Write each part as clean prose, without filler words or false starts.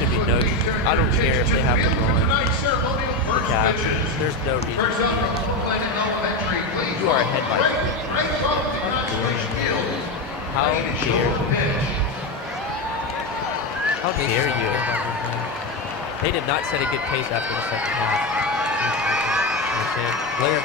should be no. I don't care if they have LeBron, the Cavs. There's no reason to be any. You are ahead by 3. How dare you? How dare you? They did not set a good pace after the second half. Larry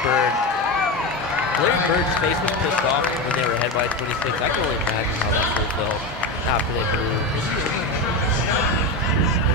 Bird's face was pissed off when they were ahead by 26. I can only imagine how that would felt after they blew.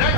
The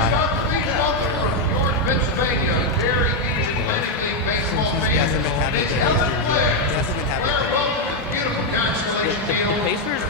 Pacers,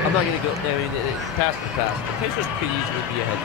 I'm not going to go, I mean, it's past the past. The Pacers could easily be ahead.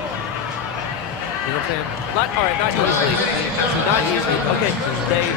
You know what I'm saying? Not easily. Not easily. Okay, they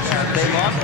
lost.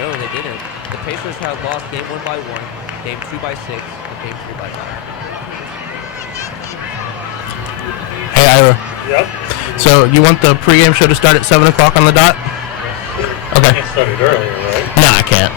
No, they didn't. The Pacers have lost game 1 by 1, game 2 by 6, and game 3 by 5. Hey, Ira. Yep. So you want the pregame show to start at 7 o'clock on the dot? Okay. You can't start it earlier, right? No, I can't.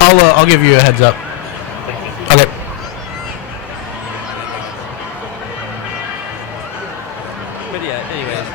I'll give you a heads up. Okay. But yeah, anyways,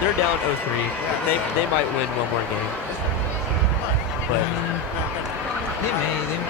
they're down 0-3. They might win one more game, but they may win.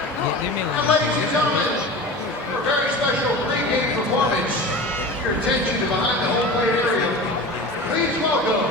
Ladies and gentlemen, for a very special pregame performance, your attention to behind the home plate area. Please welcome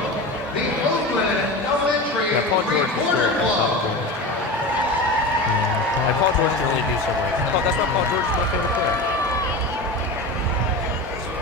the Oakland Elementary Reporter Club. And Paul George can only do so much. Oh, that's why Paul George is my favorite player.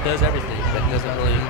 Does everything, but doesn't really.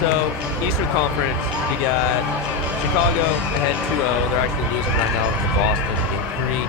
So, Eastern Conference, you got Chicago ahead 2-0. They're actually losing right now to Boston in game 3.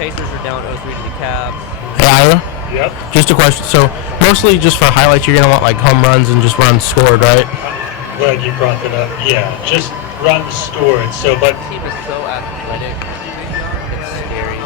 Pacers are down 0-3 to the Cavs. Hey, Ira? Yep. Just a question. So, mostly just for highlights, you're going to want, like, home runs and just runs scored, right? I'm glad you brought that up. Yeah, just runs scored. So, but The team is so athletic. It's scary.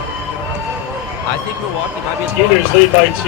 I think Milwaukee might be a Skeeters lead by 2.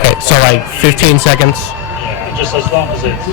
Okay, so, like, 15 seconds? Yeah, just as long as it's,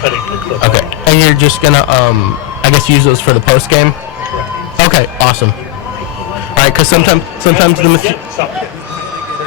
cutting the clip. Okay. And you're just going to, I guess, use those for the post game? Correct. Okay, awesome. All right, because sometimes the There's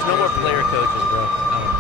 no more player coaches, bro.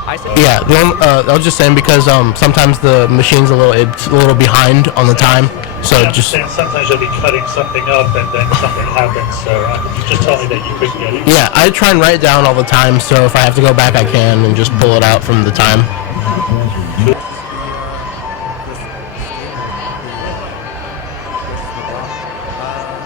I said yeah, I was just saying because sometimes the machine's it's a little behind on the time, so I'm just saying sometimes you'll be cutting something up and then something happens. So you just tell me that you couldn't get it. yeah, I try and write it down all the time, so if I have to go back, I can and just pull it out from the time.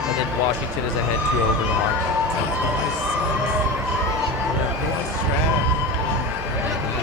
And then Washington is ahead 2 over the Hawks.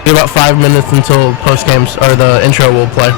About 5 minutes until post games or the intro will play.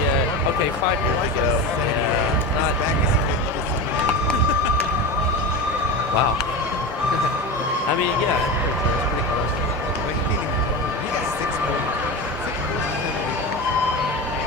Yeah, okay, 5 years ago. Yeah, not. Wow. I mean, yeah, it's pretty close.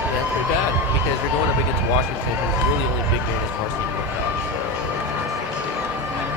Yeah, pretty bad because you're going up against Washington, who's really only big game as varsity football.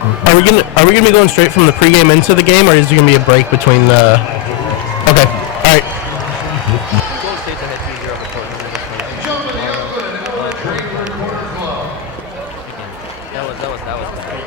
Are we gonna be going straight from the pregame into the game, or is there gonna be a break between the? Okay, all right. Golden State's ahead 2-0 on the Portland. That was bad.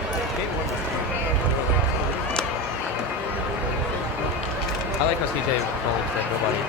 I like how CJ Collins said nobody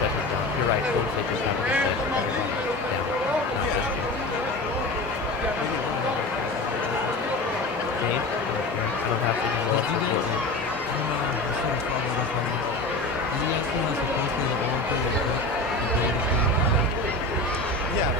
shut him down. You're right, Golden State just having to shut everybody down. Game? I don't have to do that. Did you guys see how supposedly the old thing was booked? The greatest game ever? Yeah,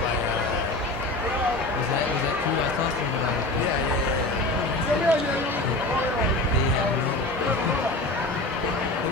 Was that true? I saw something about it. yeah.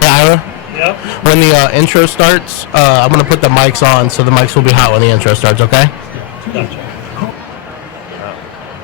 They had Ira, Yep. when the intro starts, I'm gonna put the mics on, so the mics will be hot when the intro starts. Okay? Gotcha.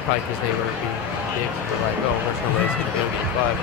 Probably because they were being dicks. They're like, oh, there's no way it's going to go game 5.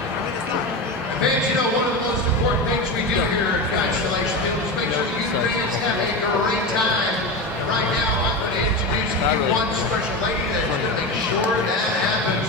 Fans, one of the most important things we do here at Constellation is make sure you fans have a great time. And right now, I'm going to introduce you to one special lady that's going to make sure that happens.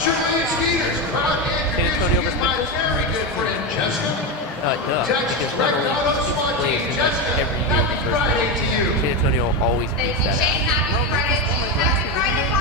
Shirley Skeeters, proud to introduce you to my very good friend, Jessica. Duh. Because not only does he play every year in the first round, San Antonio always beats that out.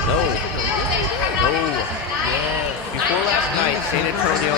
No. Before last night, San Antonio.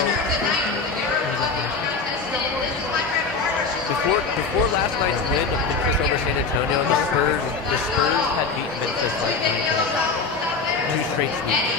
Before last night's win of Memphis over San Antonio, the Spurs had beaten Memphis like 2 straight sweeps.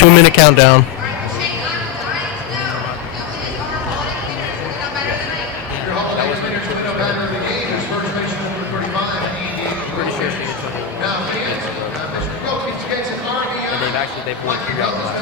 2-minute countdown. That was pretty sure San Antonio. And they've won 3 out of the last.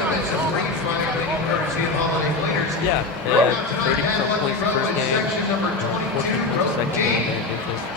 Yeah, 30% points the first game, 14 points the second game, and Memphis. It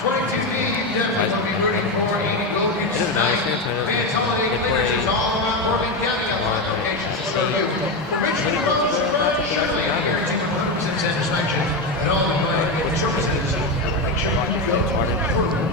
doesn't matter. San Antonio, they play.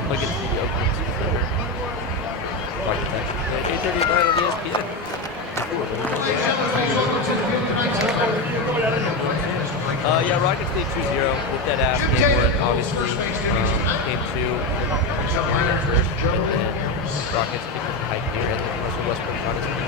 Against the Oakland Season. Architecture. 8:39 on ESPN. Yeah, Rockets lead 2-0 with that ass game 1, obviously. Game 2, first, and then Rockets kicked the high here, and then Russell Westbrook got his lead.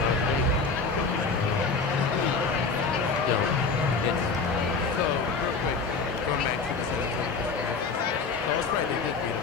No, it's... So, real quick, going back to the San Antonio. So, it's right, they did beat them.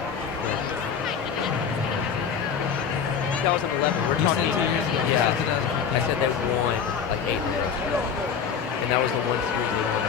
2011, we're talking... 2 years ago. Yeah, I said they won like 8 years ago. And that was the one series they won.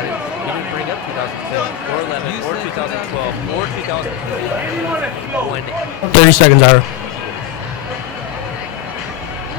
You didn't bring up 2010 or 11 or 2012 or 2003. 30 seconds, Ira.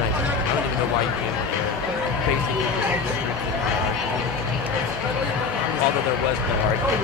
Nice. I don't even know why you came up there. Basically, although there was no argument.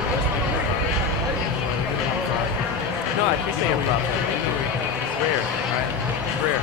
No, I appreciate your props. It's rare, right? It's rare.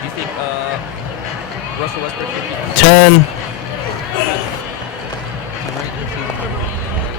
Do you think Russell Westbrook 10.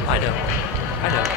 I know.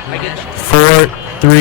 I get that. 4, 3. The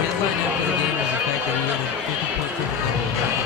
headline after the game was the fact that he had a 50-point triple-double.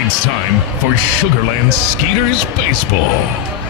It's time for Sugarland Skeeters Baseball.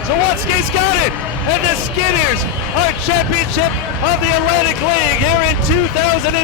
Zawadzki's got it, and the Skeeters are championship of the Atlantic League here in 2016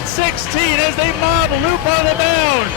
as they mob Loop on the mound.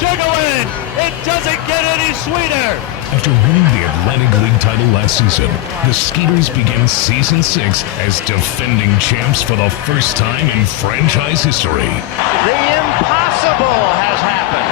Sugarland, it doesn't get any sweeter. After winning the Atlantic League title last season, the Skeeters begin Season 6 as defending champs for the first time in franchise history. The impossible has happened.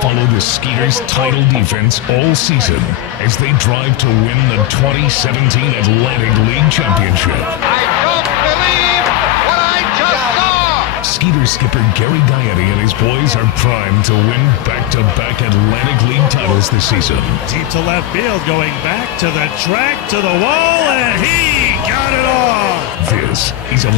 Follow the Skeeters' title defense all season as they drive to win the 2017 Atlantic League Championship. I don't believe what I just saw. Skeeters skipper Gary Gaetti and his boys are primed to win back-to-back Atlantic League titles this season. Deep to left field, going back to the track, to the wall, and he got it off. This is a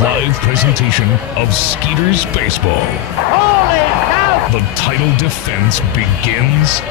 live presentation of Skeeters Baseball. Holy cow! The title defense begins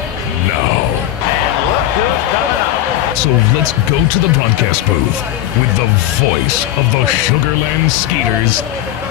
now. And look who's coming up. So let's go to the broadcast booth with the voice of the Sugarland Skeeters,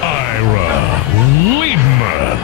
Ira Liebman.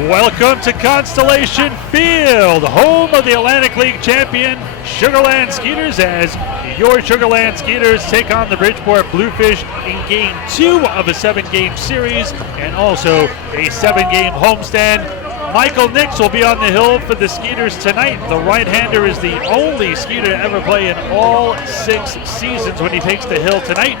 Welcome to Constellation Field, home of the Atlantic League champion Sugarland Skeeters, as your Sugarland Skeeters take on the Bridgeport Bluefish in Game 2 of a 7-game series and also a 7-game homestand. Michael Nix will be on the hill for the Skeeters tonight. The right-hander is the only Skeeter to ever play in all 6 seasons. When he takes the hill tonight,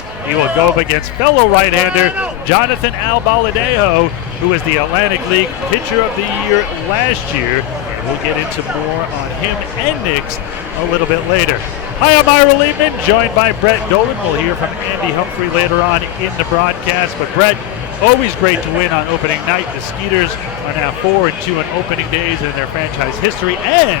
he will go up against fellow right-hander Jonathan Albaladejo, who was the Atlantic League Pitcher of the Year last year. And we'll get into more on him and Nix a little bit later. Hi, I'm Ira Liebman, joined by Brett Dolan. We'll hear from Andy Humphrey later on in the broadcast. But Brett, always great to win on opening night. The Skeeters are now 4-2 on opening days in their franchise history. And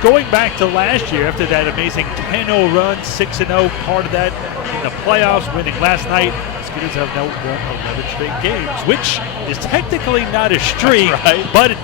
going back to last year, after that amazing 10-0 run, 6-0, part of that in the playoffs, winning last night, the Skeeters have now won 11 straight games, which is technically not a streak, right, but it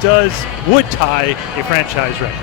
would tie a franchise record.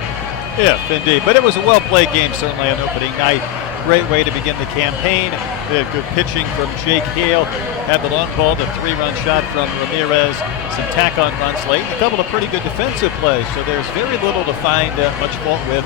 Yeah, indeed. But it was a well-played game, certainly on opening night. great way to begin the campaign. They had good pitching from Jake Hale, had the long ball, the 3-run shot from Ramirez, some tack-on runs late, and a couple of pretty good defensive plays. So there's very little to find much fault with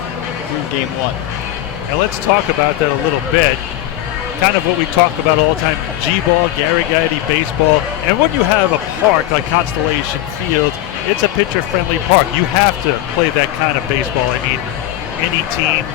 through game 1. And let's talk about that a little bit. Kind of what we talk about all the time, G-ball, Gary Gaetti baseball. And when you have a park like Constellation Field, it's a pitcher-friendly park. You have to play that kind of baseball. I mean, any team,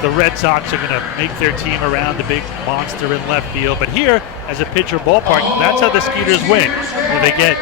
the Red Sox are going to make their team around the big monster in left field. But here, as a pitcher ballpark, that's how the Skeeters win. When they get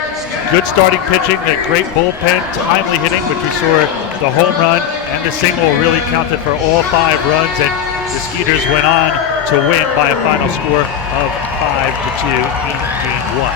good starting pitching, that great bullpen, timely hitting, which we saw the home run and the single really counted for all 5 runs. And the Skeeters went on to win by a final score of 5-2 in game 1.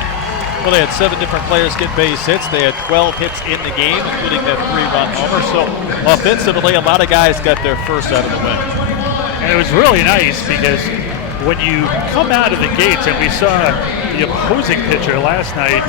Well, they had 7 different players get base hits. They had 12 hits in the game, including that 3-run homer. So offensively, a lot of guys got their first out of the win. And it was really nice because when you come out of the gates, and we saw the opposing pitcher last night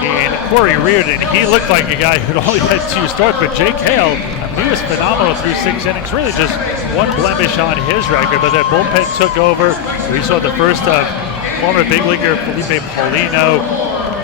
in Corey Reardon, he looked like a guy who'd only had 2 starts, but Jake Hale, he was phenomenal through 6 innings, really just 1 blemish on his record, but that bullpen took over. We saw the first of former big leaguer Felipe Paulino.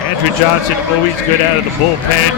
Andrew Johnson, always good out of the bullpen.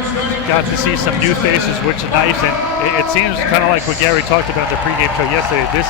Got to see some new faces, which is nice, and it seems kind of like what Gary talked about in the pregame show yesterday. This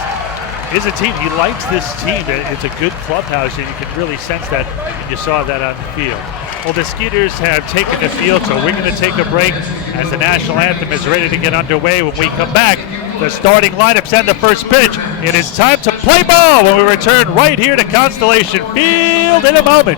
is a team, he likes this team. It's a good clubhouse, and you can really sense that, and you saw that on the field. Well, the Skeeters have taken the field, so we're going to take a break as the national anthem is ready to get underway. When we come back, the starting lineups and the first pitch. It is time to play ball when we return right here to Constellation Field in a moment.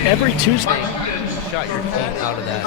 Every Tuesday, shot your team out of that.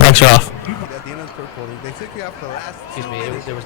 Thanks, off. At the end of the third quarter, they took you out for the last. Excuse me,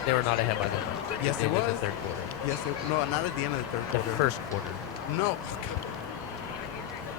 they were not ahead by then. Yes, it was. The third quarter. Yes, no, not at the end of the third The quarter. first quarter. No.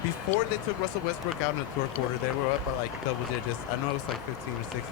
Before they took Russell Westbrook out in the third quarter, they were up by like double digits. I know it was like 15 or 16.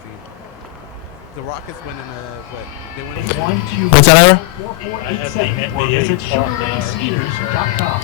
The Rockets went in what? They went in. What's that, Ira? I have the NBA talk.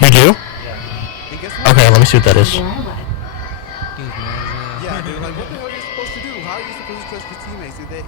You do? And guess what? Okay, let me see what that is. Yeah, they were like, what the hell are you supposed to do? How are you supposed to trust your teammates if they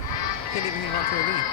can't even hang on to a lead?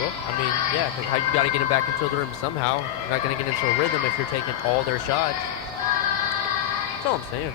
Well, I mean, yeah, like how you got to get them back into the room somehow. You're not going to get into a rhythm if you're taking all their shots. That's all I'm saying.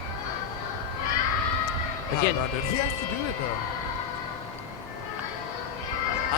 Again, No, dude. He has to do it though.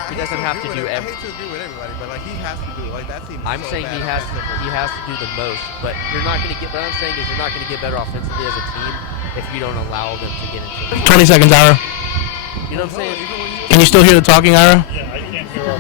He doesn't have to do I everything. hate to agree with everybody, but like he has to do it. Like that team. Is I'm so saying bad he has offensively. to do the most, but you're not going to get. What I'm saying is you're not going to get better offensively as a team if you don't allow them to get into it. 20 seconds, Ira. You know what I'm saying? Can you still hear the talking, Ira? Yeah, I can't hear our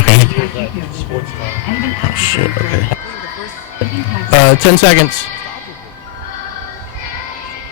Okay. that sports talk. Oh, shit, okay. The first 10 seconds. unstoppable.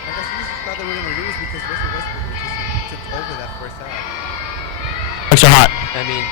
Like I seriously thought they were gonna lose because Russell Westbrook just took over that first half. Extra hot. I mean,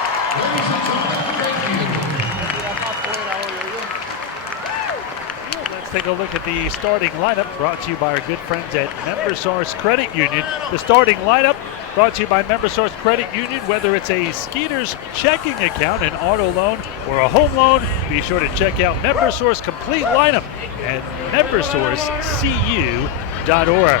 Let's take a look at the starting lineup brought to you by our good friends at MemberSource Credit Union. The starting lineup brought to you by MemberSource Credit Union. Whether it's a Skeeters checking account, an auto loan, or a home loan, be sure to check out MemberSource Complete Lineup at membersourcecu.org.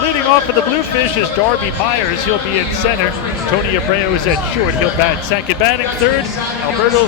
Leading off for the Bluefish is Darby Myers. He'll be in center. Tony Abreu is at short. He'll bat second. Batting third, Alberto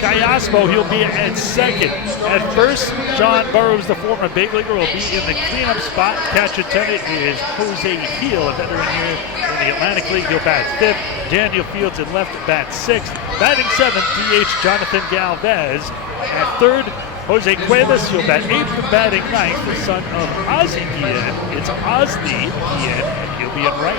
Gallasmo. He'll be at second. At first, John Burrows, the former big leaguer, will be in the cleanup spot. Catch attendant is Jose Hill, a veteran here in the Atlantic League. He'll bat fifth. Daniel Fields at left, bat sixth. Batting seventh, DH Jonathan Galvez. At third, Jose Cuevas, he'll bat eighth, and batting ninth, the son of Ozzie Guillen. It's Osni Guillen, and he'll be in right.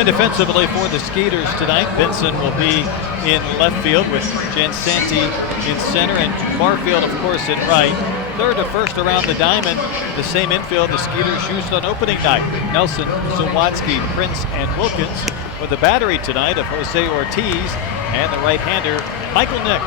And defensively for the Skeeters tonight, Benson will be in left field with Jansanti in center and Barfield, of course, in right. Third to first around the diamond, the same infield the Skeeters used on opening night. Nelson, Zawatsky, Prince, and Wilkins with the battery tonight of Jose Ortiz and the right-hander Michael Nix.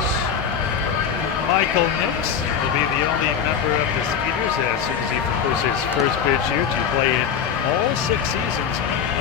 Michael Nix will be the only member of the Skeeters as soon as he throws his first pitch here to play in all 6 seasons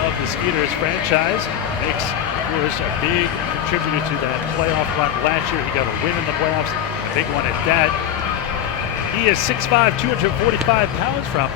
of the Skeeters franchise. Makes, of course, a big contributor to that playoff run last year. He got a win in the playoffs, a big one at that. He is 6'5", 245 pounds from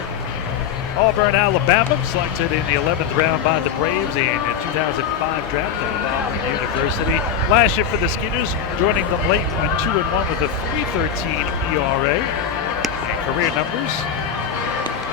Auburn, Alabama, selected in the 11th round by the Braves in the 2005 draft at Auburn University. Last year for the Skeeters, joining them late, went 2-1 with a 3.13 ERA. And career numbers,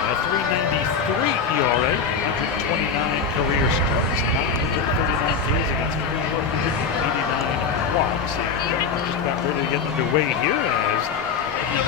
a 3.93 ERA, 129 career starts, 939 Ks against 489 walks. Just about ready to get underway here as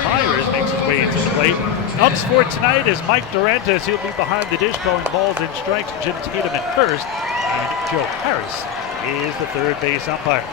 Myers makes his way into the plate. Umps for tonight is Mike Durantes. He'll be behind the dish calling balls and strikes. Jim Tatum at first, and Joe Harris is the third base umpire.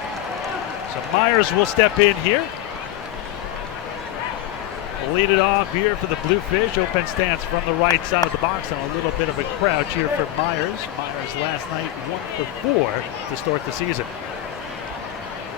So Myers will step in here. Lead it off here for the Bluefish. Open stance from the right side of the box, and a little bit of a crouch here for Myers. Myers last night 1 for 4 to start the season.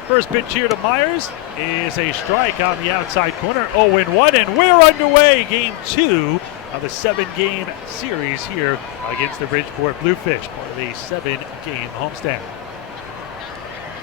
First pitch here to Myers is a strike on the outside corner. 0-1, and we're underway. Game 2 of the 7-game series here against the Bridgeport Bluefish, part of a 7-game homestand.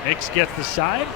Nix gets the side.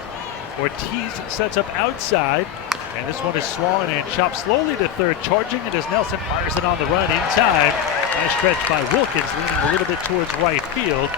Ortiz sets up outside, and this one is swung and chopped slowly to third, charging it as Nelson fires it on the run in time. Nice stretch by Wilkins, leaning a little bit towards right field.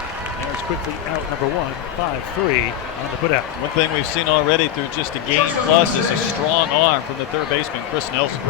There's quickly out number 1, 5-3 on the putout. One thing we've seen already through just a game plus is a strong arm from the third baseman, Chris Nelson.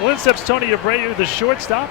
Well, in steps Tony Abreu, the shortstop.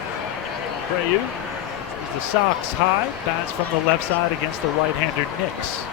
Abreu is the Sox high, bats from the left side against the right-hander Nix.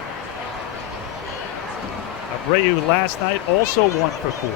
Abreu last night also 1 for 4.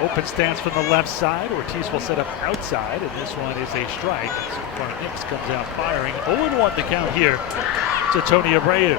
Open stance from the left side. Ortiz will set up outside, and this one is a strike. So far, Nix comes out firing. 0-1 the count here to Tony Abreu.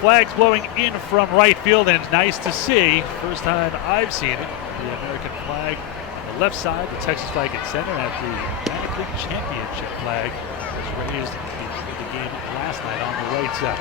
Flags blowing in from right field, and nice to see. First time I've seen it. The American flag on the left side, the Texas flag at center, at the Atlantic League Championship flag was raised before the game last night on the right side.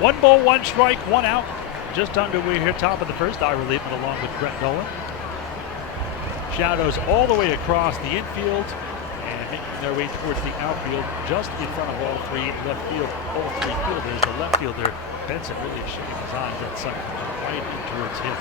1 ball, 1 strike, 1 out. Just underway here, top of the first. Ira Liebman along with Brett Nolan. Shadows all the way across the infield and making their way towards the outfield, just in front of all 3 left field, all 3 fielders. The left fielder, Benson, really shooting his eyes. That sun right in towards him.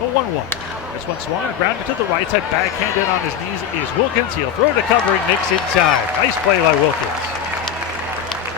The 1-1. This one swung and grounded to the right side. Backhanded on his knees is Wilkins. He'll throw to covering Nix in time. Nice play by Wilkins.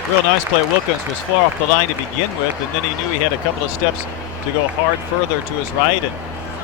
Real nice play. Wilkins was far off the line to begin with, and then he knew he had a couple of steps to go hard further to his right, and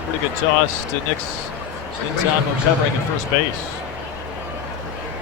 pretty good toss to Nix in time of covering at first base.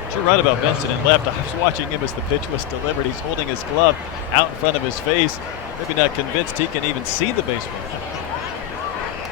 But you're right about Benson in left. I was watching him as the pitch was delivered. He's holding his glove out in front of his face, maybe not convinced he can even see the baseball.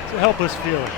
It's a helpless feeling.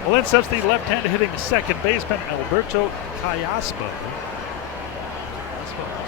Well, then steps the left-handed hitting second baseman, Alberto Callaspo.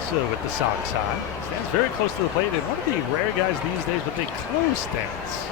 So with the Sox high, stands very close to the plate, and one of the rare guys these days with a close stance.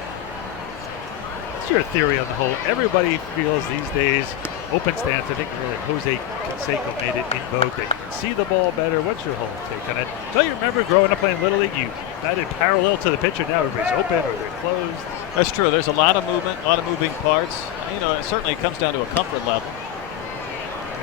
What's your theory on the whole? Everybody feels these days open stance. I think really Jose Canseco made it in vogue that you can see the ball better. What's your whole take on it? Don't you remember growing up playing Little League, you batted parallel to the pitcher, now everybody's open or they're closed? That's true. There's a lot of movement, a lot of moving parts. You know, it certainly comes down to a comfort level.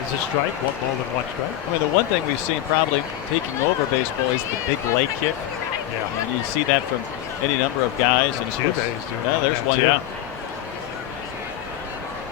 Is a strike, 1 ball and 1 strike. I mean, the one thing we've seen probably taking over baseball is the big leg kick. Yeah. And you see that from any number of guys. And there's one. Yeah.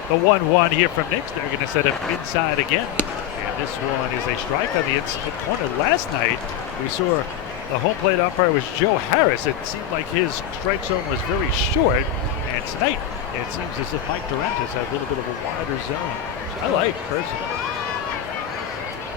The 1-1 here from Nix. They're going to set up inside again. And this one is a strike on the inside corner. Last night, we saw the home plate umpire was Joe Harris. It seemed like his strike zone was very short. And tonight, it seems as if Mike Durantes had a little bit of a wider zone. I like personally.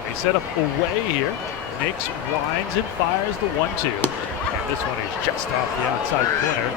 They set up away here. Nix winds and fires the 1-2. And this one is just off the outside corner.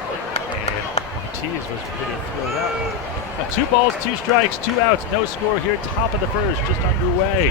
And Ortiz was pretty thrown out. 2 balls, 2 strikes, 2 outs. No score here. Top of the first, just underway.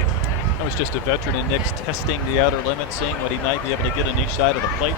That was just a veteran in Nix testing the outer limit, seeing what he might be able to get on each side of the plate.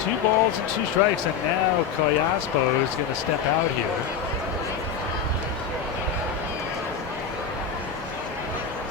2 balls and 2 strikes. And now Callaspo is going to step out here.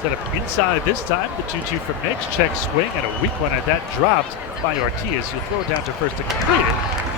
Set up inside this time. The 2-2 from Nix. Check swing and a weak one at that, dropped by Ortiz. He'll throw it down to first to complete it.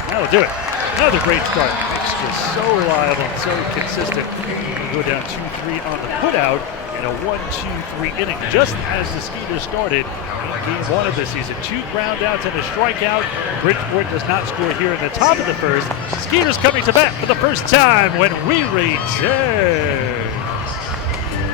That'll do it. Another great start. Mike's just so reliable and so consistent. We go down 2-3 on the putout in a 1-2-3 inning, just as the Skeeters started in game 1 of the season. 2 ground outs and a strikeout. Bridgeport does not score here in the top of the first. Skeeters coming to bat for the first time when we return.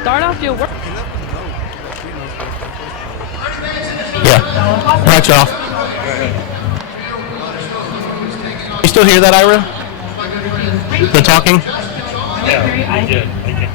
Start off your work. Yeah. Watch off. You still hear that, Ira? The talking? Yeah, I did.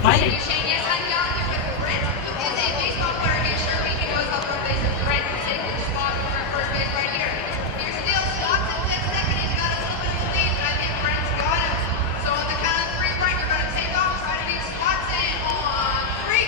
I can Yes, I'm down here with Brent. Is a baseball player here. Sure, we can go up on base with Brent. Take the spot for first base right here. Here's the deal. Stops at 10 seconds. He's got a little bit of lead, but I think Brent's got him. So on the count of 3, Brent, you're going to take off. Try to beat spots in on 3,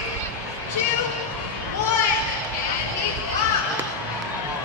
2, 1. And he's up.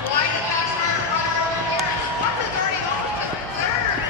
Wide to pass runner over here. Spots is already over to third.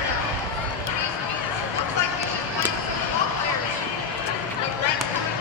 Looks like we should play some of the ball players. But Brent's coming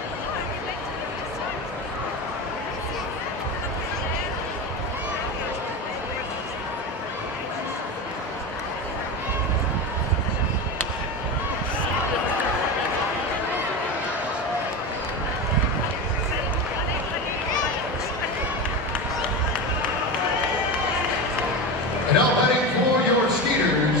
And now batting for your Skeeters,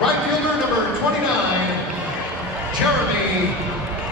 right fielder number 29, Jeremy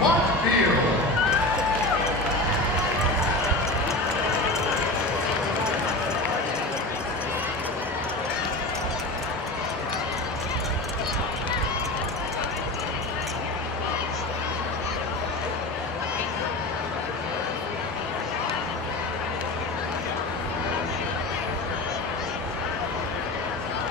Barfield.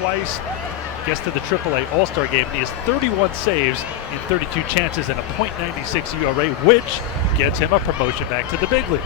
Twice, gets to the AAA All-Star game. He has 31 saves in 32 chances and a .96 ERA, which gets him a promotion back to the big leagues.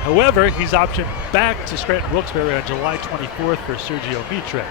However, he's optioned back to Scranton Wilkes-Barre on July 24th for Sergio Mitre.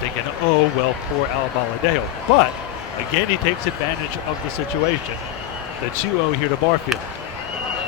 Thinking, oh, well, poor Al Baladeo. But, again, he takes advantage of the situation. The 2-0 here to Barfield.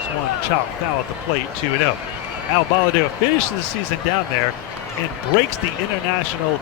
Swan chop foul at the plate, 2-0. Al Baladeo finishes the season down there and breaks the International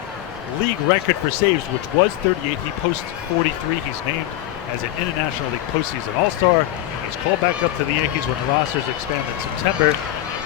League record for saves, which was 38. He posts 43. He's named as an International League postseason All-Star. He's called back up to the Yankees when the rosters expand in September.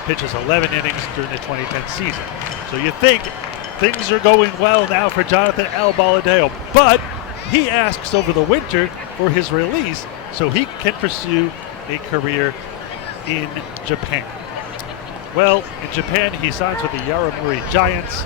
Pitches 11 innings during the 2010 season. So you think things are going well now for Jonathan Al Baladeo, but he asks over the winter for his release so he can pursue a career in Japan. Well, in Japan, he signs with the Yaramuri Giants,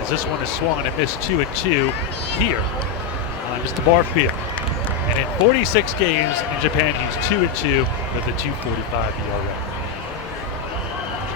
as this one is swung and missed 2-2 here on Mr. Barfield. And in 46 games in Japan, he's 2-2 with a 2.45 ERA.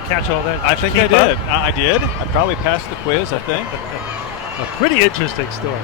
Catch all that? I think I did. I did. I probably passed the quiz, I think. A pretty interesting story.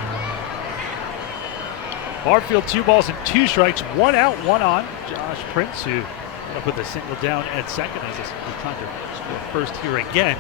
Barfield, 2 balls and 2 strikes, 1 out, 1 on. Josh Prince, who ended up with a single down at second as he's trying to score first here again.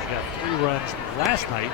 He got 3 runs last night.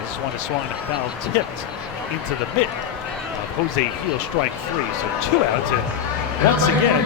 This one is swung and foul tipped into the mitt of Jose Heel, strike 3. So 2 outs, and once again,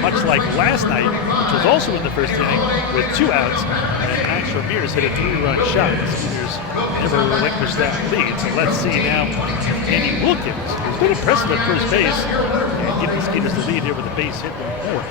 much like last night, which was also in the first inning with 2 outs, and Max Ramirez hit a 3-run shot. The Skeeters never relinquished that lead. So let's see now Andy Wilkins, who's been impressive at first base, and giving the Skeeters the lead here with a base hit one more.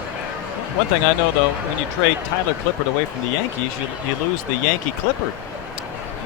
One thing I know, though, when you trade Tyler Clippard away from the Yankees, you lose the Yankee Clippard.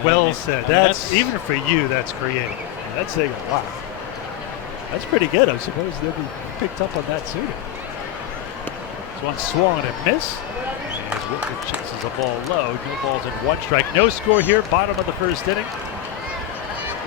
Well said. That's even for you, that's creative. That's saying a lot. That's pretty good. I suppose nobody picked up on that sooner. This one swung and a miss. As Wilkins chases a ball low. No balls and 1 strike. No score here. Bottom of the first inning.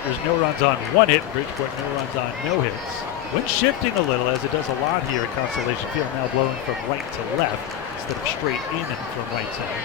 There's no runs on 1 hit. Bridgeport no runs on no hits. Wind shifting a little, as it does a lot here at Constellation Field, now blowing from right to left instead of straight in and from right side.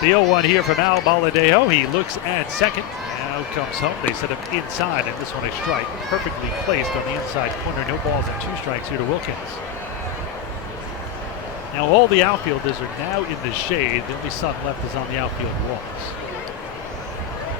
The 0-1 here from Al Baladeo. He looks at second. Now comes home. They set him inside, and this one a strike. Perfectly placed on the inside corner. No balls and 2 strikes here to Wilkins. Now all the outfielders are now in the shade. The only sun left is on the outfield walls.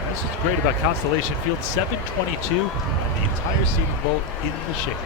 This is great about Constellation Field. 722 and the entire seating bowl in the shade.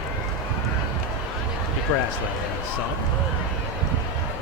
The grassland and sun.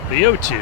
The 0-2.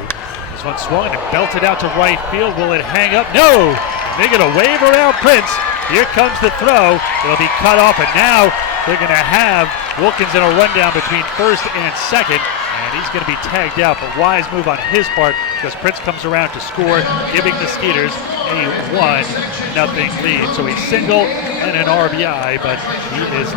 This one swung and belted out to right field. Will it hang up? No! They're going to wave around Prince. Here comes the throw. It'll be cut off, and now they're going to have Wilkins in a rundown between first and second. And he's going to be tagged out, but wise move on his part because Prince comes around to score, giving the Skeeters a 1-0 lead. So a single and an RBI, but he is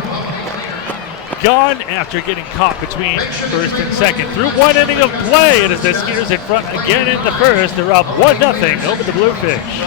gone after getting caught between first and second. Through 1 inning of play, it is the Skeeters in front again in the first. They're up 1-0 over the Bluefish.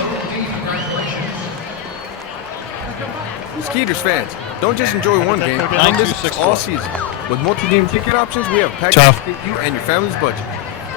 Skeeters fans, don't just enjoy one game, come visit all season. With multi-game ticket options, we have packages to fit you and your family's budget.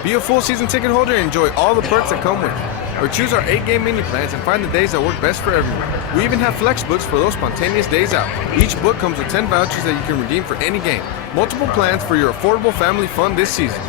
Be a full season ticket holder and enjoy all the perks that come with it. or choose our 8-game mini plans and find the days that work best for everyone. We even have flex books for those spontaneous days out. Each book comes with 10 vouchers that you can redeem for any game. Multiple plans for your affordable family fun this season.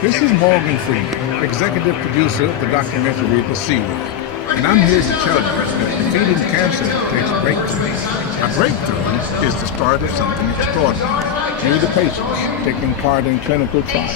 This is Morgan Freeman, executive producer of the documentary The C Word. And I'm here to tell you that defeating cancer takes breakthroughs. A breakthrough is the start of something extraordinary. You, the patients, taking part in clinical trials.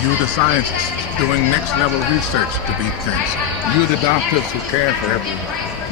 You, the scientists, doing next-level research to beat cancer. You, the doctors who care for everyone.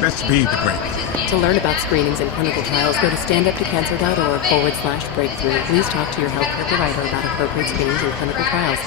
Let's be the breakthrough. To learn about screenings and clinical trials, go to standuptocancer.org/breakthrough. Please talk to your healthcare provider about appropriate screenings and clinical trials.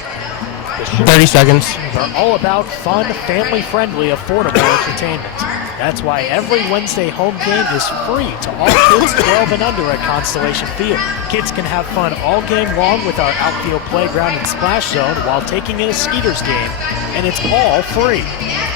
30 seconds. Are all about fun, family-friendly, affordable entertainment. That's why every Wednesday home game is free to all kids 12 and under at Constellation Field. Kids can have fun all game long with our outfield playground and splash zone while taking in a Skeeters game, and it's all free.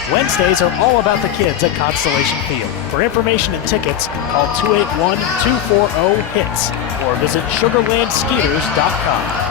Wednesdays are all about the kids at Constellation Field. For information and tickets, call 281-240-HITS or visit sugarlandskeeters.com.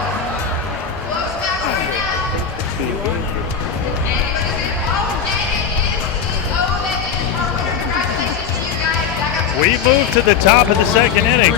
We move to the top of the second inning.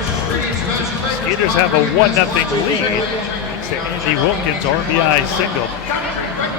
Skeeters have a 1-0 lead. Thanks to Andy Wilkins' RBI single.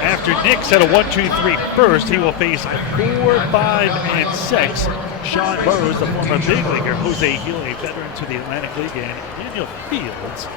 After Nix had a 1-2-3 first, he will face 4, 5, and 6. Sean Burrows, the former big leaguer, Jose Hill, a veteran to the Atlantic League, and Daniel Fields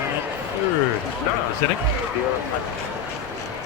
at third in this inning.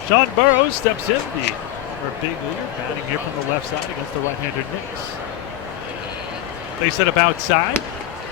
Sean Burrows steps in, the former big leaguer, batting here from the left side against the right-hander Nix. They set up outside,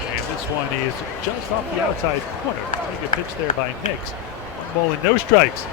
and this one is just off the outside corner. Pretty good pitch there by Nix. 1 ball and no strikes.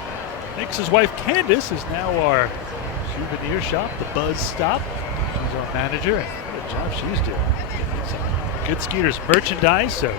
Nix's wife Candace is now our souvenir shop, the Buzz Stop. She's our manager, and what a job she's doing. Some good Skeeters merchandise, so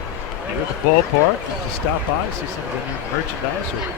here at the ballpark, you can stop by, see some of the new merchandise, or you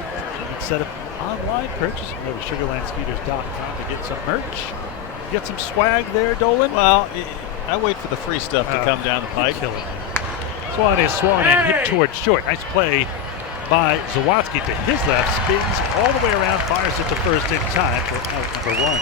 can set up online purchase. Go to sugarlandskeeters.com to get some merch. Get some swag there, Dolan? Well, I wait for the free stuff to come down the pipe. Kill it. Swan is swung and hit towards short. Nice play by Zawadzki to his left. Spins all the way around, fires it to first in time for out number 1.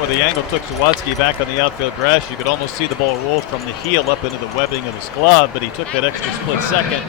Well, the angle took Zawadzki back on the outfield grass. You could almost see the ball roll from the heel up into the webbing of his glove, but he took that extra split second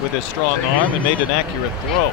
with his strong arm and made an accurate throw.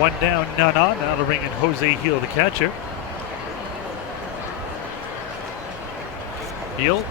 1 down, none on. Now to ring in Jose Hill, the catcher. Hill,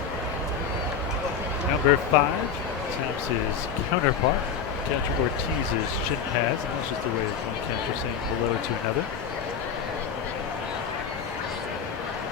number 5, taps his counterpart. Catcher Ortiz's shin pads, and that's just the way one catcher saying hello to another.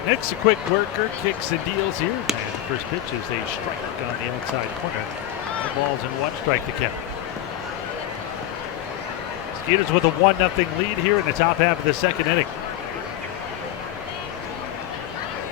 Next, a quick worker, kicks and deals here. And the first pitch is a strike on the outside corner. 2 balls and 1 strike to count. Skeeters with a 1-0 lead here in the top half of the second inning.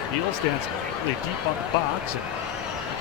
Hill stands deep on the box and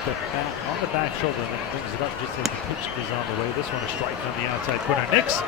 the bat on the back shoulder and then brings it up just as the pitch is on the way. This one a strike on the outside corner. Nix,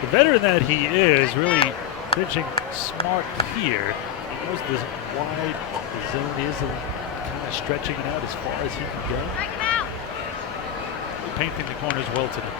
the veteran that he is, really pitching smart here. He knows this wide the zone is and kind of stretching it out as far as he can go. Painting the corners well today.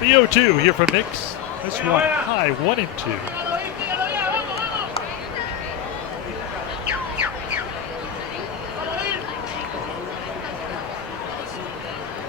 The 0-2 here from Nix. This one high, 1-2.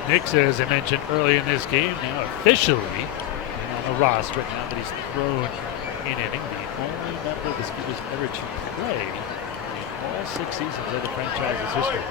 Nix, as I mentioned earlier in this game, now officially on the roster now that he's thrown an inning. The only member of the Skeeters ever to play in all 6 seasons of the franchise's history.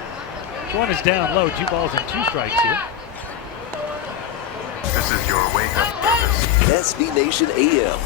One is down low, 2 balls and 2 strikes here. This is your wake-up service. SB Nation AM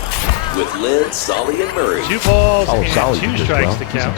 with Lynn, Solly, and Murray. 2 balls and 2 strikes to count.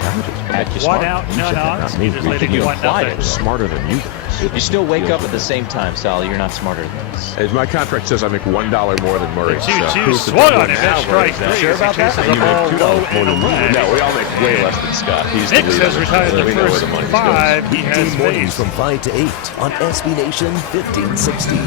1 out, none on. Skeeters leading 1-0. Smarter than you guys. You still wake up at the same time, Solly. You're not smarter than us. As my contract says, I make $1 more than Murray. 2-2 swung on him. That's strike 3. Sure about that? The ball low and away. No, we all make way less than Scott. He's the Nix has retired the first 5. He has Weekday mornings faced from 5 to 8 on SB Nation 1560.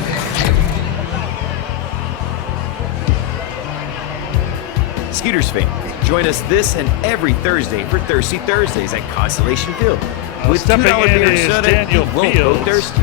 Skeeters fan, join us this and every Thursday for Thirsty Thursdays at Constellation Field. With $2 beer and soda, you won't go thirsty.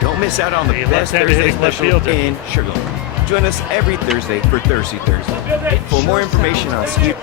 Don't miss out on the best Thursday special in Sugarland. Join us every Thursday for Thirsty Thursday. For more information on Skeeters.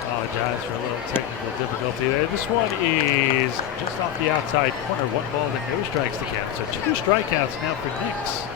Apologize for a little technical difficulty there. This one is just off the outside corner. 1 ball and no strikes to count. So 2 strikeouts now for Nix.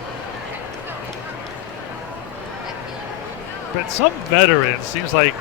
But some veterans, seems like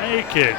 they could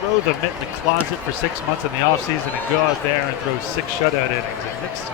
throw the mitt in the closet for 6 months in the offseason and go out there and throw 6 shutout innings. And Nix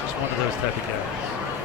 just one of those type of guys.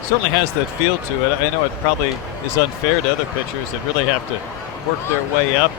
Certainly has that feel to it. I know it probably is unfair to other pitchers that really have to work their way up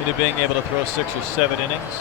into being able to throw 6 or 7 innings.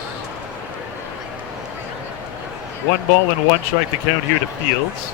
1 ball and 1 strike to count here to Fields.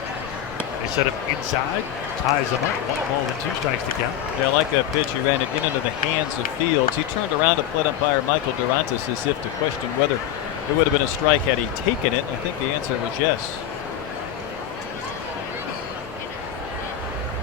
They set him inside, ties him up. 1 ball and 2 strikes to count. Yeah, I like that pitch. He ran it in into the hands of Fields. He turned around to plate umpire Michael Durantes as if to question whether it would have been a strike had he taken it. I think the answer was yes.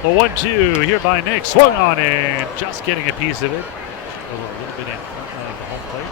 The 1-2 here by Nick. Swung on and just getting a piece of it. A little bit in front of the home plate.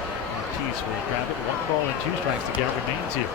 Ortiz will grab it. 1 ball and 2 strikes to count remains here.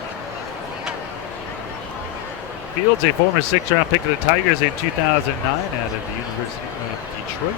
Fields, a former 6th-round pick of the Tigers in 2009 out of the University of Detroit.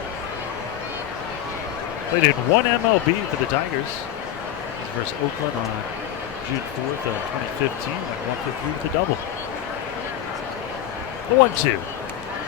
Played in 1 MLB for the Tigers. Versus Oakland on June 4th of 2015. Went 1 for 3 with a double. The 1-2.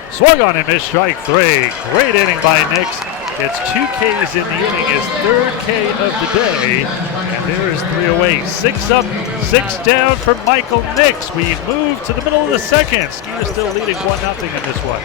Swung on and missed, strike 3. Great inning by Nix. Gets 2 Ks in the inning, his 3rd K of the day. And there is 3 away. 6 up, 6 down for Michael Nix. We move to the middle of the 2nd. Skeeters still leading 1-0 in this one.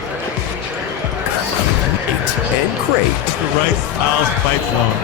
And Crate. The right foul spike zone.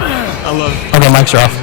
I love it. Okay, mics are off.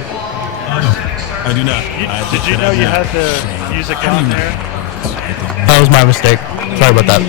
I do not. Did you know you had the music on there? That was my mistake. Sorry about that.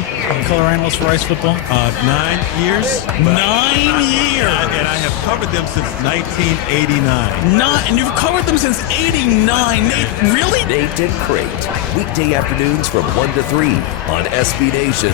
Color analyst for ice football? 9 years. 9 years! And I have covered them since 1989. And you've covered them since 89. Nate, really? Nate and Crate. Weekday afternoons from 1 to 3 on SB Nation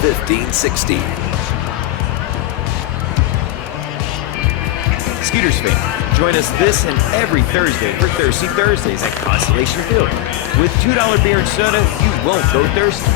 1560. Skeeters fan, join us this and every Thursday for Thirsty Thursdays at Constellation Field. With $2 beer and soda, you won't go thirsty.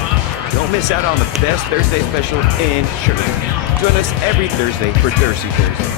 Don't miss out on the best Thursday special in Sugar Land. Join us every Thursday for Thirsty Thursday.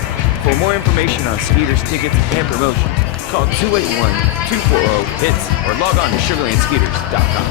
For more information on Skeeters tickets and promotion, call 281-240-HITS or log on to sugarlandskeeters.com.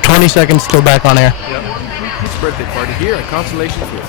20 seconds, still back on air. Yep. It's birthday party here at Constellation Field.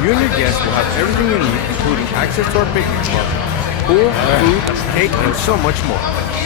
You and your guests will have everything you need, including access to our picnic spot, pool, food, cake, and so much more.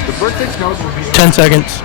The birthday smells will be 10 seconds.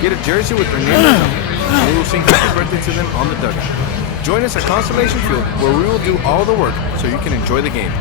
Get a jersey with their name and number, and we will sing happy birthday to them on the dugout. Join us at Constellation Field, where we will do all the work so you can enjoy the game.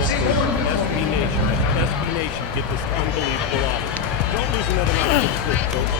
SB Nation, get this unbelievable offer. Don't lose another night to the folks.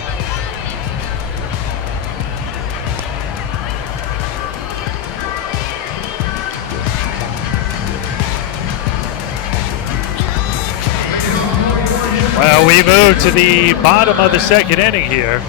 Well, we move to the bottom of the 2nd inning here.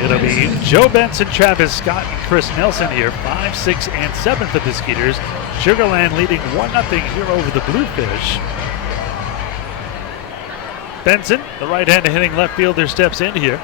It'll be Joe Benson, Travis Scott, and Chris Nelson here. 5, 6, and 7 for the Skeeters. Sugar Land leading 1-0 here over the Bluefish. Benson, the right-handed hitting left fielder, steps in here.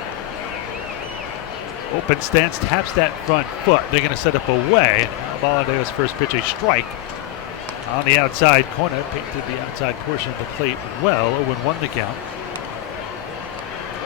Open stance, taps that front foot. They're going to set up away. Baladeo's first pitch, a strike on the outside corner. Painted the outside portion of the plate well. 0-1 the count.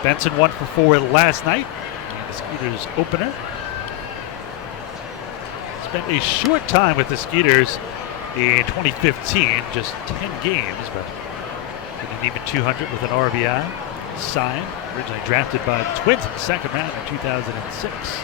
Benson 1 for 4 last night. And the Skeeters opener. Spent a short time with the Skeeters in 2015, just 10 games, but an even 200 with an RBI. Signed, originally drafted by the Twins in the 2nd round in 2006.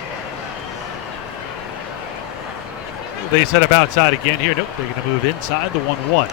They set up outside again here. Nope, they're going to move inside the 1-1.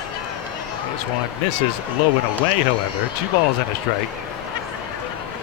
This one misses low and away, however. 2 balls and a strike.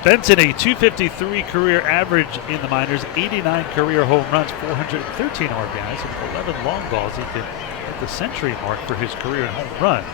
Benson, a .253 career average in the minors, 89 career home runs, 413 RBIs, and 11 long balls. He can hit the century mark for his career in home runs.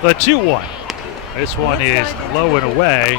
The 2-1. This one is low and away.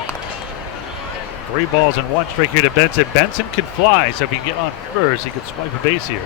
3 balls and 1 strike here to Benson. Benson can fly, so if he can get on first, he could swipe a base here.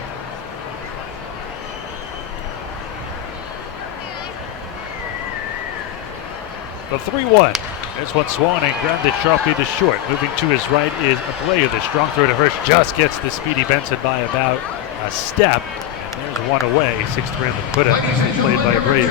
The 3-1. This one swung and grounded sharply to short. Moving to his right is Abreu. The strong throw to first just gets the speedy Benson by about a step. And there's one away. 6-3 on the put-up. Nicely played by Abreu.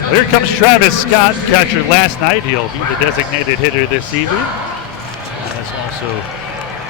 Well, here comes Travis Scott, catcher last night. He'll be the designated hitter this evening. And is also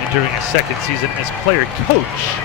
entering a second season as player coach.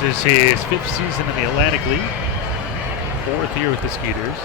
This is his 5th season in the Atlantic League. 4th year with the Skeeters.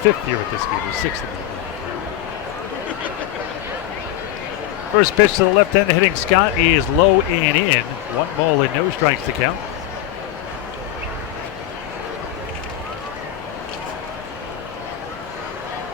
5th year with the Skeeters. 6th in the league. First pitch to the left end, hitting Scott is low and in. 1 ball and no strikes to count.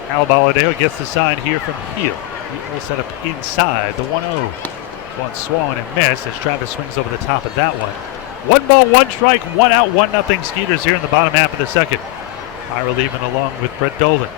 Al Baladeo gets the sign here from Heel. He will set up inside the 1-0. One swung and missed as Travis swings over the top of that one. 1 ball, 1 strike, 1 out, 1-0 Skeeters here in the bottom half of the second. Ira leaving along with Brett Dolan.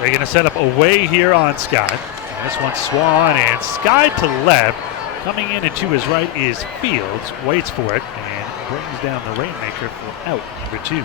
They're going to set up away here on Scott. And this one swung and skied to left. Coming in and to his right is Fields. Waits for it and brings down the Rainmaker for out number 2.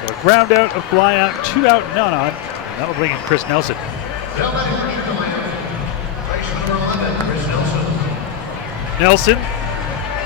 So a ground out, a fly out, 2 out, none on. And that'll bring in Chris Nelson. Nelson,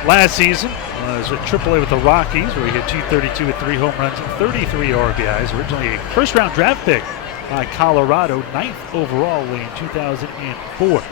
last season, was at AAA with the Rockies, where he hit .232 with 3 home runs and 33 RBIs. Originally a first-round draft pick by Colorado, 9th overall in 2004.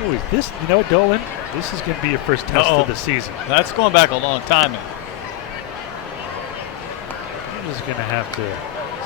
Oh, is this, you know what, Dolan? This is going to be your first test of the season. That's going back a long time now. You're just going to have to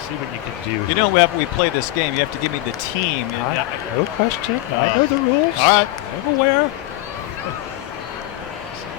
see what you can do. You know, whenever we play this game, you have to give me the team. No question. I know the rules. All right. I'm aware.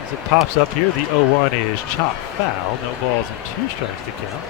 As it pops up here, the 0-1 is chop foul. No balls and 2 strikes to count.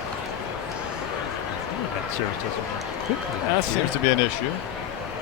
That service doesn't work quickly. That seems to be an issue.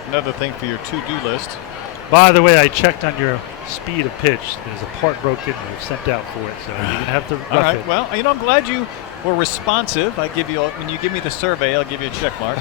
Another thing for your to-do list. By the way, I checked on your speed of pitch. There's a part broken. We've sent out for it, so you're going to have to rough All right. it. Well, you know, I'm glad you were responsive. I give you, when you give me the survey, I'll give you a check mark.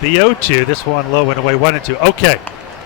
The 0-2, this one low and away, 1-2. Okay,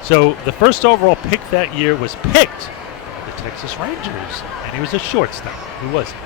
so the first overall pick that year was picked by the Texas Rangers, and he was a shortstop. Who was he?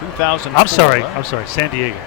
2004. I'm sorry, Right? San Diego.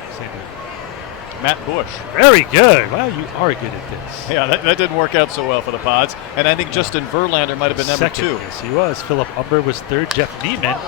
Matt Bush. Very good. Wow, you are good at this. Yeah, that didn't work out so well for the Pods. And I think Justin Verlander might have been number 2. Yes, he was. Philip Umber was 3rd. Jeff Neiman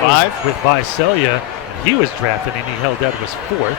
5 with Visalia. He was drafted and he held out, was 4th.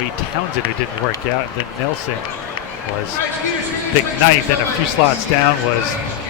Wade Townsend, who didn't work out. And then Nelson was picked 9th, and a few slots down was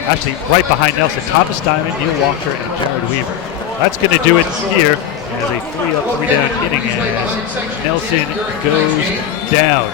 actually right behind Nelson. Thomas Diamond, Neil Walker, and Jared Weaver. That's going to do it here as a 3-up, 3-down inning as Nelson goes down.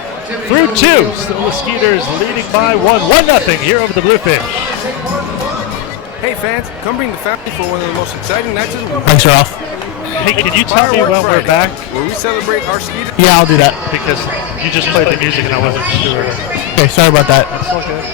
Through 2, still the Skeeters leading by 1-0 here over the Bluefish. Hey fans, come bring the family for one of the most exciting nights of the week. Thanks, Ralph. Hey, can you tell me when we're back? Where we celebrate our Skeeters. Yeah, I'll do that. Because you just played the music and I wasn't sure. Okay, sorry about that. That's all good.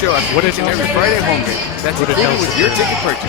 Show us what is every Friday home game. That's included with your ticket purchase.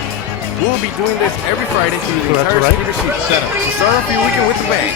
We'll be doing this every Friday through the entire Skeeter season. So start off your weekend with a bang.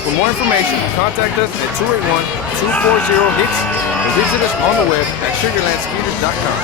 For more information, contact us at 281-240-HITS or visit us on the web at sugarlandskeeters.com.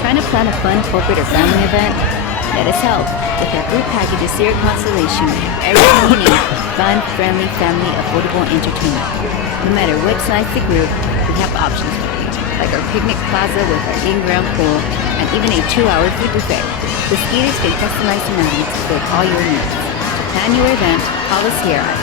Trying to plan a fun corporate or family event? Let us help with our group packages here at Constellation. Everything you need, fun, friendly, family, affordable entertainment. No matter what size the group, we have options for you, like our picnic plaza with our in-ground pool and even a 2-hour food buffet. The Skeeters can customize amenities to fit all your needs. To plan your event, call us here at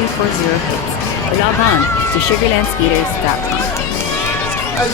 281-240-HITS or log on to sugarlandskeeters.com. Hi,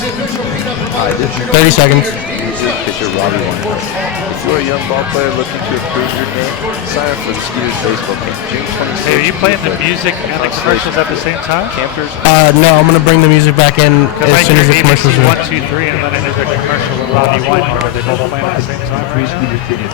this is 30 seconds. Music pitcher Robbie Wonder. If you're a young ball player looking to improve your game, sign up for the Skeeters baseball camp, June 26th. Hey, are you playing the music and the commercials at the same time? Campers. No, I'm gonna bring the music back in as soon as the commercials are. 1, 2, 3, and then another commercial with Robbie Weinberg. Are they both playing at the same time right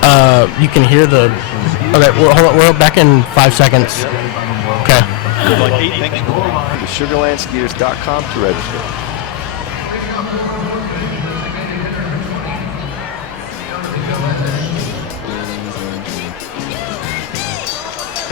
now? You can hear the. Okay, hold on. We're back in 5 seconds. Okay. Like 8 things. To sugarlandskeeters.com to register.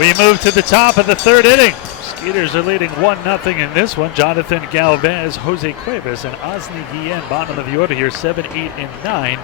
We move to the top of the 3rd inning. Skeeters are leading 1-0 in this one. Jonathan Galvez, Jose Cuevas, and Osni Guillen, bottom of the order here, 7, 8, and 9.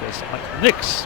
There's Michael Nix.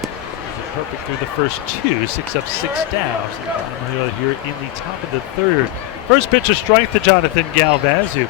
Perfect through the first two, 6 up, 6 down. So bottom of the order here in the top of the third. First pitch, a strike to Jonathan Galvez, who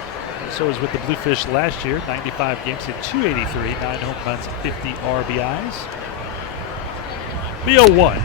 so was with the Bluefish last year. 95 games, hit 283, 9 home runs, 50 RBIs. The 0-1.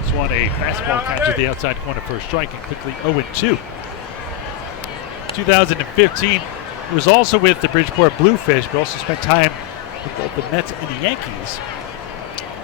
This one a fastball catch at the outside corner for a strike, and quickly 0-2. 2015 was also with the Bridgeport Bluefish, but also spent time with both the Mets and the Yankees.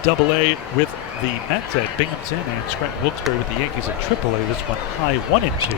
Double-A with the Mets at Binghamton and Scranton Wilkes-Barre with the Yankees at Triple-A. This one high 1-2.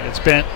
And spent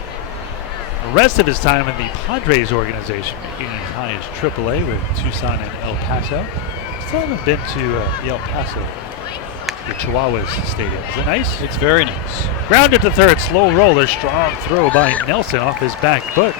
the rest of his time in the Padres organization, making it as high as Triple-A with Tucson and El Paso. Still haven't been to the El Paso, the Chihuahuas Stadium. Is it nice? It's very nice. Grounded to third, slow roller, strong throw by Nelson off his back foot.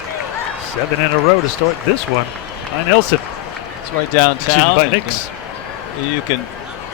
7 in a row to start this one by Nelson. It's right downtown. By Nix. You can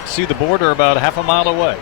see the border about half a mile away.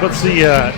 What's the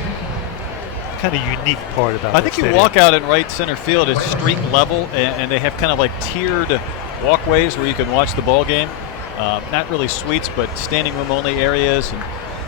kind of unique part about I think you walk out in right center field. It's street level, and they have kind of like tiered walkways where you can watch the ball game. Not really suites, but standing room only areas, and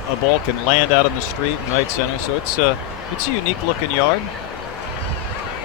a ball can land out on the street in right center. So it's a unique looking yard.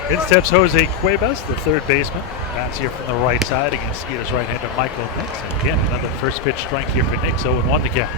In steps Jose Cuevas, the third baseman. Bats here from the right side against Skeeters right-hander Michael Nix. And again, another first pitch strike here for Nix, 0-1 the count.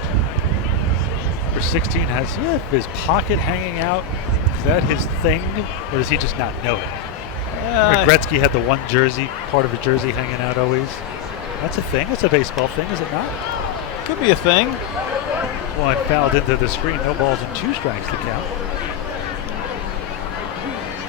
Number 16 has his pocket hanging out. Is that his thing, or does he just not know it? Gretzky had the one jersey, part of a jersey hanging out always. That's a thing. That's a baseball thing, is it not? Could be a thing. One fouled into the screen. No balls and 2 strikes to count.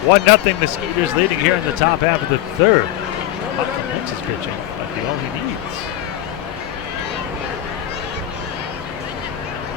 1-0 the Skeeters leading here in the top half of the third. Michael Nix is pitching. Might be all he needs.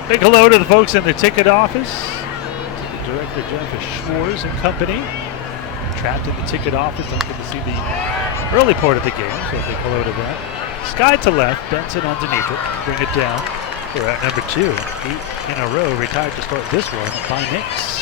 Big hello to the folks in the ticket office. Ticket director Jennifer Schwartz and company. Trapped in the ticket office. Don't get to see the early part of the game, so a big hello to that. Sky to left, Benson underneath it. Bring it down. We're at number 2. 8 in a row, retired to start this one by Nix.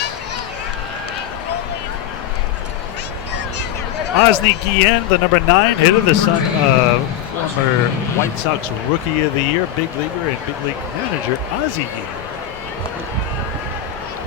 Osni Guillen, the number 9 hitter, the son of former White Sox Rookie of the Year, big leaguer and big league manager, Ozzie Guillen.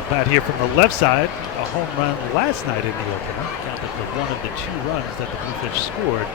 Bat here from the left side, a home run last night in the opener. Counted for one of the 2 runs that the Bluefish scored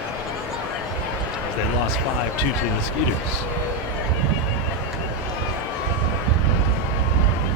as they lost 5-2 to the Skeeters.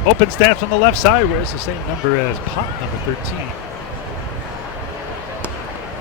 Open stance from the left side, wears the same number as Pop, number 13.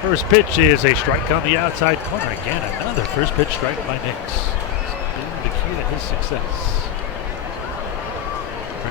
First pitch is a strike on the outside corner. Again, another first pitch strike by Nix. Being the key to his success.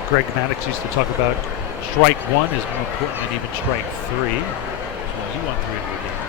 Greg Maddox used to talk about strike 1 is more important than even strike 3. So he won 3 of the games.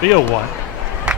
The 0-1.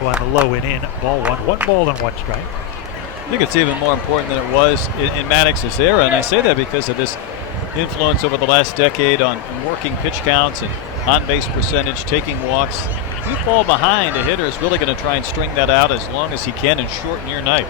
On the low and in, ball 1. 1 ball and 1 strike. I think it's even more important than it was in Maddox's era, and I say that because of this influence over the last decade on working pitch counts and on-base percentage, taking walks. If you fall behind, a hitter is really going to try and string that out as long as he can and shorten your night.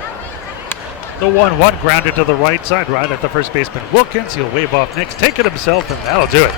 The 1-1 grounded to the right side, right at the first baseman Wilkins. He'll wave off Nix, take it himself, and that'll do it.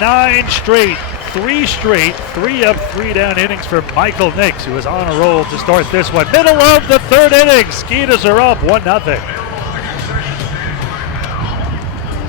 9 straight, 3 straight, 3 up, 3 down innings for Michael Nix, who is on a roll to start this one. Middle of the third inning, Skeeters are up 1-0.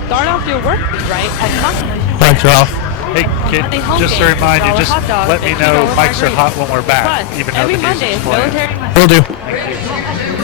Start off your work right at Constellation. Thanks, Ralph. Hey, kid, just to remind you, just let me know mics are hot when we're back, even though the Monday music's is playing. military. Will do.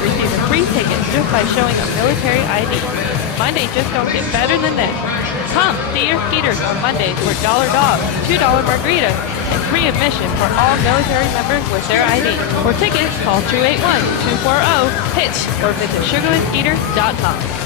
Receive a free ticket just by showing a military ID. Monday just don't get better than this. Come see your Skeeters on Mondays for $1 dogs, $2 margaritas, and free admission for all military members with their ID. For tickets, call 281-240-PITCH or visit sugarlandskeeters.com.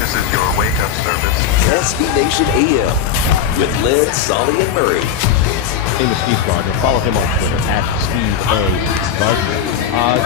This is your wake-up service. SB Nation AM with Lynn, Solly, and Murray. My name is Steve Gardner. Follow him on Twitter at Steve A. Gardner.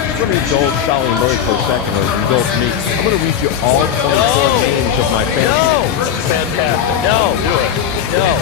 Just going to indulge Solly and Murray for a second, or indulge me. I'm going to read you all 24 names of my fantasy. No! Fantastic. No, do it. No.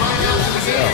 No.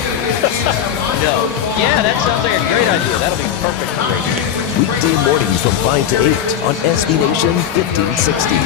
No. Yeah, that sounds like a great idea. That'll be perfect for radio. Weekday mornings from 5 to 8 on SB Nation 1560.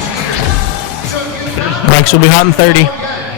Mike's will be hot in 30.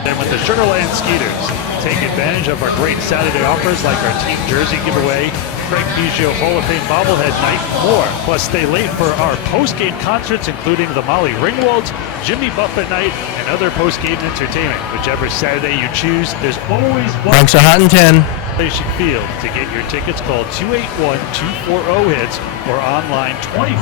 Then with the Sugarland Skeeters, take advantage of our great Saturday offers like our team jersey giveaway, Craig Biggio Hall of Fame bobblehead night, and more. Plus, stay late for our post-game concerts, including the Molly Ringwald's, Jimmy Buffett night, and other post-game entertainment. Whichever Saturday you choose, there's always one. Mike's are hot in 10. Station Field. To get your tickets, call 281-240-HITS or online 24.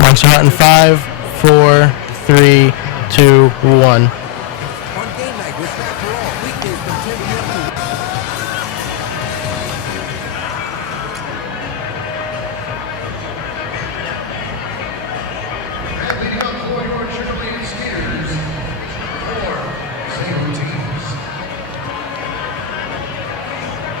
Mike's are hot in 5, 4, 3, 2, 1.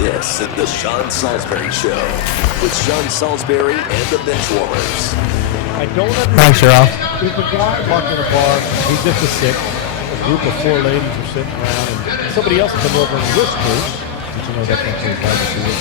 This is the Sean Salisbury Show with Sean Salisbury and the Benchwarmers. I don't understand. Thanks, Ralph. There's a guy walking in a bar. He's just a sick. A group of 4 ladies are sitting around, and somebody else comes over and whispers. Did you know that's not very bad to do it?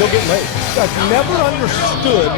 He'll get laid. I've never understood.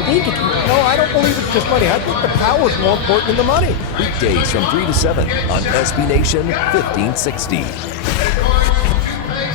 No, I don't believe it's just money. I think the power's more important than the money. Weekdays from 3 to 7 on SB Nation 1560.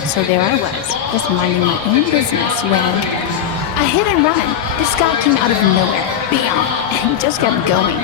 So there I was, just minding my own business when a hit and run. This guy came out of nowhere, bam, and he just kept going.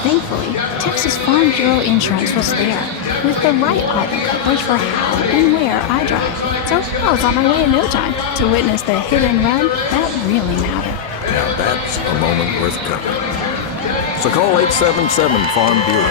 Thankfully, Texas Farm Bureau Insurance was there with the right auto coverage for how and where I drive. So I was on my way in no time to witness the hit and run that really mattered. Now that's a moment worth covering. So call 877 Farm Bureau.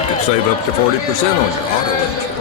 You could save up to 40% on your auto insurance.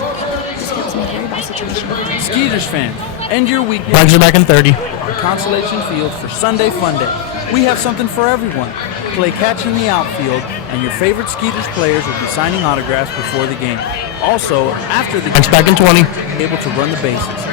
This helps me vary by situation. Skeeters fans, end your weekend. Flags are back in 30. Constellation Field for Sunday Fun Day. We have something for everyone. Play catch in the outfield, and your favorite Skeeters players will be signing autographs before the game. Also, after the game, it's back in 20. Able to run the bases.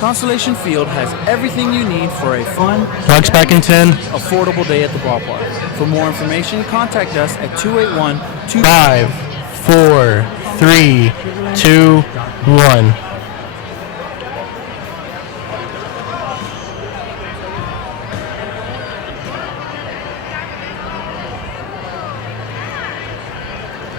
Constellation Field has everything you need for a fun, Flags back in 10. affordable day at the ballpark. For more information, contact us at 281 5, 4, 3, 2, 1.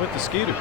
With the Skeeters.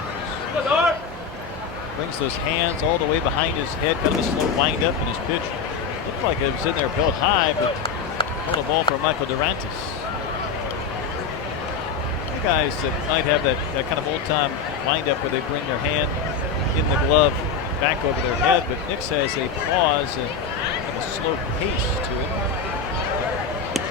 Brings those hands all the way behind his head, kind of a slow wind up in his pitch. Looked like it was in there built high, but hold a ball for Michael Durantis. The guys that might have that kind of old time wind up where they bring their hand in the glove back over their head, but Nix has a pause and kind of a slow pace to it.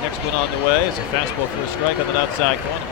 Next one on the way is a fastball for a strike on the outside corner.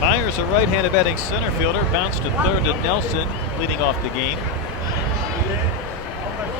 Myers, a right-handed batting center fielder, bounced to third to Nelson, leading off the game.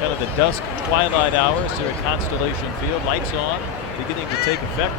Kind of the dusk twilight hours here at Constellation Field. Lights on, beginning to take effect.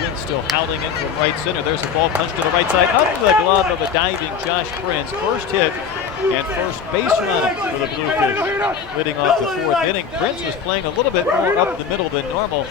Wind still howling in from right center. There's a ball punched to the right side, up the glove of a diving Josh Prince. First hit and first base run for the Bluefish. Leading off the fourth inning. Prince was playing a little bit more up the middle than normal.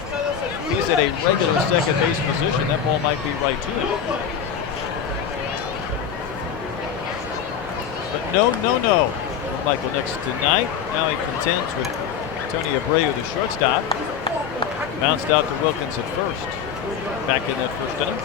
He's at a regular second base position. That ball might be right to him. But no. Michael Nix tonight. Now he contends with Tony Abreu, the shortstop. Bounced out to Wilkins at first. Back in that first inning.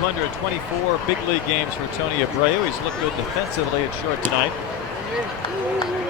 .224 big league games for Tony Abreu. He's looked good defensively at short tonight.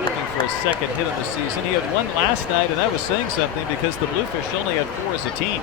Looking for his second hit of the season. He had one last night, and that was saying something because the Bluefish only had 4 as a team.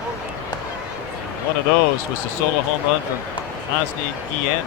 One of those was the solo home run from Osni Guillen.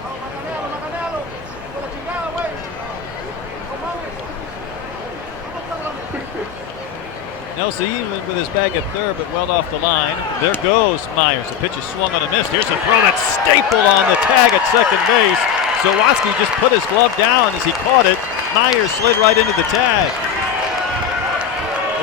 Nelson even with his bag at third, but well off the line. There goes Myers. The pitch is swung on a miss. Here's a throw that's stapled on the tag at second base. Zawatsky just put his glove down as he caught it. Myers slid right into the tag.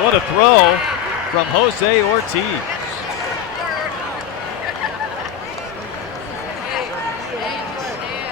What a throw from Jose Ortiz.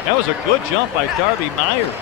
That was a good jump by Darby Myers.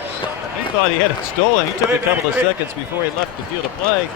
He thought he had it stolen. He took a couple of seconds before he left the field of play,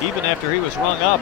even after he was rung up.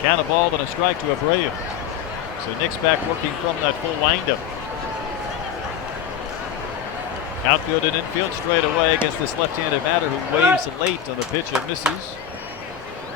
Count a ball and a strike to Abreu. So Nick's back working from that full windup. Outfield and infield straight away against this left-handed batter who waves late on the pitch and misses.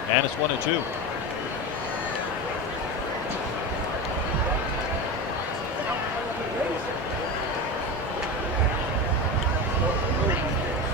And it's 1-2.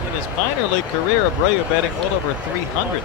In his minor league career, Abreu batting well over 300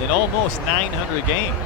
in almost 900 games.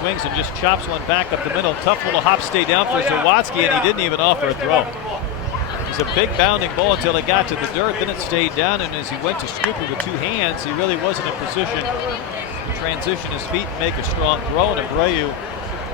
Swings and just chops one back up the middle. Tough little hop stay down for Zawatsky, and he didn't even offer a throw. It was a big bounding ball until it got to the dirt, then it stayed down, and as he went to scoop it with 2 hands, he really wasn't in position to transition his feet and make a strong throw, and Abreu,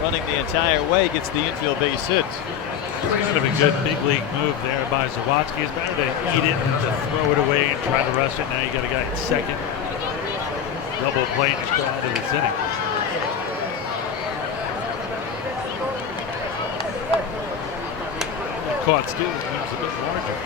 running the entire way, gets the infield base hit. It's kind of a good big league move there by Zawatsky. It's better to eat it than to throw it away and try to rush it. Now you got a guy at second. Double play and go out of this inning. Caught still moves a bit larger.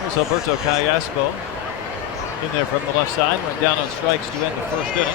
Here's Alberto Callaspo in there from the left side. Went down on strikes to end the first inning.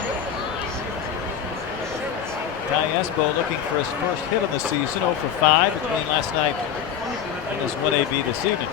Callaspo looking for his first hit of the season. 0 for 5 between last night and this 1AB this evening.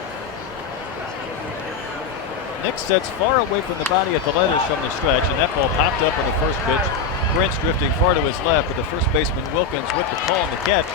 Nick sets far away from the body at the letters from the stretch, and that ball popped up on the first pitch. Prince drifting far to his left, but the first baseman Wilkins with the call and the catch.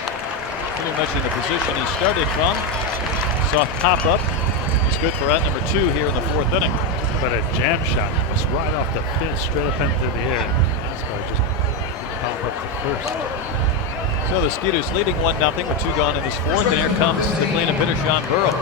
Pretty much in the position he started from. Soft pop-up. It's good for out number 2 here in the 4th inning. But a jam shot was right off the fence, straight up into the air. That's why just pop up the first. So the Skeeters leading 1-0 with 2 gone in this 4th, and here comes the cleanup hitter Sean Burrow.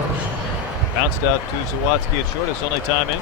Bounced out to Zawatsky at short, his only time in.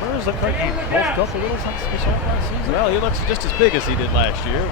Burrows look like he bulked up a little since we saw him last season. Well, he looks just as big as he did last year.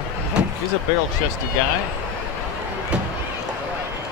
He's a barrel-chested guy.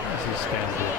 What's he standing at?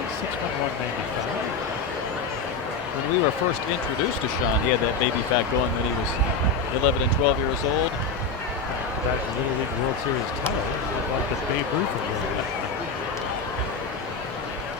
Let's see. 6'1", 195. When we were first introduced to Sean, he had that baby fat going when he was 11 and 12 years old. That Little League World Series title, like the Babe Ruth award.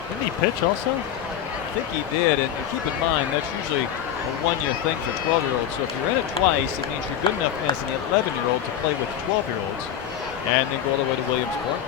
Didn't he pitch also? I think he did, and keep in mind that's usually a 1-year thing for 12-year-olds. So if you're in it twice, it means you're good enough as an 11-year-old to play with 12-year-olds, and then go all the way to Williamsport,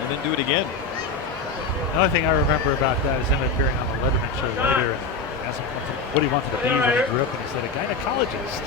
and then do it again. The only thing I remember about that is him appearing on the Letterman show later and asked him what he wanted to be when he grew up, and he said a gynecologist.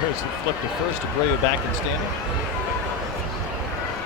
There's the flip to first, Abreu back in standing.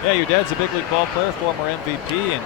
Yeah, your dad's a big league ball player, former MVP, and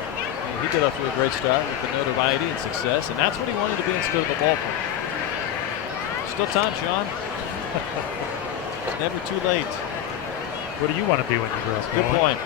he got off to a great start with the notoriety and success, and that's what he wanted to be instead of a ball player. Still time, Sean. It's never too late. What do you want to be when you grow up? Good point.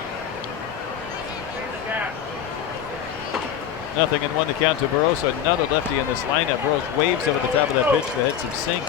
Nothing and 1 to count to Burrow, so another lefty in this lineup. Burrows waves over the top of that pitch that hits him sink,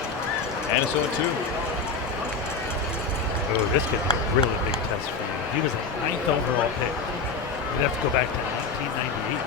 and it's 0-2. Oh, this could be a really big test for you. He was a 9th overall pick. You'd have to go back to 1998.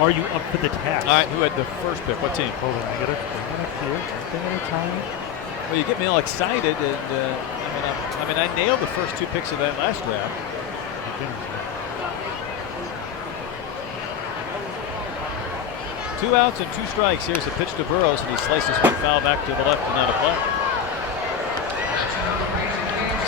Are you up for the task? All right, who had the first pick? What team? Hold on, I gotta bring it up here. One thing at a time. Well, you get me all excited, and I mean, I nailed the first 2 picks of that last draft. 2 outs and 2 strikes. Here's a pitch to Burrows, and he slices one foul back to the left and out of play.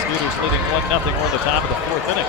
Skeeters leading 1-0. We're in the top of the 4th inning.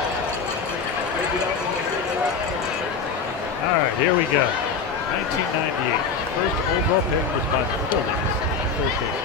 All right, here we go. 1998. First overall pick was by the Phillies. Third base.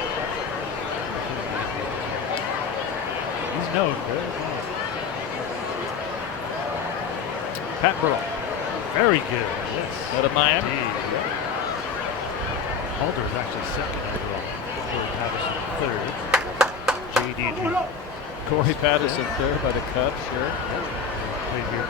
He's known very well. Pat Burrell. Very good. Yes. Out of Miami. Halder is actually 2nd overall. Corey Patterson 3rd. JD. Corey Patterson 3rd by the Cubs, sure. Right here.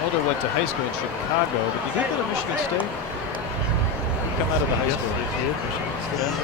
Halder went to high school in Chicago, but did he go to Michigan State? He come out of the high school. Yes, he did. Michigan State.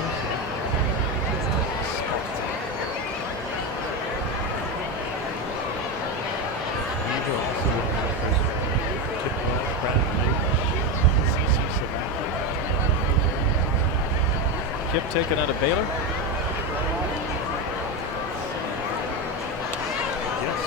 Kip taken out of Baylor. Yes.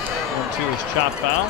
1-2 is chop foul.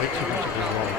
Way too much of his role.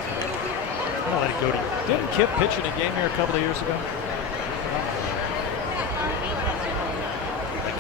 I'm gonna let it go to you. Didn't Kip pitch in a game here a couple of years ago?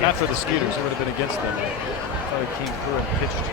Not for the Skeeters. It would have been against them. I thought he came through and pitched.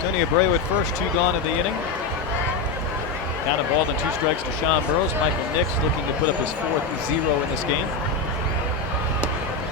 Tony Abreu at first, 2 gone in the inning. Count of 2 strikes to Sean Burrows. Michael Nix looking to put up his 4th 0 in this game.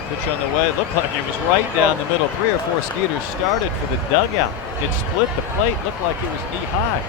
Pitch on the way. It looked like it was right down the middle. 3 or 4 Skeeters started for the dugout. It split the plate. Looked like it was knee high.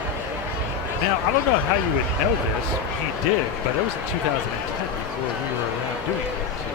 Now, I don't know how you would know this. He did, but it was in 2010 before we were around doing it. So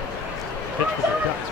pitch for the Ducks.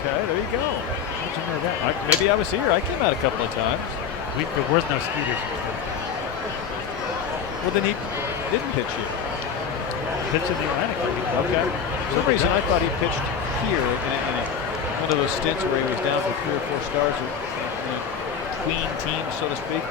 Okay, there you go. How'd you know that? Maybe I was here. I came out a couple of times. There was no Skeeters. Well, then he didn't pitch you. Pitched in the Atlantic League. Okay. For some reason, I thought he pitched here in one of those stints where he was down for 3 or 4 stars between teams, so to speak.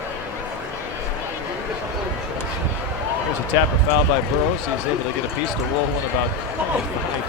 There's a tap or foul by Burrows. He's able to get a piece to roll one about 5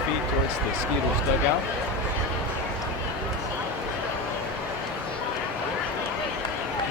feet towards the Skeeters dugout.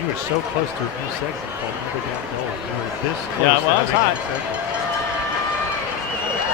You were so close to a new segment called Never Down Goal. You were this close. Yeah, well, I was hot.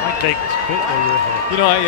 Mike Bacon's quit while you were ahead. You know, I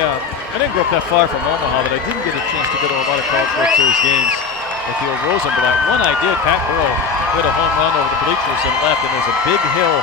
didn't grow up that far from Omaha, but I didn't get a chance to go to a lot of College World Series games at the old Rosenblatt. One I did, Pat Burrow hit a home run over the bleachers and left, and there's a big hill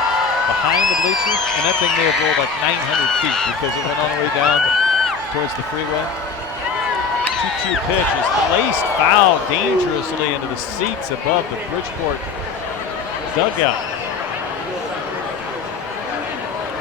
behind the bleachers, and that thing may have rolled like 900 feet because it went all the way down towards the freeway. 2-2 pitch is placed foul dangerously into the seats above the Bridgeport dugout.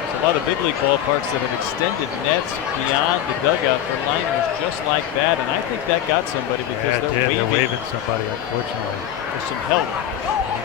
There's a lot of big league ballparks that have extended nets beyond the dugout for liners just like that, and I think that got somebody because they're waving somebody, unfortunately. For some help.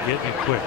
You're getting it quick.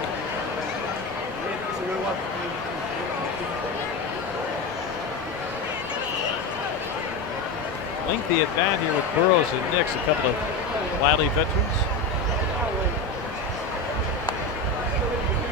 Lengthy at bat here with Burrows and Nix, a couple of wily veterans.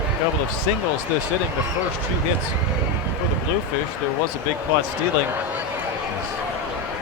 A couple of singles this inning, the first 2 hits for the Bluefish. There was a big caught stealing.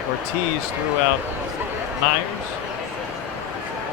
Ortiz threw out Myers.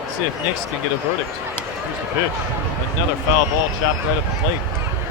Let's see if Nix can get a verdict. Here's the pitch. Another foul ball chopped right at the plate.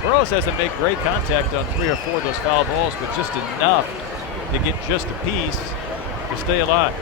Burrows hasn't made great contact on 3 or 4 of those foul balls, but just enough to get just a piece to stay alive.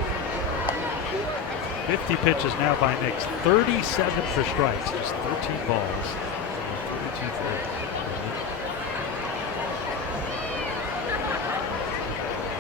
50 pitches now by Nix. 37 for strikes. Just 13 balls. 32 for hits.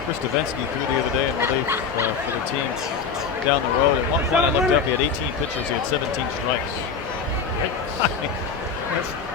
Chris Davinsky threw the other day in relief for the team down the road. At one point I looked up, he had 18 pitches, he had 17 strikes. I mean,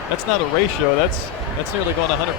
that's not a ratio, that's That's nearly going 100%.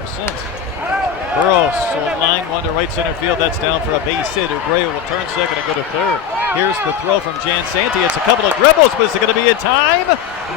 Burrows, so line one to right center field. That's down for a base hit. Abreu will turn second and go to third. Here's the throw from Jan Santi. It's a couple of dribbles, but is it going to be in time?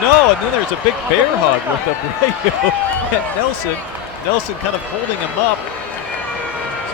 No, and then there's a big bear hug with Abreu and Nelson. Nelson kind of holding him up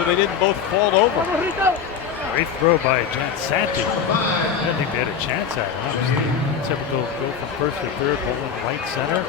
so they didn't both fall over. Great throw by Jan Santi. I didn't think they had a chance at it, honestly. Typical go from first to third, bowling right center.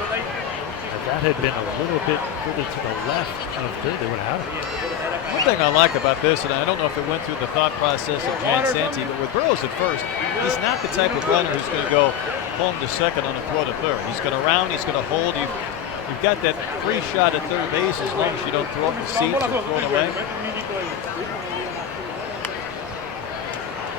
If that had been a little bit further to the left of third, they would have had it. One thing I like about this, and I don't know if it went through the thought process of Jan Santi, but with Burrows at first, he's not the type of runner who's going to go home to second on a throw to third. He's going to round, he's going to hold. You've got that free shot at third base as long as you don't throw up the seats or throw it away.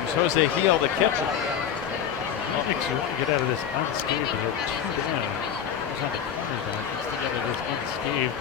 There's Jose Gil, the catcher. Innings will get out of this unscathed. He had 2 down. He's on the corners now. He gets out of this unscathed.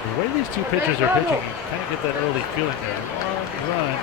The way these two pitchers are pitching, you kind of get that early feeling there. 1 run.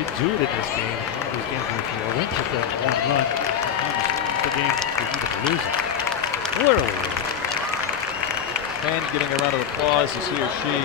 You do it in this game. One of these games where if you win with that 1 run, the game is even losing. Literally. And getting a round of applause as he or she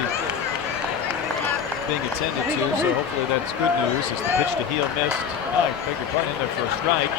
being attended to, so hopefully that's good news as the pitch to Heel missed. I beg your pardon, in there for a strike.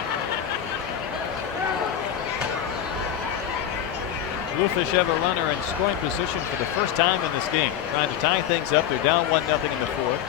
Bluefish have a runner in scoring position for the first time in this game. Trying to tie things up. They're down 1-0 in the fourth.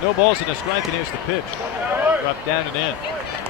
No balls and a strike, and here's the pitch. Dropped down and in.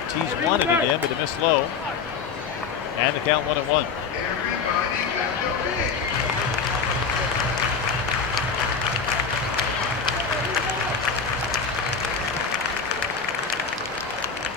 Tees wanted it in, but it missed low. And the count 1-1.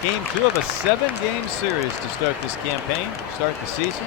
Game 2 of a 7-game series to start this campaign, start the season.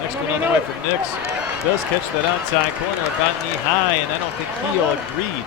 Next one on the way from Nix. Does catch that outside corner about knee high, and I don't think Keo agreed.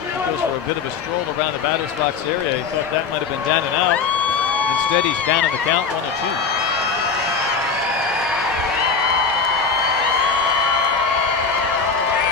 He goes for a bit of a stroll around the batter's box area. He thought that might have been down and out. Instead, he's down in the count, 1-2.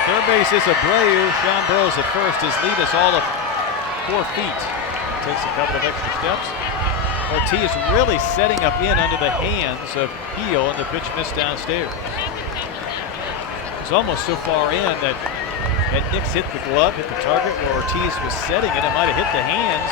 Third base is Abreu. Sean Burrows at first. His lead is all of 4 feet. Takes a couple of extra steps. Ortiz really setting up in under the hands of Heel, and the pitch missed downstairs. It's almost so far in that had Nix hit the glove, hit the target where Ortiz was setting it, it might have hit the hands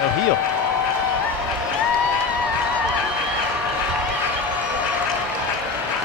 of Heel.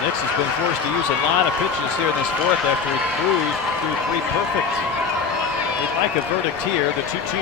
Nix has been forced to use a lot of pitches here in this fourth after he threw 3 perfect. He'd like a verdict here, the 2-2.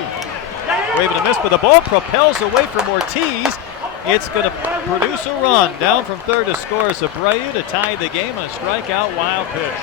Waving a miss, but the ball propels away from Ortiz. It's going to produce a run. Down from third to score is Abreu to tie the game on a strikeout wild pitch.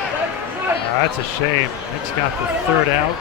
That's a shame. Nick's got the third out.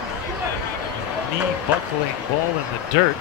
Knee buckling ball in the dirt.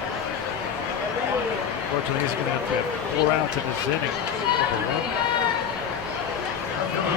Fortunately, he's going to have to have 4 outs in this inning.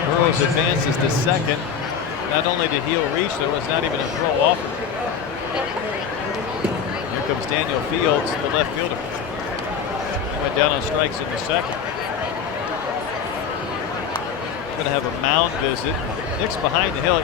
Burrows advances to second. Not only did Heel reach, there was not even a throw offered. Here comes Daniel Fields, the left fielder. He went down on strikes in the second. Going to have a mound visit. Nick's behind the hill.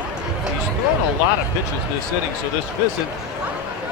He's thrown a lot of pitches this inning, so this visit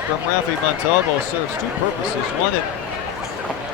from Rafi Montalvo serves 2 purposes. One, it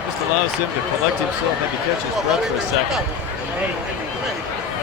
just allows him to collect himself and to catch his breath for a second.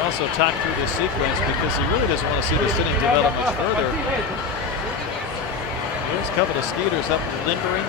Also talk through this sequence because he really doesn't want to see this inning develop much further. Here's a couple of Skeeters up limbering,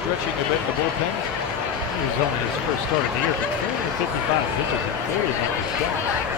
stretching a bit in the bullpen. He was only his first start of the year, but 355 pitches and 40 of them starts.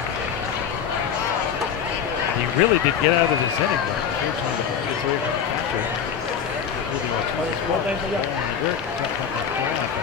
He really did get out of this inning, but unfortunately he gets away from the catcher. Moving on twice, ball in the dirt, jumped on that ground.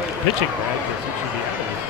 He's pitching bad because he should be out of this.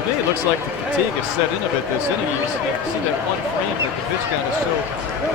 To me, it looks like the fatigue has set in a bit this inning. You see that one frame that the pitch count is so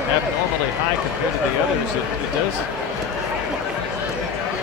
abnormally high compared to the others. It does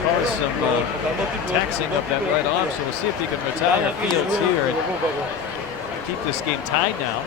cause some taxing of that right arm. So we'll see if he can retire Fields here and keep this game tied now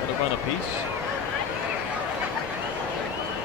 for the run apiece.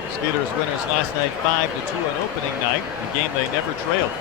Skeeters winners last night 5-2 on opening night, a game they never trailed.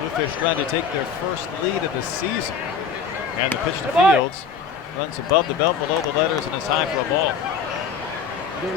Bluefish trying to take their first lead of the season. And the pitch to Fields runs above the belt, below the letters, and is high for a ball. You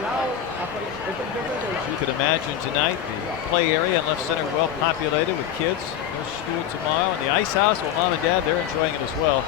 could imagine tonight the play area in left center well populated with kids. No school tomorrow. And the ice house, well, mom and dad, they're enjoying it as well.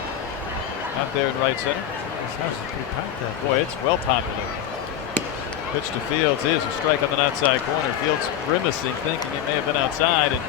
Out there in right center. This house is pretty packed out there. Boy, it's well populated. Pitch to Fields is a strike on the outside corner. Fields grimacing, thinking it may have been outside, and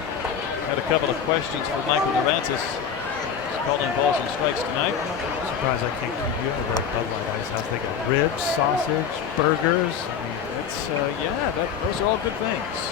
had a couple of questions for Michael Durantis. He's calling balls and strikes tonight. I'm surprised I can't keep you in a very Bud Light Ice House. They got ribs, sausage, burgers. I mean, it's those are all good things.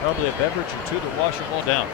Probably a beverage or two to wash them all down.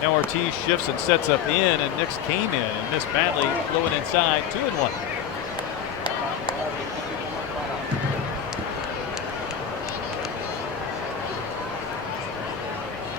Now Ortiz shifts and sets up in, and Nix came in and missed badly, blowing inside, 2-1.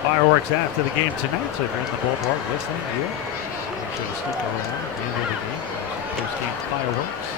Fireworks after the game tonight, so if you're in the ballpark listening, make sure to stick around at the end of the game. Post-game fireworks.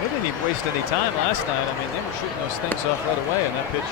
They didn't even waste any time last night. I mean, they were shooting those things off right away, and that pitch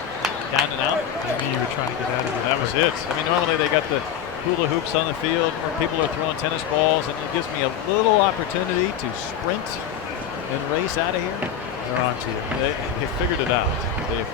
down and out. Maybe you were trying to get out of it. That was it. I mean, normally they got the hula hoops on the field where people are throwing tennis balls, and it gives me a little opportunity to sprint and race out of here. They're on to you. They figured it out. They've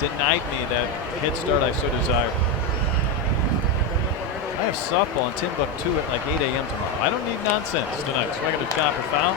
denied me that head start I so desired. I have softball in Timbuktu at like 8 a.m. tomorrow. I don't need nonsense tonight, so I got a chopper foul.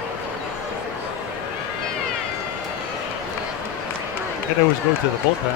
I'd always go to the bullpen. The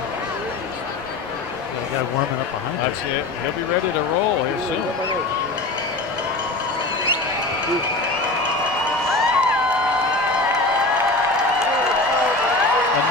guy warming up behind him. That's it. He'll be ready to roll here soon.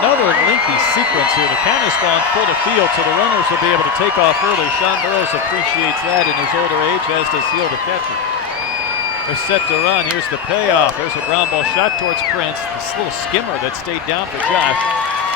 Another lengthy sequence here. The count has gone full to field, so the runners will be able to take off early. Sean Burrows appreciates that in his older age, as does Heel, the catcher. They're set to run. Here's the payoff. There's a ground ball shot towards Prince. This little skimmer that stayed down for Josh.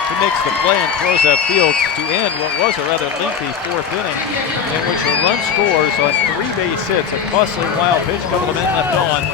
He makes the play and throws out Fields to end what was a rather lengthy fourth inning, in which a run scores on 3 base hits. A costly wild pitch, couple of men left on.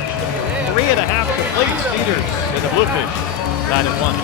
3.5 complete. Skeeters in the Bluefish, 9-1.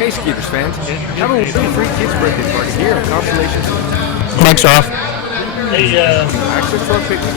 Hey, Skeeters fans, have a free kids birthday party here at Constellation. Mics are off. Hey, access to our picnic.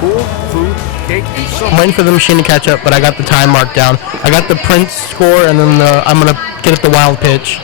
Pool, food, cake, and so I'm waiting for the machine to catch up, but I got the time marked down. I got the Prince score, and then I'm going to get at the wild pitch.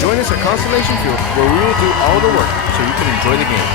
Join us at Constellation Field, where we will do all the work so you can enjoy the game.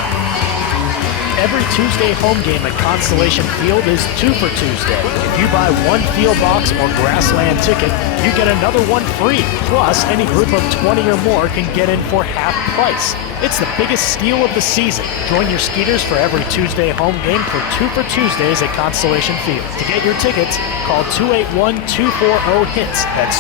Every Tuesday home game at Constellation Field is 2 for Tuesday. If you buy one field box or grassland ticket, you get another one free. Plus, any group of 20 or more can get in for half price. It's the biggest steal of the season. Join your Skeeters for every Tuesday home game for 2 for Tuesdays at Constellation Field. To get your tickets, call 281-240-HITS. That's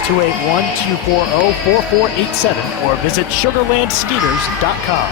281-240-4487 or visit sugarlandskeeters.com.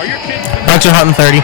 Are your kids Bucks are hot and 30.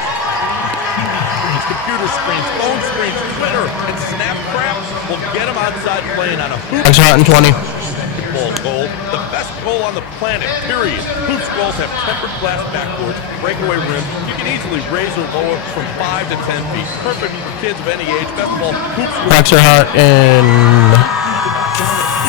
computer screens, phone screens, Twitter, and Snapchat? Well, get them outside playing on a hoop Bucks are hot and 20. ball goal. The best goal on the planet, period. Hoops goals have tempered glass backboards, breakaway rims. You can easily raise or lower from 5 to 10 feet. Perfect for kids of any age. Best of all, hoops. Bucks are hot in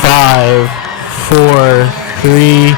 5, 4, 3,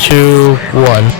2, 1.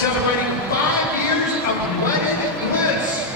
Celebrating 5 years of wedded bliss.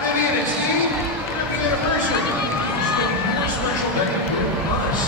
Maybe it's Steve, happy anniversary. Who's making more special than us?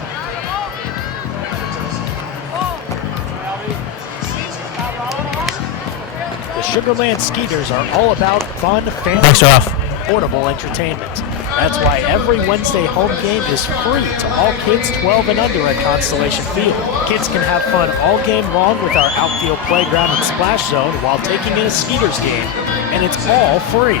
The Sugarland Skeeters are all about fun, family, affordable entertainment. That's why every Wednesday home game is free to all kids 12 and under at Constellation Field. Kids can have fun all game long with our outfield playground and splash zone while taking in a Skeeters game, and it's all free.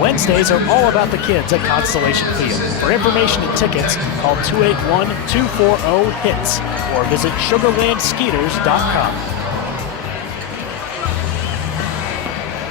Wednesdays are all about the kids at Constellation Field. For information and tickets, call 281-240-HITS or visit sugarlandskeeters.com.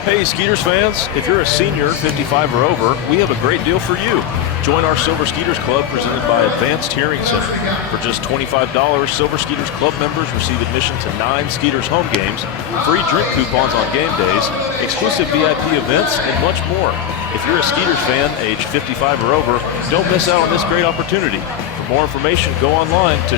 Hey Skeeters fans, if you're a senior, 55 or over, we have a great deal for you. Join our Silver Skeeters Club presented by Advanced Hearing Center. For just $25, Silver Skeeters Club members receive admission to 9 Skeeters home games, free drink coupons on game days, exclusive VIP events, and much more. If you're a Skeeters fan, age 55 or over, don't miss out on this great opportunity. For more information, go online to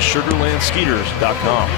sugarlandskeeters.com.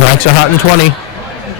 Likes are hot and 20.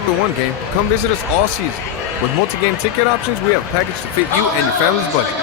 One game, come visit us all season. With multi-game ticket options, we have a package to fit you and your family's budget.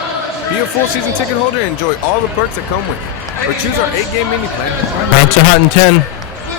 Be a full season ticket holder and enjoy all the perks that come with it. Or choose our 8-game mini plan. Likes are hot and 10.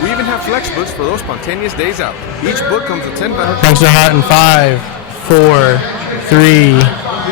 We even have flex books for those spontaneous days out. Each book comes with 10 battles. Likes are hot in 5, 4, 3,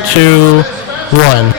2, 1.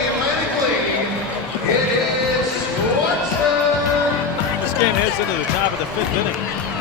This game heads into the top of the 5th inning.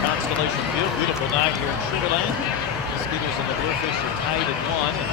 Constellation Field, beautiful night here in Sugarland. The Skeeters and the Bluefish are tied at 1. And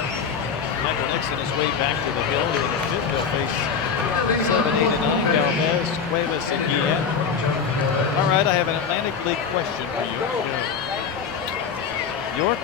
Michael Nixon is way back to the hill here in the 5th. They'll face 7, 8, and 9. Galvez, Cuevas, and Guillen. All right, I have an Atlantic League question for you. York,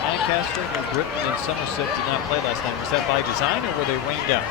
Lancaster, New Britain, and Somerset did not play last night. Was that by design or were they rained out?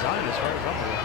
Design as far as I'm aware.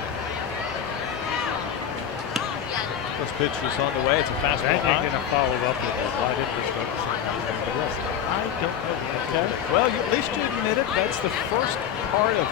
First pitch is on the way. It's a fastball. Then you're going to follow up with it. Why didn't this go the same way as the rest? I don't know. Okay. Well, at least you admit it. That's the first part of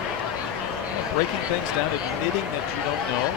breaking things down, admitting that you don't know.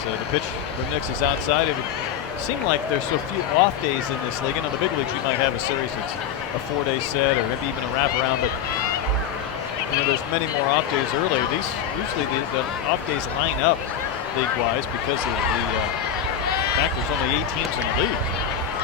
So the pitch from Nix is outside. It would seem like there's so few off days in this league. And in the big leagues, you might have a series that's a 4-day set or maybe even a wraparound. But you know, there's many more off days earlier. These usually the off days line up league-wise because of the fact there's only 8 teams in the league. I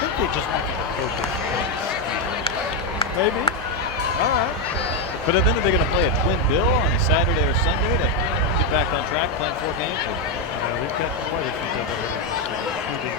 think they just want to focus. Maybe. All right. But then are they going to play a twin bill on a Saturday or Sunday to get back on track, playing 4 games? We've got quite a few double headers, including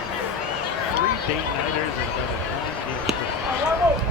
3 day-nighters and another 9 games.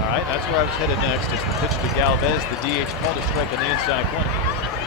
All right, that's where I was headed next. It's the pitch to Galvez. The DH called a strike on the inside corner.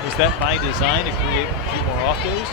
Was that by design to create a few more off days?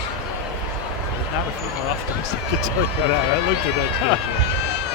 Not a few more off days, I can tell you that. I looked at that schedule.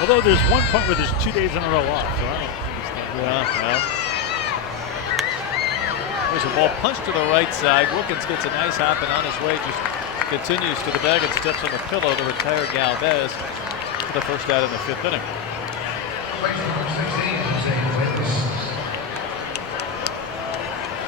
Although there's one point where there's 2 days in a row off, so I don't understand. Yeah, well. There's a ball punched to the right side. Wilkins gets a nice hop and on his way just continues to the bag and steps on the pillow to retire Galvez for the first out in the 5th inning.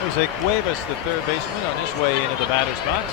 Jose Cuevas, the third baseman, on his way into the batter's box.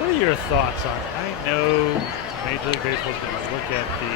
What are your thoughts on? I know Major League Baseball is going to look at the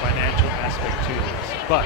financial aspect to this, but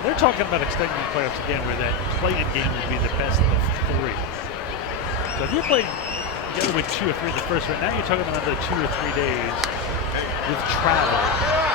they're talking about extending the playoffs again, where that play-in game will be the best of 3. So if you're playing together with 2 or 3 in the first round, now you're talking about another 2 or 3 days with travel.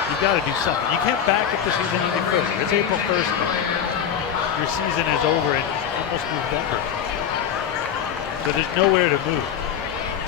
You've got to do something. You can't back up the season any further. It's April 1st now. Your season is over in almost November. So there's nowhere to move.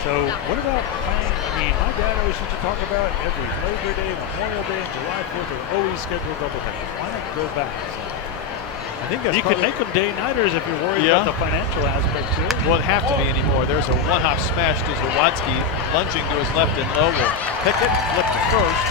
So what about playing? I mean, my dad always used to talk about every Labor Day, Memorial Day, and July 4th are always scheduled doubleheaders. Why not go back? So I think that's you can make them day-nighters if you're worried about the financial aspect too. Well, it have to be anymore. There's a one-hop smash to Zawatsky, lunging to his left and low. Will pick it, flip to first.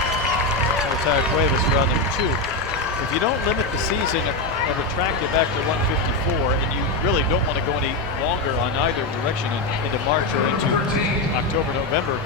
Retired Cuevas for round number 2. If you don't limit the season and retract it back to 154, and you really don't want to go any longer on either direction into March or into October, November,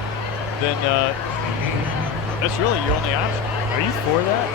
then that's really your only option. Are you for that?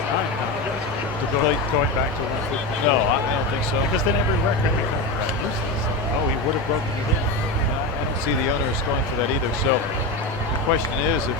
Going back to 150? No, I don't think so. Because then every record becomes useless. Oh, he would have broken it in. I don't see the owners going for that either. So the question is, if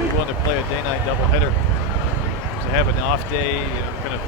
you want to play a day-night doubleheader, to have an off day, kind of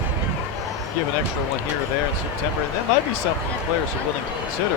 give an extra one here or there in September, and that might be something the players are willing to consider.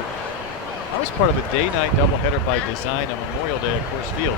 I was part of a day-night doubleheader by design on Memorial Day at Coors Field,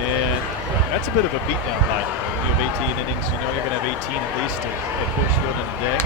and that's a bit of a beatdown night. You have 18 innings, you know you're going to have 18 at least at Coors Field in a day.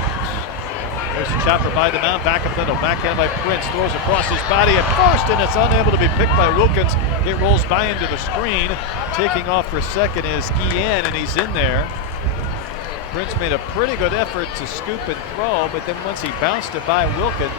There's a chopper by the mound, back up middle, backhand by Prince, throws across his body at first, and it's unable to be picked by Wilkins. It rolls by into the screen. Taking off for second is Guillen, and he's in there. Prince made a pretty good effort to scoop and throw, but then once he bounced it by Wilkins,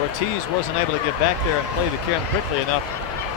Ortiz wasn't able to get back there and play the cam quickly enough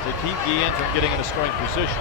to keep Guillen from getting in a scoring position.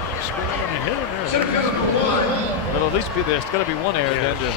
But at least there's going to be one error then to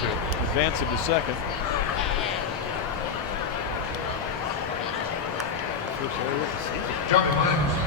advance him to second.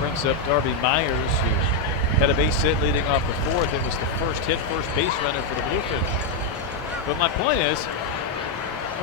Brings up Darby Myers, who had a base hit leading off the 4th. It was the first hit, first base runner for the Bluefish. But my point is,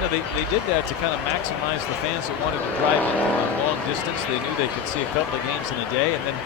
they did that to kind of maximize the fans that wanted to drive in from a long distance. They knew they could see a couple of games in a day, and then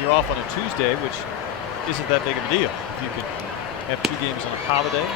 you're off on a Tuesday, which isn't that big of a deal. If you could have 2 games on a holiday,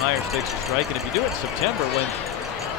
Myers takes a strike, and if you do it in September when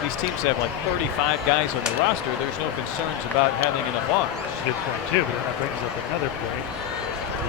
these teams have like 35 guys on the roster, there's no concerns about having enough arms. That's a good point too, but then that brings up another point.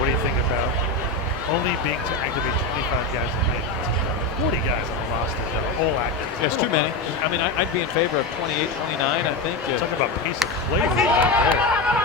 What do you think about only being to activate 25 guys a night? 40 guys on the roster that are all active. It's too many. I mean, I'd be in favor of 28, 29, I think. Talking about pace of play right there.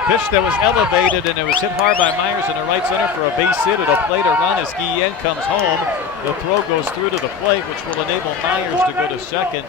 Pitch that was elevated, and it was hit hard by Myers in the right center for a base hit. It'll play to run as Guillen comes home. The throw goes through to the plate, which will enable Myers to go to second.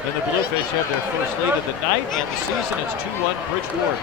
And the Bluefish have their first lead of the night and the season. It's 2-1 Bridgeport.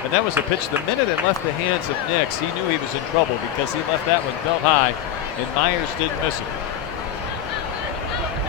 And that was a pitch the minute it left the hands of Nix. He knew he was in trouble because he left that one belt high, and Myers didn't miss it.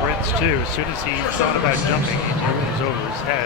Prince, too, as soon as he thought about jumping, he knew it was over his head.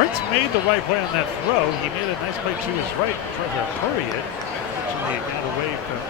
Prince made the right play on that throw. He made a nice play to his right, tried to hurry it. Actually, it got away from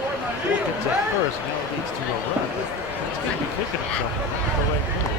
Wilkins at first. Now it leads to a run. But Prince could be kicking himself on the right move.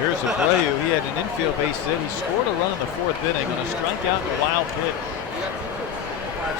Here's Abreu. He had an infield base hit. He scored a run in the 4th inning on a strikeout and a wild pitch.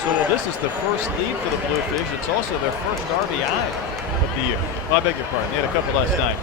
So this is the first lead for the Bluefish. It's also their first RBI of the year. Well, I beg your pardon. They had a couple last night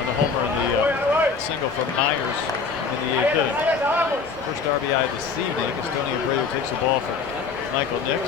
on the homer and the single from Myers in the 8th inning. First RBI this evening as Tony Abreu takes the ball from Michael Nix.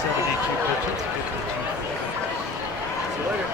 72 pitches, 52. See you later.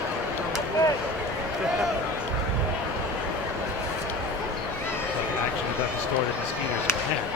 Action about to start in the Skeeters in hand.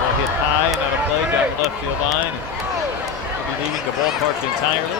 Ball hit high and out of play down the left field line. He'll be leaving the ballpark entirely.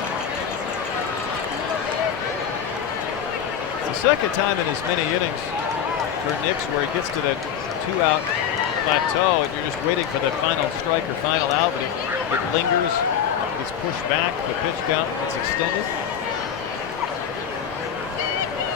It's the second time in as many innings for Nix where he gets to that 2-out plateau and you're just waiting for the final strike or final out, but it lingers, gets pushed back, the pitch count gets extended.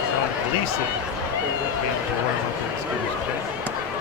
John Gleason won't be able to warm up in the Skeeters pitch.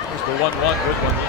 Here's the 1-1, good one.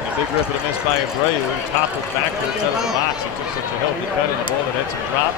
And a big rip and a miss by Abreu, who toppled backwards out of the box. He took such a healthy cut in a ball that had some drop.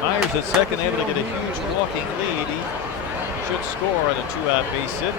Myers at second, able to get a huge walking lead. He should score on a 2-out base hit.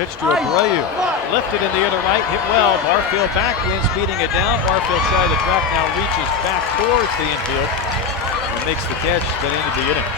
Pitch to Abreu, lifted in the inner right, hit well. Barfield backwinds, beating it down. Barfield trying to track, now reaches back towards the infield and makes the catch that ended the inning.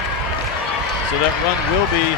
So that run will be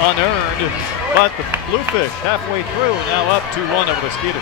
unearned, but the Bluefish halfway through, now up 2-1 over the Skeeters.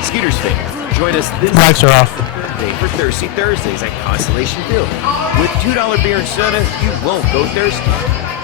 Skeeters fans, join us this Mics are off. Thursday for Thirsty Thursdays at Constellation Field. With $2 beer and soda, you won't go thirsty.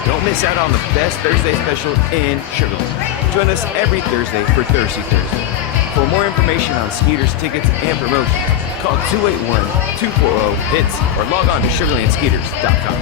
Don't miss out on the best Thursday special in Sugar Land. Join us every Thursday for Thirsty Thursday. For more information on Skeeters tickets and promotions, call 281-240-HITS or log on to sugarlandskeeters.com.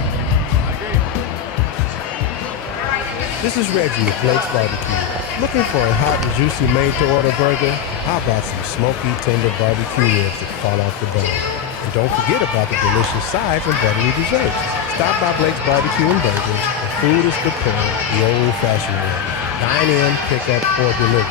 This is Reggie with Blake's Barbecue. Looking for a hot and juicy made-to-order burger? How about some smoky, tender barbecue ribs that fall off the bone? And don't forget about the delicious sides and buttery desserts. Stop by Blake's Barbecue and Burgers. The food is prepared the old-fashioned way. Dine in, pick up, or deliver.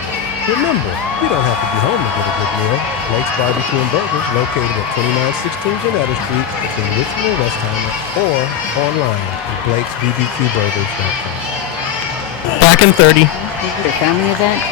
Remember, you don't have to be home to get a good meal. Blake's Barbecue and Burgers, located at 2916 Janetta Street between Richmond and Westheimer, or online at blakesbbqburgers.com. Back in 30. Your family event?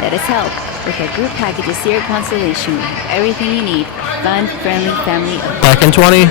Let us help. With our group packages here at Constellation, we have everything you need. Fun, friendly, family event. Back in 20.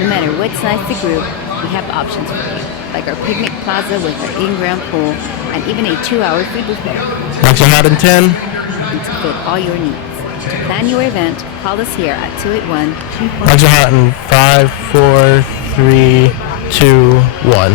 No matter what size the group, we have options for you. Like our picnic plaza with our in-ground pool, and even a 2-hour food buffet. Max are hot in 10. And to fit all your needs. To plan your event, call us here at 281. Max are hot in 5, 4, 3, 2, 1.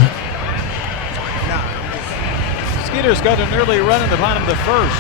Skeeters got an early run in the bottom of the first.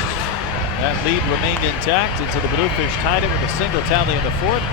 That lead remained intact until the Bluefish tied it with a single tally in the fourth.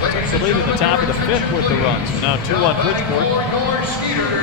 Took the lead at the top of the fifth with the runs. So now 2-1 Bridgeport.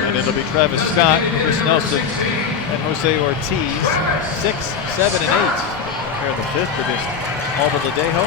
And it'll be Travis Scott, Chris Nelson, and Jose Ortiz. 6, 7, and 8. Here the fifth against Alba Ladejo.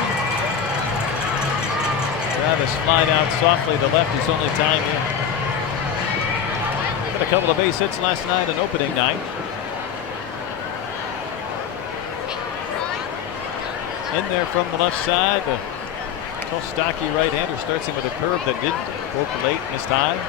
Travis flied out softly to left his only time in. Got a couple of base hits last night on opening night. In there from the left side, the tall, stocky right-hander starts him with a curve that didn't broke late, missed high.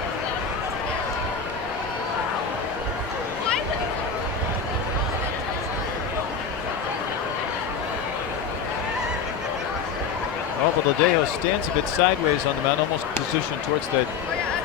Alba Ladejo stands a bit sideways on the mound, almost positioned towards the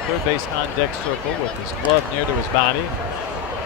third base on-deck circle with his glove near to his body.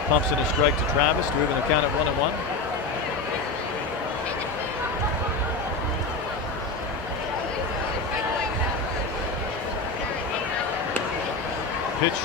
Pumps in a strike to Travis to even the count at 1-1. Pitch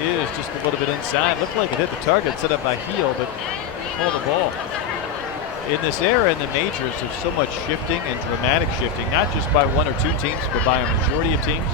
is just a little bit inside. Looked like it hit the target set up by Heel, but called the ball. In this era in the majors, there's so much shifting and dramatic shifting, not just by one or two teams, but by a majority of teams.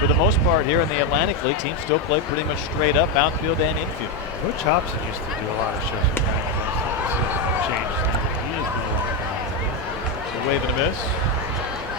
For the most part here in the Atlantic League, teams still play pretty much straight up, outfield and infield. Coach Hobson used to do a lot of shifts back then. Changed. He is no longer behind it. So wave and a miss.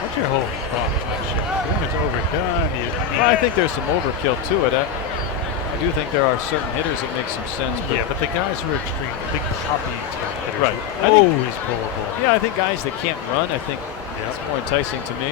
What's your whole thought on shifts? When it's overdone, well, I think there's some overkill to it. I do think there are certain hitters that make some sense. But yeah, but the guys who are extreme, big poppy type hitters, right? Always pull a ball. Yeah, I think guys that can't run, I think that's more enticing to me.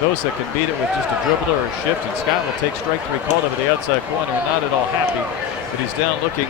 Those that can beat it with just a dribbler or a shift, and Scott will take strike three called over the outside corner, not at all happy, but he's down looking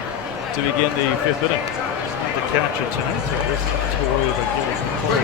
to begin the fifth inning. It's not the catcher tonight, so this is too worried about getting pulled.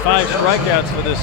5 strikeouts for this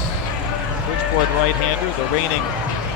Bridgeport right-hander, the reigning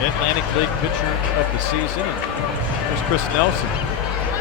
Atlantic League pitcher of the season. And there's Chris Nelson,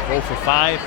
0 for 5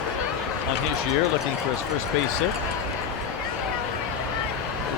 on his year, looking for his first base hit.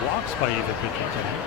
Walks by either pitcher tonight.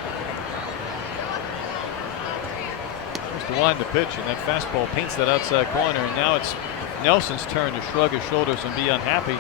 There's the wind the pitch, and that fastball paints that outside corner, and now it's Nelson's turn to shrug his shoulders and be unhappy.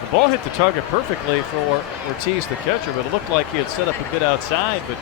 The ball hit the target perfectly for Ortiz, the catcher, but it looked like he had set up a bit outside, but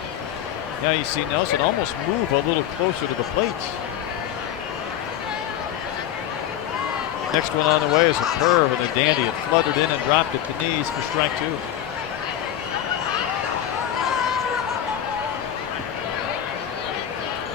now you see Nelson almost move a little closer to the plate. Next one on the way is a curve and a dandy. It fluttered in and dropped at the knees for strike 2.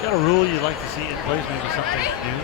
Got a rule you'd like to see in place, maybe something new?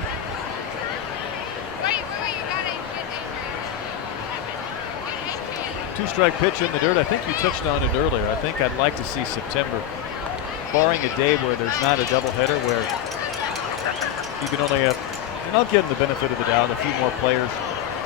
Two-strike pitch in the dirt. I think you touched on it earlier. I think I'd like to see September, barring a day where there's not a doubleheader, where you can only have, and I'll give them the benefit of the doubt, a few more players,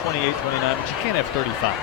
28, 29, but you can't have 35.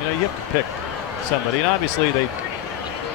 You know, you have to pick somebody. And obviously they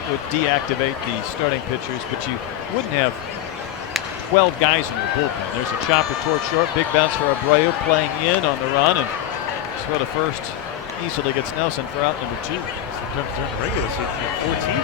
would deactivate the starting pitchers, but you wouldn't have 12 guys in your bullpen. There's a chopper toward short, big bounce for Abreu playing in on the run, and throw to first easily gets Nelson for out number 2. Sometimes during the regular season, you have 14.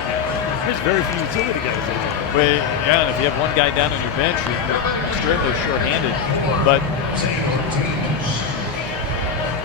There's very few utility guys in there. Well, yeah, and if you have one guy down on your bench, you're extremely short-handed. But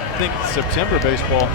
I think September baseball,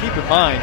keep in mind,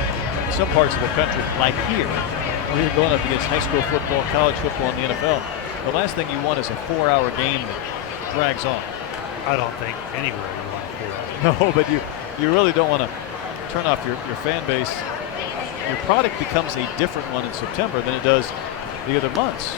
some parts of the country, like here, where you're going up against high school football, college football, and the NFL, the last thing you want is a 4-hour game that drags on. I don't think anywhere you want to do that. No, but you really don't want to turn off your fan base. Your product becomes a different one in September than it does the other months.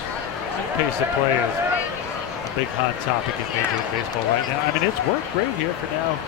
Pace of play is a big hot topic in Major League Baseball right now. I mean, it's worked great here for now,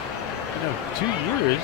2 years.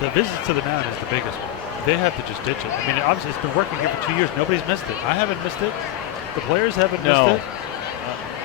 The visit to the mound is the biggest one. They have to just ditch it. I mean, obviously it's been working here for 2 years. Nobody's missed it. I haven't missed it. The players haven't missed it.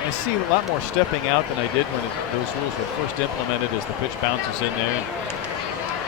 I see a lot more stepping out than I did when those rules were first implemented, as the pitch bounces in there. And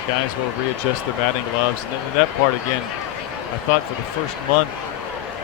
guys will readjust their batting gloves. And then that part, again, I thought for the first month,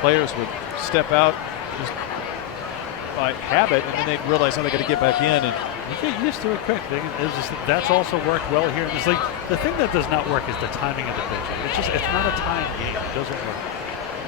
players would step out just by habit, and then they'd realize, they got to get back in. And you get used to it quick. That's also worked well here in this league. The thing that does not work is the timing of the pitch. It's not a time game. It doesn't work.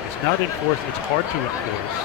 It's not enforced. It's hard to enforce.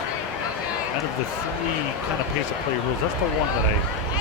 Out of the 3 kind of pace of play rules, that's the one that I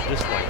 dislike.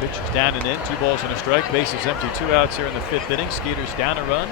Pitch is down and in, 2 balls and a strike. Base is empty, 2 outs here in the 5th inning. Skeeters down a run.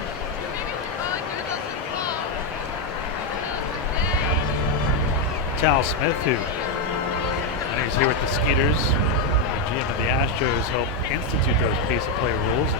Tal Smith, when he's here with the Skeeters, the GM of the Astros, helped institute those pace of play rules.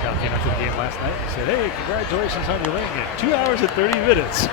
Tal came after the game last night and said, "Hey, congratulations on your win in 2 hours and 30 minutes."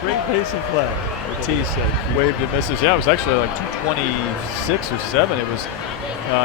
Great pace of play. Ortiz waved and misses. Yeah, it was actually like 2:26 or 7. It was,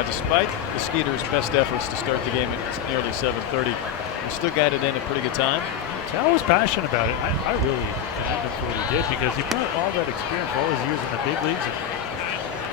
despite the Skeeters' best efforts to start the game, it's nearly 7:30. We still got it in a pretty good time. Tal was passionate about it. I really commend him for what he did, because he brought all that experience for all his years in the big leagues and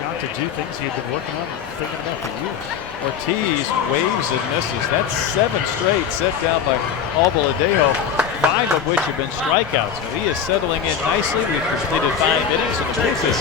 got to do things he had been working on and thinking about for years. Ortiz waves and misses. That's 7 straight set down by Albaladejo, 5 of which have been strikeouts. So he is settling in nicely. We've completed 5 innings, and the Bluefish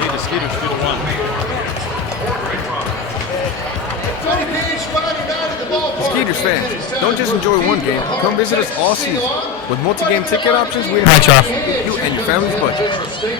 lead the Skeeters 2-1. Skeeters fans, don't just enjoy one game. Come visit us all season. With multi-game ticket options, we Hi, Charles. you and your family's budget.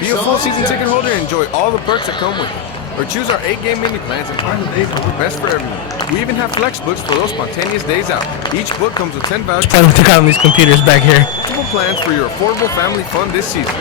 Be a full season ticket holder and enjoy all the perks that come with it. Or choose our 8-game mini plans and find the best for everyone. We even have flex books for those spontaneous days out. Each book comes with 10 vouchers. Playing with the guy on these computers back here. Multiple plans for your affordable family fun this season.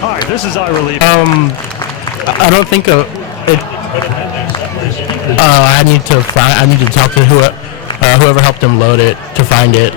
Hi, this is Ira Lee. I don't think it. I need to talk to whoever helped him load it to find it.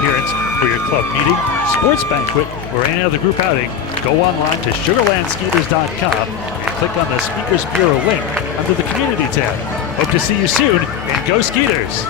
Appearance for your club meeting, sports banquet, or any other group outing, go online to sugarlandskeeters.com and click on the Speakers Bureau link under the Community tab. Hope to see you soon, and go Skeeters!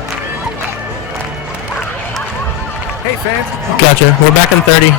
Hey fans! Gotcha. We're back in 30.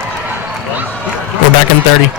We're back in 30.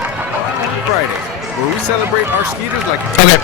Fridays, where we celebrate our Skeeters like Okay,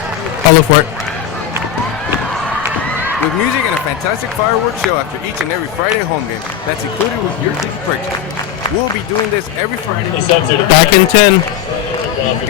I'll look for it. with music and a fantastic fireworks show after each and every Friday home game that's included with your ticket purchase. We'll be doing this every Friday. Back in 10.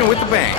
With the bang.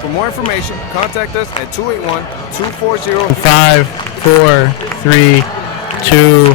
For more information, contact us at 281-240. 5, 4, 3, 2.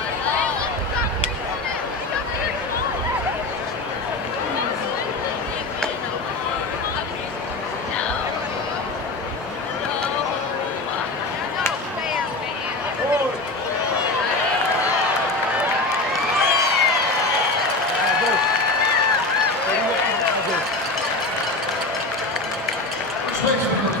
Switch number 15.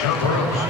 Jump ropes.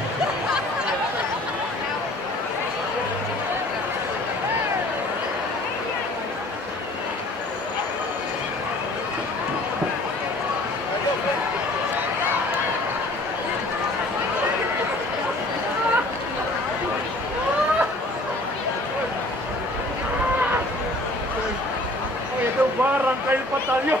Oye, te voy a arrancar el patallón.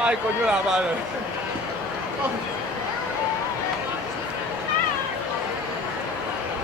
Ay, coño la madre.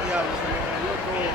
Diablo, se me cayó todo.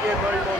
Quieto ahí, loco.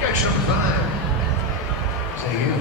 Catch number 5. Say you.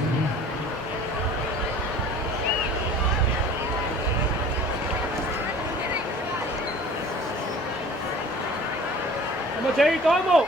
Vamos, Cheito, vamos.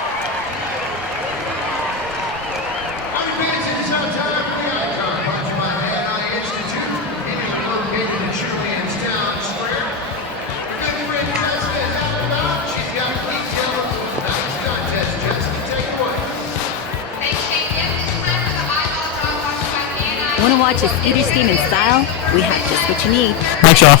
Want to watch a Skeeters game in style? We have just what you need. Mike's off.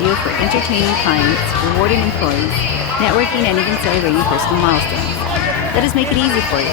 Deal for entertaining clients, rewarding employees, networking, and even celebrating personal milestones. Let us make it easy for you.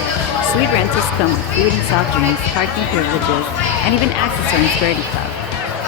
Sweet rentals come with food and soft drinks, parking privileges, and even access to our Insperity Club.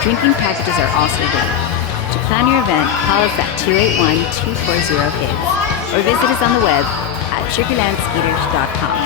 Drinking packages are also available. To plan your event, call us at 281-240-KIDS or visit us on the web at sugarlandskeeters.com.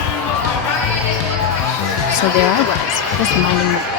So there I was, just minding my...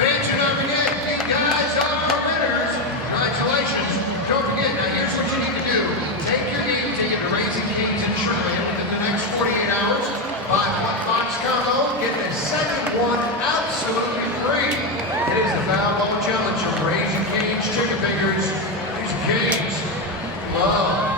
Fans, do not forget, you guys are our winners. Congratulations. Don't forget, now here's what you need to do. Take your game ticket to Raising Cane's in Sugarland within the next 48 hours. Buy one box combo, get the second one absolutely free. It is the Foul Ball Challenge from Raising Cane's Chicken Fingers. Raising Cane's love.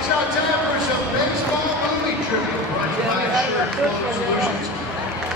It's now time for some baseball movie trivia. Brought to you by Assured Flow Solutions.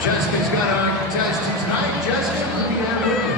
Jessica's got our contestant tonight. Jessica, who do you have with you?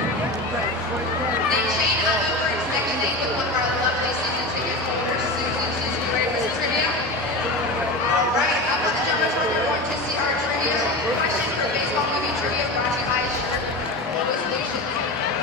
They chain on over and second date with one of our lovely season ticket holders, Susan. Susan, you ready for some trivia? All right, up on the jumbotron, you're going to see our trivia. Question for baseball movie trivia brought to you by Assured Flow Solutions.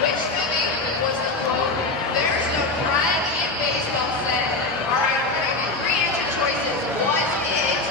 Which movie was the quote, "There's no crying in baseball" said? All right, we're going to give three answer choices. Was it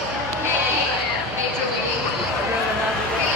A, Major League, B,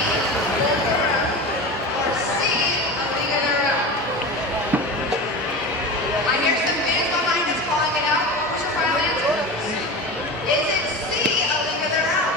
or C, A League of Their Own? I hear some fans behind us calling it out. What was your final answer? Is it C, A League of Their Own?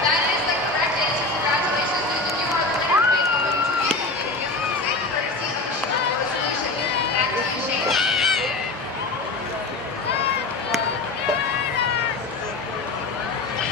That is the correct answer. Congratulations, Susan. You are the winner of baseball movie trivia. You can get some courtesy of Assured Flow Solutions. Back to you, Shane.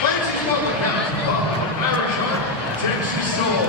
Clancy's Public House Club, Irish Heart, Texas Soul,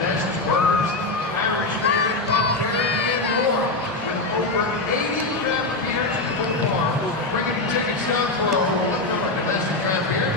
Best Words, Irish Beer, Pop Beer, and more. With over 80 craft beers in full bar. Bringing you tickets down for a whole number of domestic craft beer.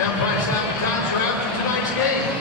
And price appetizer after tonight's game.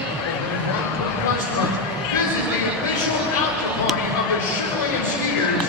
Customer, visit the official after party of the Shirley and Skeeters,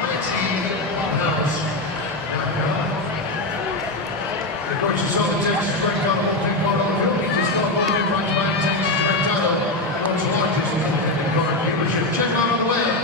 Clancy Public House. The coach is all Texas Direct Auto, big one on the hill. He just got one in right by Texas Direct Auto. Most largest independent car dealership. Check out on the web,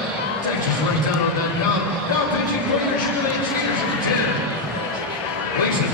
TexasDirectAuto.com. Now pitching for your Shirley and Skeeters at 10. Lacey.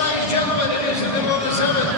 Ladies and gentlemen, it is the middle of the seventh.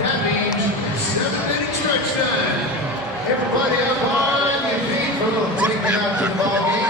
That means 7-inning stretch time. Everybody up on your feet for a little taking out the ball game.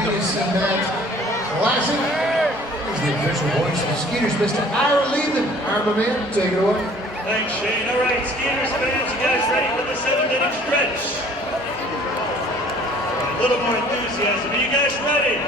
This and that classic. He's the official voice of the Skeeters, Mr. Ira Leathen. Ira, my man, take it away. Thanks, Shane. All right, Skeeters fans, you guys ready for the 7-inning stretch? A little more enthusiasm. Are you guys ready?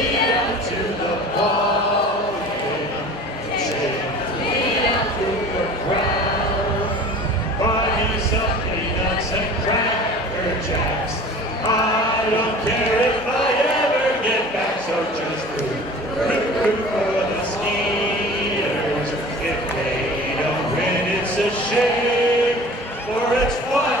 I don't care if I ever get back, so just root for the Skeeters. If they don't win, it's a shame. For it's 1,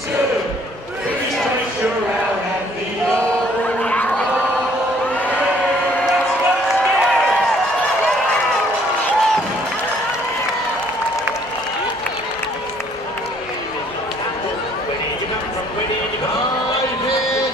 2, 3 strikes, you're out at the old.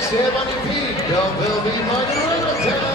Stand on your feet, Belleville be by the right time.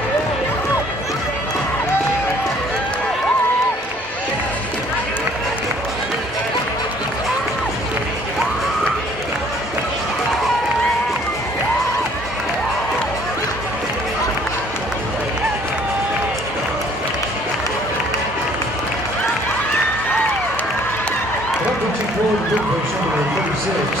Bluefish number 36.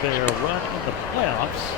Their run in the playoffs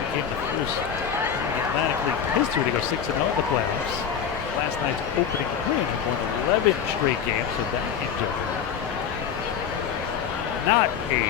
became the first in Atlantic League history to go 6-0 in the playoffs. Last night's opening win won 11 straight games, so that injured. Not a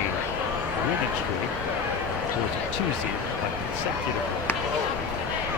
winning streak. It was a 2 seed, but consecutive.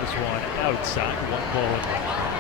This one outside, 1 ball and 1 strike.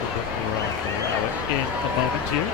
A bit more on Allow it in a moment here.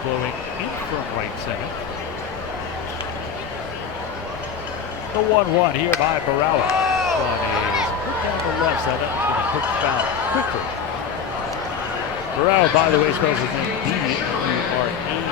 Blowing in from right center. The 1-1 here by Barawa. One is put down the left side. That's going to put foul quickly. Barawa, by the way, spells his name B-U-R-A-W.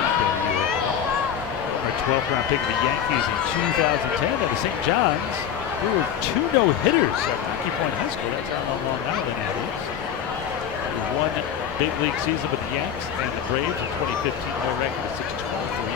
Our 12th round pick of the Yankees in 2010 at the St. John's. There were 2 no-hitters at Rocky Point High School. That's out on Long Island, it is. 1 big league season with the Yanks and the Braves in 2015, no record of 6-12 for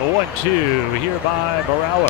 the 1-2 here by Barawa.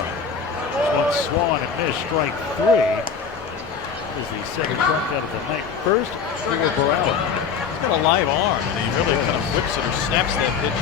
One swung and missed, strike 3. Is the 7th strikeout of the night. First for Barawa. He's got a live arm, and he really kind of whips it or snaps that pitch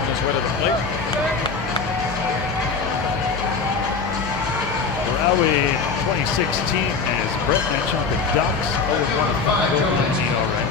on his way to the plate. Barawa in 2016, as Brett mentioned, the Ducks 0-1-5 over the ERA.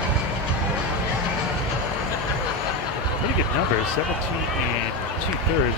Pretty good numbers, 17 and 2/3,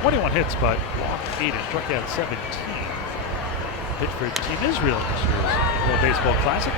21 hits, but walked 8 and struck out 17. Pitched for Team Israel this year's World Baseball Classic.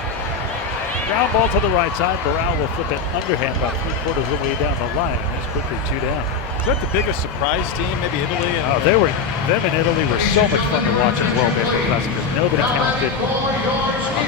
Ground ball to the right side. Burrell will flip it underhand about 3/4 of the way down the line. It's quickly 2 down. Is that the biggest surprise team? Maybe Italy? Them in Italy were so much fun to watch in the World Baseball Classic because nobody counted on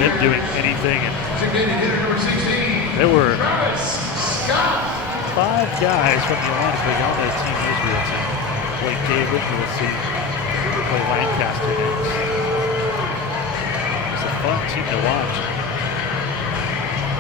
them doing anything. And there were 5 guys from the Atlantic League on that Team Israel team. Blake David, who will see play Lancaster next. It's a fun team to watch.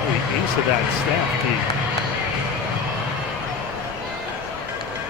The ace of that staff, the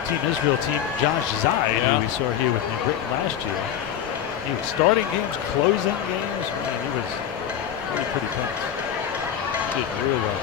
Team Israel team, Josh Zide, who we saw here with New Britain last year. He was starting games, closing games. Man, he was really pretty pumped. Did really well.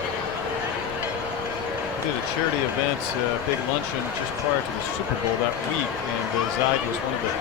Did a charity event, big luncheon just prior to the Super Bowl that week, and Zide was one of the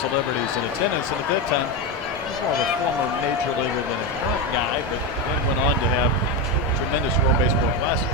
celebrities in attendance. And at that time, he was more of a former major leaguer than a current guy, but then went on to have a tremendous World Baseball Classic.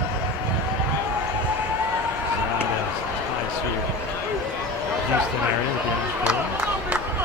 Houston area with the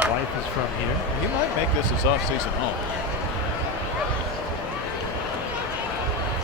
wife is from here. He might make this his off-season home.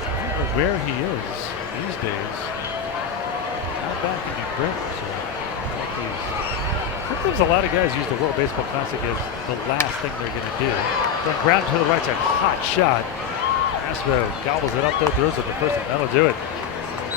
I don't know where he is these days. Not back in New Britain, so sometimes a lot of guys use the World Baseball Classic as the last thing they're going to do. Then ground to the right side, hot shot. Aspo gobbles it up there, throws it the first, and that'll do it.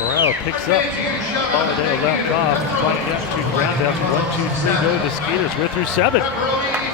Morello picks up. Holiday left off. Trying to get 2 ground outs. 1, 2, 3 go to the Skeeters. We're through 7.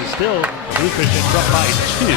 It's still Bluefish in front by 2.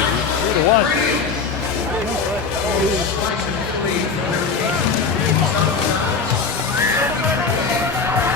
3-1.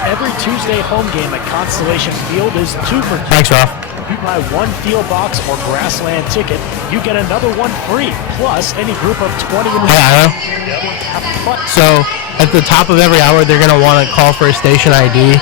Every Tuesday home game at Constellation Field is 2 for 2. Thanks, Ralph. If you buy 1 field box or grassland ticket, you get another 1 free. Plus, any group of 20 in the So, at the top of every hour, they're going to want to call for a station ID.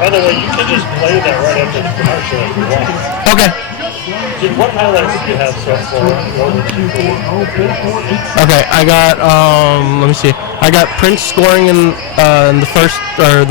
By the way, you can just play that right after the commercial if you want. Okay. What highlights do you have so far? Okay, I got, let me see. I got Prince scoring in the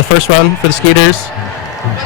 first run for the Skeeters.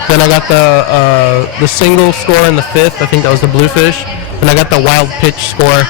Then I got the single score in the 5th. I think that was the Bluefish. And I got the wild pitch score.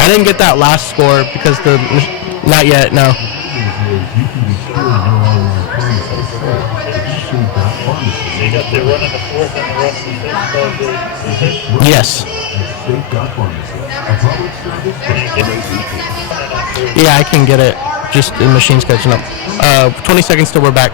I didn't get that last score because not yet, no. So you got the run in the 4th and the run in the 5th. Yes. Yeah, I can get it. Just the machine's catching up. 20 seconds till we're back.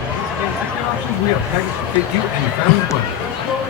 We have packaged to fit you and your family's budget.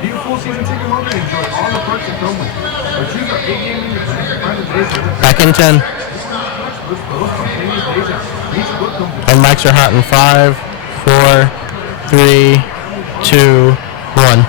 Do you full season ticket holder and enjoy all the perks that come with it? Or choose our 8-game in your find the days that Back in 10. And mics are hot in 5, 4, 3, 2, 1.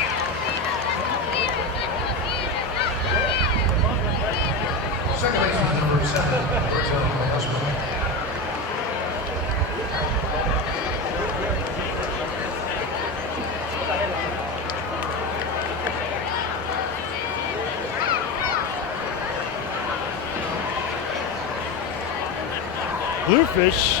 Bluefish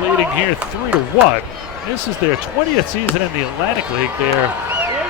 leading here 3-1. This is their 20th season in the Atlantic League. They're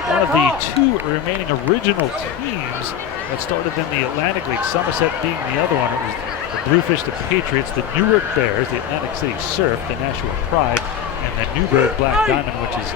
one of the 2 remaining original teams that started in the Atlantic League, Somerset being the other one. It was the Bluefish, the Patriots, the Newark Bears, the Atlantic City Surf, the Nashua Pride, and the Newburgh Black Diamond, which is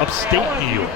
upstate New York.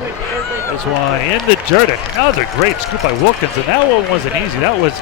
This one in the dirt. Another great scoop by Wilkins, and that one wasn't easy. That was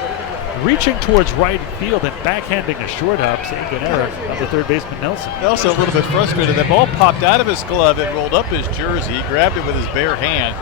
reaching towards right field and backhanding a short hop, saved an error of the third baseman Nelson. Nelson a little bit frustrated. That ball popped out of his glove. It rolled up his jersey. He grabbed it with his bare hand.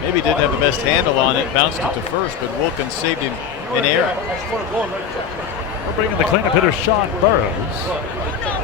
Maybe didn't have the best handle on it, bounced it to first, but Wilkins saved him in air. We're bringing the cleanup hitter, Sean Burrows.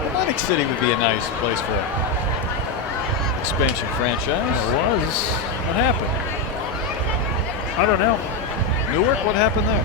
Atlantic City would be a nice place for an expansion franchise. It was. What happened? I don't know. Newark, what happened there?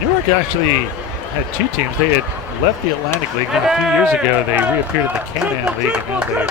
Newark actually had two teams. They had left the Atlantic League, and a few years ago they reappeared in the Can-Am League, and now they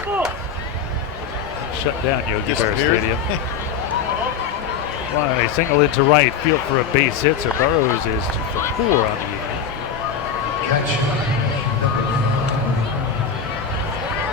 shut down Yogi Berra Stadium. Well, a single into right field for a base hit, so Burrows is 2 for 4 on the evening.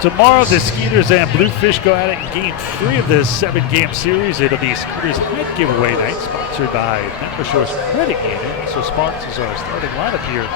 Tomorrow, the Skeeters and Bluefish go at it in Game 3 of this 7-game series. It'll be Skeeters Head Giveaway Night, sponsored by Member Shores Pregame. So sponsors our starting lineup here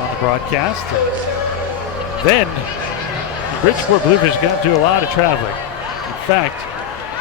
on the broadcast. Then, the Bridgeport Bluefish are going to do a lot of traveling. In fact,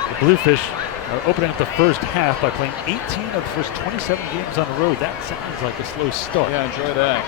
the Bluefish are opening up the first half by playing 18 of the first 27 games on the road. That sounds like a slow start. Yeah, enjoy that.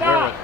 Wear it.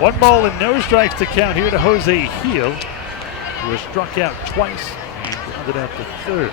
1 ball and no strikes to count here to Jose Heel, who was struck out twice and grounded out to third.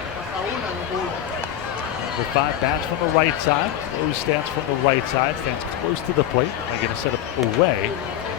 Number 5 bats from the right side. Rose stands from the right side, stands close to the plate. They're going to set up away.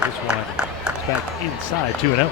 This one is back inside, 2-0.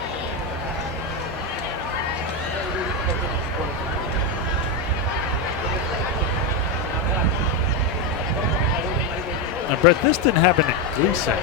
Now, Brett, this didn't happen in Gleason.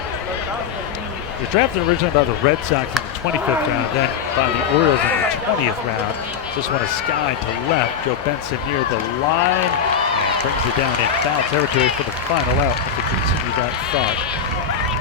He was drafted originally by the Red Sox in the 25th round, then by the Orioles in the 20th round. This one is skied to left. Joe Benson near the line and brings it down in foul territory for the final out. To continue that thought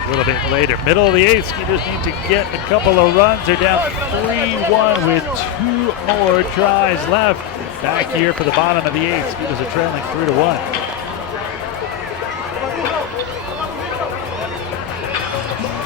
a little bit later. Middle of the 8th, Skeeters need to get a couple of runs. They're down 3-1 with 2 more tries left. Back here for the bottom of the 8th, Skeeters are trailing 3-1.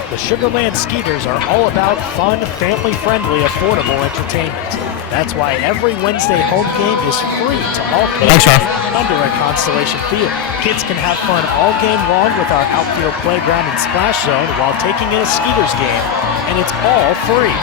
The Sugarland Skeeters are all about fun, family-friendly, affordable entertainment. That's why every Wednesday home game is free to all kids under a Constellation Field. Kids can have fun all game long with our outfield playground and splash zone while taking in a Skeeters game, and it's all free.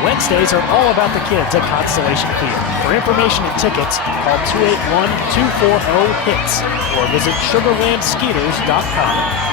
Wednesdays are all about the kids at Constellation Field. For information and tickets, call 281-240-HITS or visit sugarlandskeeters.com.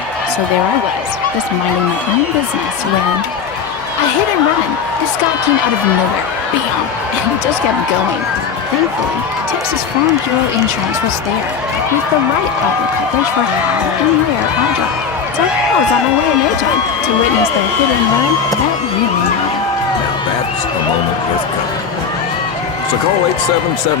So there I was, just minding my own business when a hit and run. This guy came out of nowhere, bam, and just kept going. Thankfully, Texas Farm Bureau Insurance was there with the right auto coverage for high and rare eye drop. So I was on my way in no time to witness the hit and run that really mattered. Now that's a moment worth covering. So call 877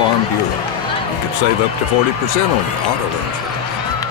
Farm Bureau. You could save up to 40% on your auto insurance.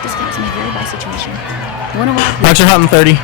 Discounts may vary by situation. Watch your hot and 30.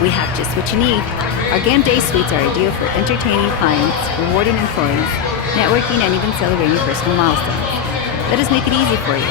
We have just what you need. Our game day suites are ideal for entertaining clients, rewarding employees, networking, and even celebrating personal milestones. Let us make it easy for you.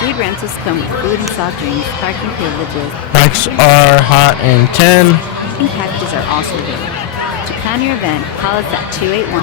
Suite rentals come with food and soft drinks, parking privileges. Bikes are hot and 10. And packages are also available. To plan your event, call us at 281.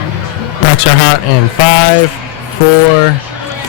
Bikes are hot and 5, 4,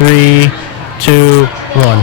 3, 2, 1.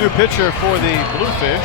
New pitcher for the Bluefish.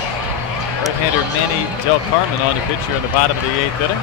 Right-hander Manny Del Carmen on to pitch here in the bottom of the 8th inning.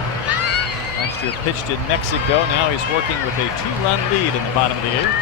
Last year pitched in Mexico. Now he's working with a 2-run lead in the bottom of the 8th.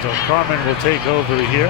Del Carmen will take over here.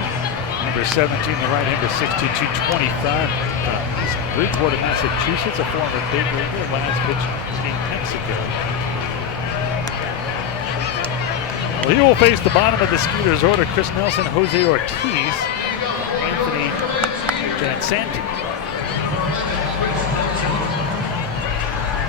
Number 17, the right-hander, 6'2", 225. Bridgeport, Massachusetts, a former big leaguer. Last pitch in Mexico. Well, he will face the bottom of the Skeeters order. Chris Nelson, Jose Ortiz, Anthony Jansanti.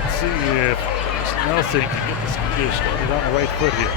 Let's see if Chris Nelson can get the Skeeters started on the right foot here.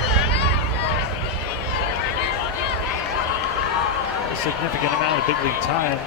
A significant amount of big league time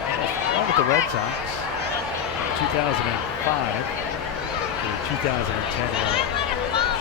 along with the Red Sox. 2005 to 2010.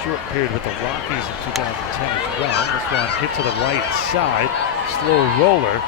Short period with the Rockies in 2010 as well. This one hit to the right side, slow roller,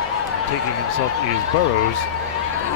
taking himself is Burrows,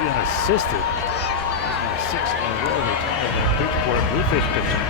unassisted. 6 in a row retired in Bridgeport Bluefish pitching.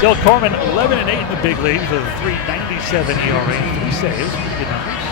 Del Carmen 11-8 in the big leagues with a 3.97 ERA, 3 saves, pretty good numbers.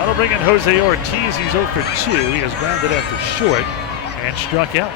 That'll bring in Jose Ortiz. He's 0 for 2. He has grounded after short and struck out.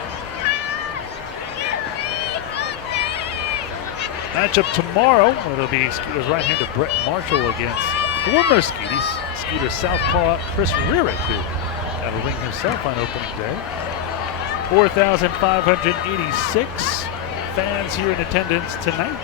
Matchup tomorrow, it'll be Skeeters right-hander Brett Marshall against former Skeeters southpaw Chris Rurick, who got a ring himself on opening day. 4,586 fans here in attendance tonight.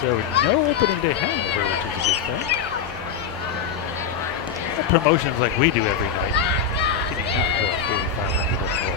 So no opening day hangover, which is a good thing. Promotions like we do every night. Can you not go 4,500 or more?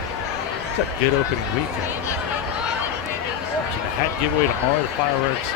It's a good opening weekend. The hat giveaway tomorrow, the fireworks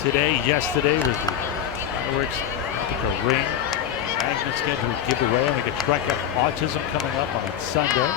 today. Yesterday was the fireworks, the ring, magnet scheduled giveaway. And we get Strikeout Autism coming up on Sunday.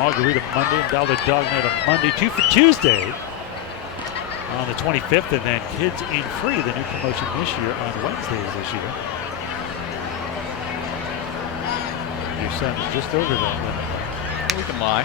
Margarita Monday and Dollar Dog Night on Monday. 2 for Tuesday on the 25th. And then Kids Eat Free, the new promotion this year, on Wednesdays this year. Your son is just over that limit. We can lie.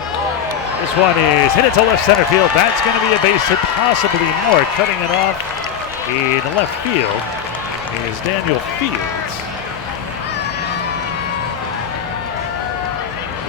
This one is hit it to left center field. That's going to be a base hit, possibly more. Cutting it off in the left field is Daniel Fields.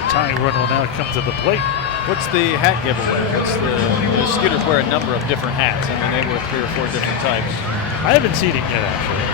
The tying run will now come to the plate. What's the hat giveaway? The Skeeters wear a number of different hats. I mean, they wear 3 or 4 different types. I haven't seen it yet, actually.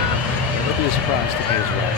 It'll be a surprise to me as well.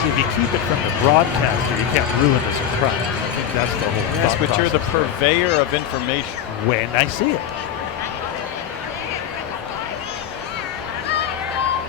See, if you keep it from the broadcaster, you can't ruin the surprise. I think that's the whole Yes, thought but you're the process. purveyor of information. When I see it.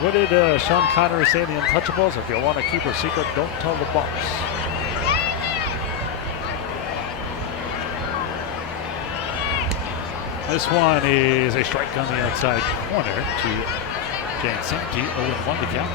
What did Sean Connery say in The Untouchables? If you want to keep a secret, don't tell the boss. This one is a strike on the outside corner to Jan Santi. 0-1 to count.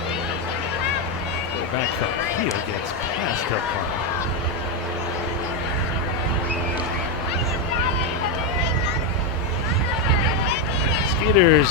Back from here gets past Del Carmen. Skeeters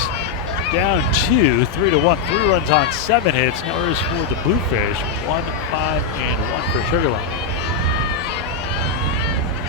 down 2, 3-1, 3 runs on 7 hits. No errors for the Bluefish. 1, 5, and 1 for Sugarland.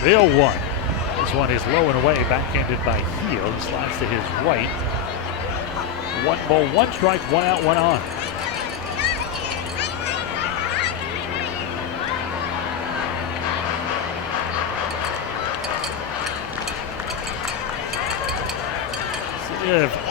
3-0-1. This one is low and away, backhanded by Heel. He slides to his right. 1 ball, 1 strike, 1 out, 1 on.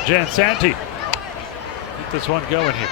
Jan Santi. Keep this one going here.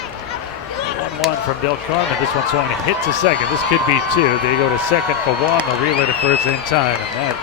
1-1 from Del Carmen. This one's swung a hit to second. This could be 2. They go to second for 1. They'll relay to first in time, and that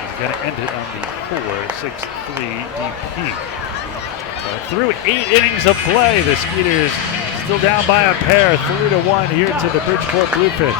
is going to end it on the 4-6-3 DP. Through 8 innings of play, the Skeeters still down by a pair. 3-1 here to the Bridgeport Bluefish.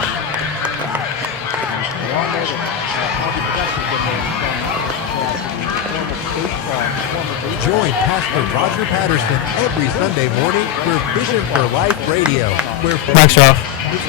Join Pastor Roger Patterson every Sunday morning for Vision for Life Radio, where Mike's off.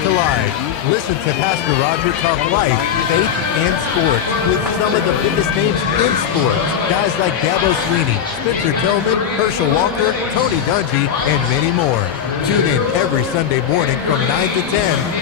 collide. Listen to Pastor Roger talk life, faith, and sports with some of the biggest names in sports. Guys like Dabo Sweeney, Spencer Tillman, Herschel Walker, Tony Dungy, and many more. Tune in every Sunday morning from 9 to 10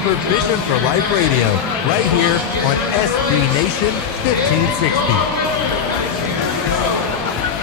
for Vision for Life Radio, right here on SB Nation 1560.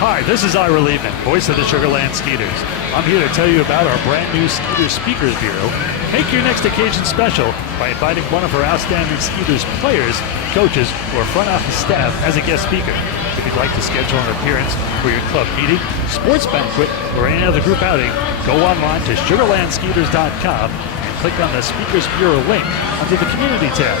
Hi, this is Ira Lehman, voice of the Sugarland Skeeters. I'm here to tell you about our brand new Skeeters Speakers Bureau. Make your next occasion special by inviting one of our outstanding Skeeters players, coaches, or front office staff as a guest speaker. If you'd like to schedule an appearance for your club meeting, sports banquet, or any other group outing, go online to sugarlandskeeters.com and click on the Speakers Bureau link under the Community tab.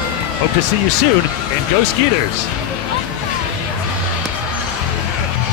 Hope to see you soon, and go Skeeters!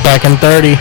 Back in 30.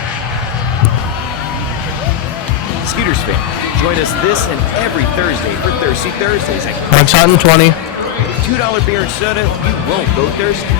Skeeters fan, join us this and every Thursday for Thirsty Thursdays. Mike's hot in 20. With $2 beer and soda, you won't go thirsty.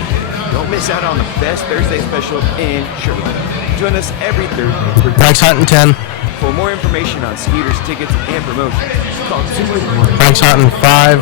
Don't miss out on the best Thursday special in Sugarland. Join us every Thursday for Mike's hot in 10. For more information on Skeeters tickets and promotions, call 281. Mike's hot in 5,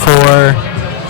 4,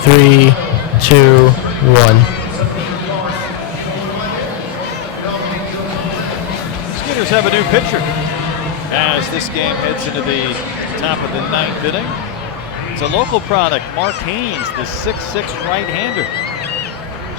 3, 2, 1. Skeeters have a new pitcher as this game heads into the top of the 9th inning. It's a local product, Mark Haynes, the 6'6" right-hander.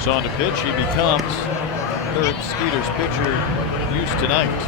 So on the pitch, he becomes third Skeeters pitcher used tonight.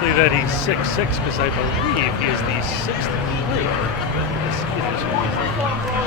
only that he's 6'6", because I believe he is the 6th player in the Skeeters who is the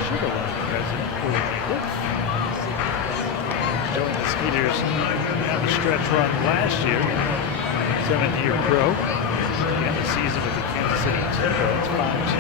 Sugar Land president for the Wolf. Joined the Skeeters on the stretch run last year, 7th-year pro. Began the season with the Kansas City T-Birds, 5-2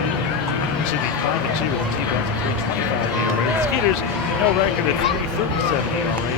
with the T-Birds at 3.25 ERA. The Skeeters, no record at 3.37 ERA.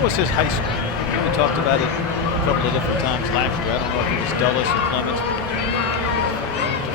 What was his high school? We talked about it a couple of different times last year. I don't know if it was Dulles or Clemens.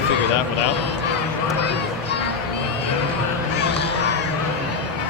Figure that one out.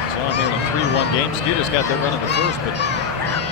So I'm here in a 3-1 game. Skeeters got that run in the first, but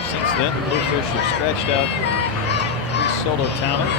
since then, the Bluefish have scratched out 3 solo talents.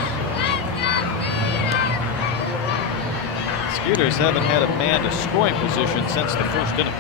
Skeeters haven't had a man to scoring position since the first inning.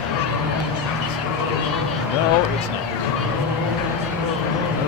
No, it's not.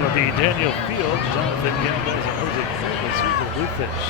It'll be Daniel Fields, Jonathan Gambez, and Jose Cuevas for the Bluefish.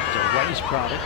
It's a rice product.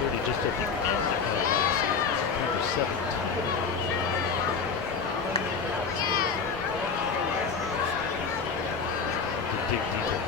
30 just at the end of number 17. To dig deeper.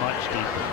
Much deeper.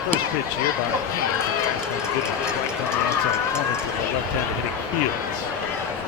First pitch here by good strike down the outside corner to the left-handed hitting Fields.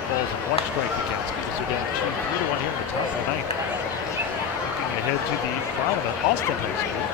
Balls in 1 strike to count. Skeeters are down 3-1 here in the top of the 9th. Looking ahead to the bottom of Austin High School.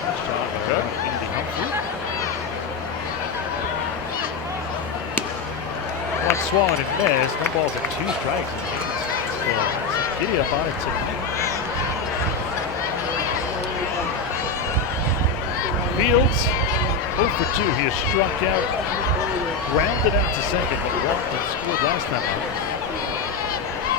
Nice job by Kennedy Humphrey. One swung and missed. No balls and 2 strikes. Giddy up on it tonight. Fields, 0 for 2. He has struck out, grounded out to second, but walked and scored last time out.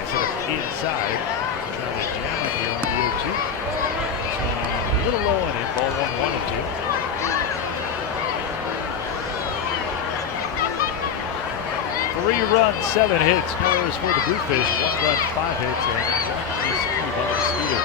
Instead of inside, trying to jam it here on the 0-2. A little low in it, ball 1-1 and 2. 3 runs, 7 hits, no errors for the Bluefish, 1 run, 5 hits, and 1 piece on the Skeeters.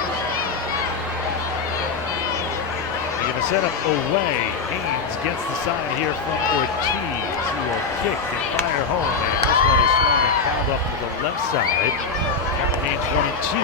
They're going to set up away. Haynes gets the sign here from Ortiz. He will kick and fire home. And this one is swung and fouled up to the left side. That remains 1-2.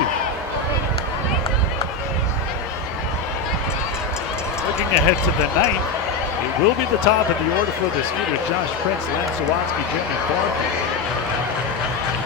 Looking ahead to the 9th. It will be the top of the order for the Skeeters. Josh Prince, Lance Sawatsky, Jeremy Barker.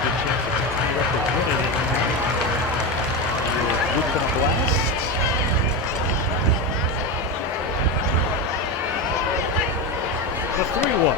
Good chance to tie up the win it in the Luke Blast. The 3-1.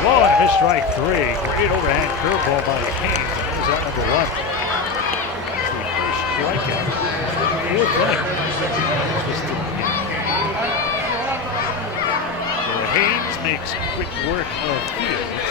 Swung, missed strike 3. Great overhand curveball by Haynes. And there's out number 1. That's the first strikeout. 4th inning. Haynes makes quick work of Fields.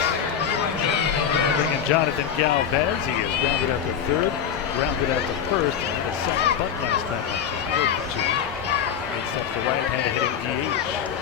Bringing Jonathan Galvez. He is grounded out to 3rd, grounded out to 1st, and a second bunt last time. 4 for 2. Haynes steps to right-handed hitting DH.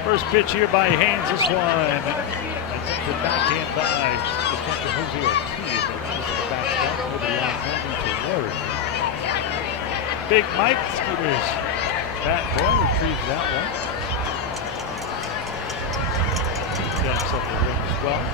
First pitch here by Haynes. This one. It's the backhand by the catcher Jose Ortiz. But this is the backstop over the line to Warren. Big Mike Skeeters. Bat boy retrieves that one. Got himself a win as well.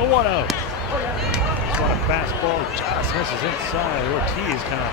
The 1-0. This one a fastball just misses inside. Ortiz kind of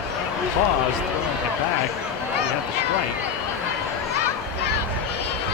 paused, throwing it back. We have the strike.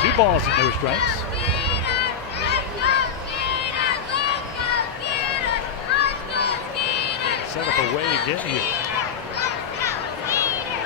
2 balls and no strikes. Set up away again here.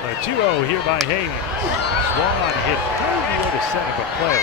A 2-0 here by Haynes. Swung on hit. Through the other second, but play.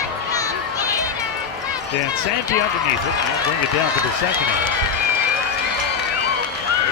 Dan Santi underneath it. And bring it down to the second inning.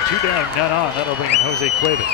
2 down, none on. That'll bring in Jose Cuevas.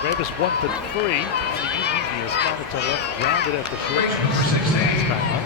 Cuevas 1 for 3. He is grounded to left, grounded at the short. Last time up.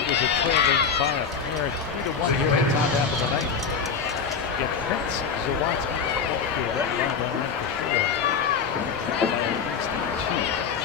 It was a trailing by a pair. 3-1 here in the top half of the 9th. Get Prince, Zawatsky, that line down right for sure. By at least 2.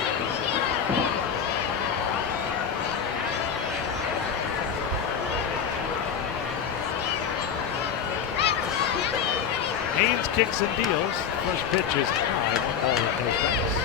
Haynes strikes and deals. First pitch is high, 1 ball and no strikes.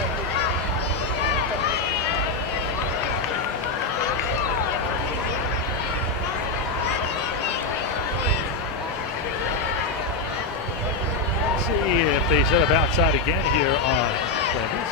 Let's see if they set up outside again here on Clemens.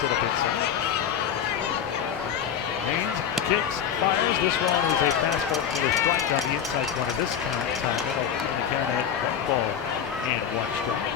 Set up inside. Haynes kicks, fires. This one is a fastball for a strike on the inside corner. This time, that'll keep the count at 1 ball and 1 strike.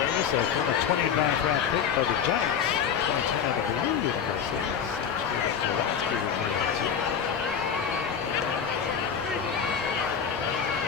There's a former 29th round pick by the Giants, 2010 out of the Blue University.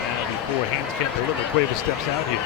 Now before Haynes can deliver, Cuevas steps out here.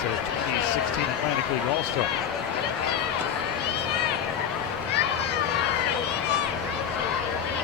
A 2016 Atlantic League All-Star.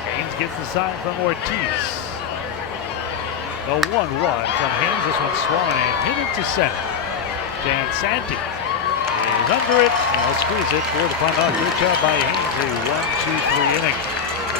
Haynes gets the sign from Ortiz. The 1-1 from Haynes. This one's swung and hit into center. Jan Santi is under it. And he'll squeeze it for the final out. Good job by Haynes. A 1-2-3 inning.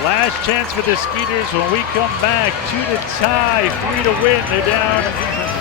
Last chance for the Skeeters when we come back. 2 to tie, 3 to win. They're down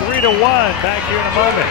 3 to 1. Back here in a moment.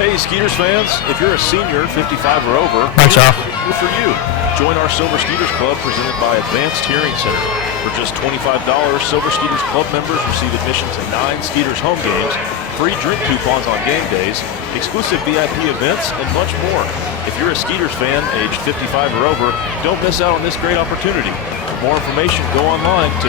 Hey, Skeeters fans, if you're a senior, 55 or over, for you. Join our Silver Skeeters Club presented by Advanced Hearing Center. For just $25, Silver Skeeters Club members receive admission to 9 Skeeters home games, free drink coupons on game days, exclusive VIP events, and much more. If you're a Skeeters fan aged 55 or over, don't miss out on this great opportunity. For more information, go online to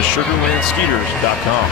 sugarlandskeeters.com.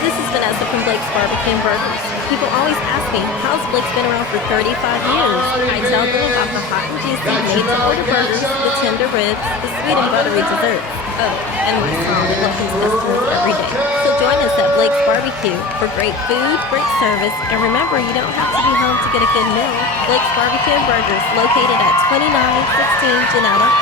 This is Vanessa from Blake's Barbecue and Burgers. People always ask me, how's Blake's been around for 35 years? I tell them about the hot and juicy made-to-order burgers, the tender ribs, the sweet and buttery desserts. Oh, and my song that welcomes customers every day. So join us at Blake's Barbecue for great food, great service, and remember, you don't have to be home to get a good meal. Blake's Barbecue and Burgers, located at 2916 Janetta,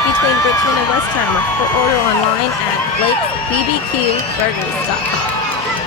between Richmond and Westheimer, or order online at blakesbbqburgers.com.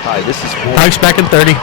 Hi, this is Mike's back in 30.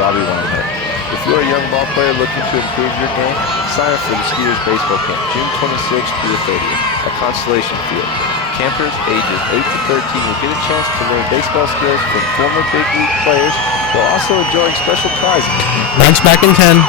Bobby Weinberg. If you're a young ball player looking to improve your game, sign up for the Skeeters Baseball Camp, June 26th through the 30th at Constellation Field. Campers ages 8 to 13 will get a chance to learn baseball skills from former big league players while also enjoying special prizes. Mike's back in 10.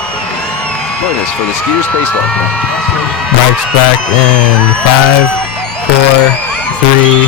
Join us for the Skeeters Baseball Camp. Mike's back in 5, 4, 3,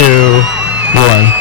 2, 1.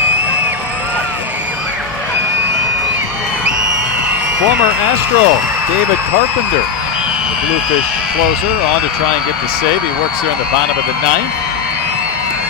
Former Astro David Carpenter, the Bluefish closer, on to try and get the save. He works here in the bottom of the 9th.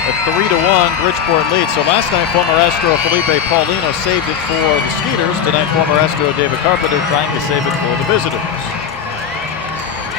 A 3-1 Bridgeport lead. So last night, former Astro Felipe Paulino saved it for the Skeeters. Tonight, former Astro David Carpenter trying to save it for the visitors.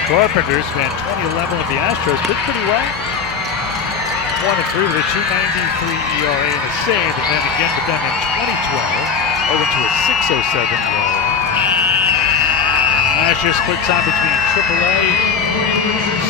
Carpenter spent 2011 with the Astros, did pretty well. 1-3 with a 2.93 ERA and a save, and then again with them in 2012, over to a 6.07 ERA. Last year split time between AAA,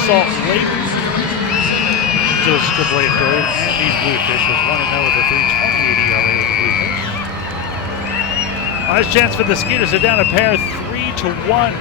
Salt Lake, Angels AAA third, and these Bluefish was 1-0 with a 3.28 ERA with the Bluefish. Last chance for the Skeeters. They're down a pair, 3-1.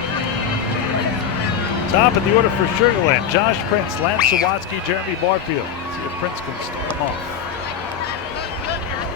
Top of the order for Sugarland: Josh Prince, Lance Sawatsky, Jeremy Barfield. Let's see if Prince can start them off.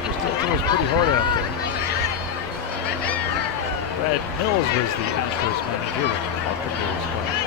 He still throws pretty hard out there. Brad Mills was the Astros manager when Carpenter was playing.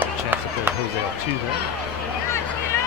A chance to play Jose Altuve.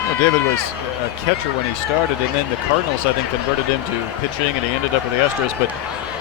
Well, David was a catcher when he started, and then the Cardinals, I think, converted him to pitching, and he ended up with the Astros. But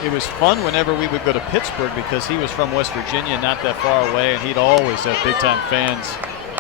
it was fun whenever we would go to Pittsburgh because he was from West Virginia, not that far away, and he'd always have big-time fans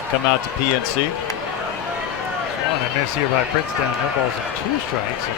come out to PNC. Swung and miss here by Prince, down no balls and 2 strikes. And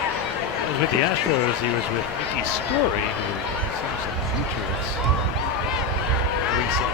he was with the Astros. He was with Mickey Story, who seems like the future is recent.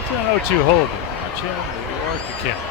It's an 0-2 hold. Watch him work the count.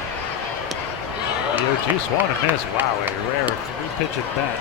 The 0-2 swung and miss. Wow, a rare 3-pitch at bat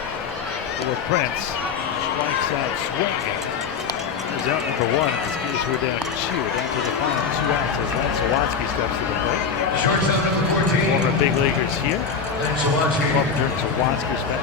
for Prince. Strikes out swinging. He's out number 1. The Skeeters were down 2. Down to the final 2 outs as Lance Sawatsky steps to the plate. Former big leaguers here. Carpenter and Zawatsky spent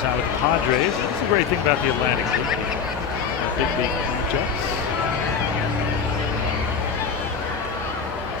time with the Padres. That's the great thing about the Atlantic League. Big league matchups.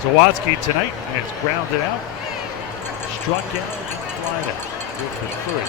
Zawatsky tonight has grounded out, struck out, and flied out. Good for 3.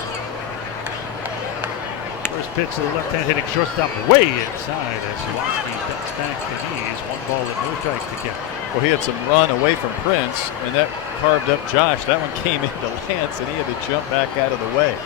First pitch to the left-hand hitting shortstop way inside as Zawatsky ducks back the knees. 1 ball and no strikes to count. Well, he had some run away from Prince, and that carved up Josh. That one came into Lance, and he had to jump back out of the way.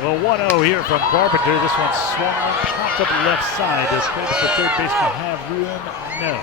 Well, 1-0 here from Carpenter. This one swung, popped up the left side. Does Prince, the third baseman, have room? No.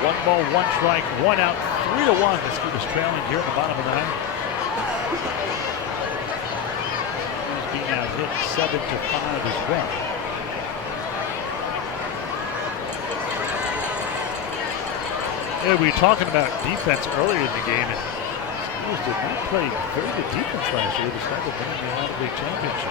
1 ball, 1 strike, 1 out, 3-1. The Skeeters trailing here in the bottom of the 9th. He's being out hit 7-5 as well. Yeah, we were talking about defense earlier in the game, and Skeeters did not play very good defense last year despite winning the Atlantic League Championship.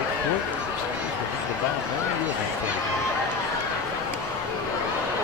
Bridgeport, Skeeters were the bottom of the year against them.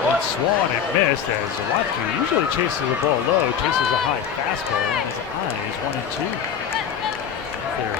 And Swan had missed as Zawatsky usually chases the ball low, chases a high fastball, and his eyes 1 and 2. They're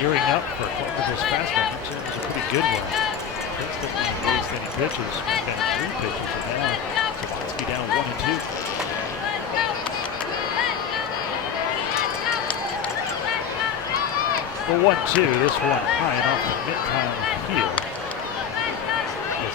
gearing up for Carpenter's fastball. It was a pretty good one. Prince didn't want to waste any pitches. Spent 3 pitches, and now Zawatsky down 1 and 2. Well, 1-2. This one high and off the mid-time heel.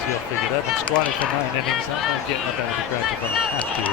He'll figure that. Been squatting for 9 innings. Not really getting up out of the scratch if I have to.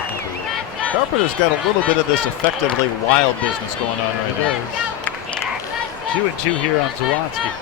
Carpenter's got a little bit of this effectively wild business going on right now. 2 and 2 here on Zawatsky.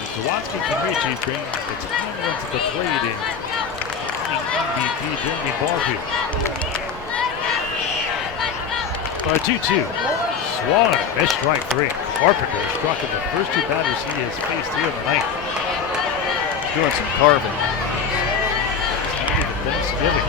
If Zawatsky can reach, he brings the time runs at the plate in MVP Jeremy Barfield. 2-2. Swan, missed strike 3. Carpenter struck at the first 2 batters he has faced here in the night. Doing some carving. Happy the Thanksgiving.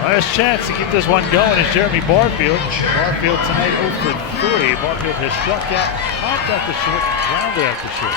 Last chance to keep this one going is Jeremy Barfield. Barfield tonight 0 for 3. Barfield has struck out, popped out the short, and grounded out the short.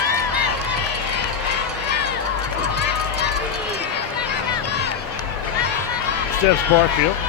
Steps Barfield.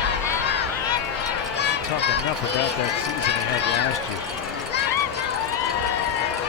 Talk enough about that season he had last year.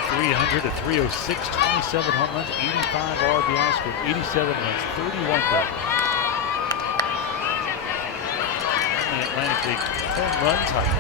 300 to 306, 27 home runs, 85 RBIs, with 87 runs, 31 doubles. The Atlantic League home run title.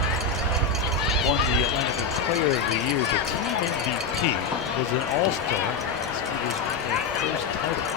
Won the Atlantic League Player of the Year. The team MVP was an All-Star. Skeeters won their first title.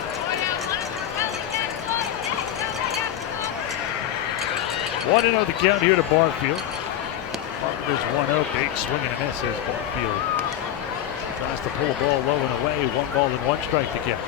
One and 0 the count here to Barfield. Barfield's 1-0, big swing and a miss as Barfield tries to pull the ball low and away. 1 ball and 1 strike to count.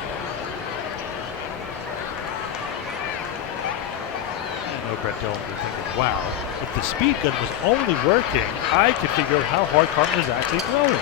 I know Brett Dillon was thinking, wow, if the speed gun was only working, I could figure out how hard Carpenter's actually throwing.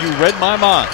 You read my mind.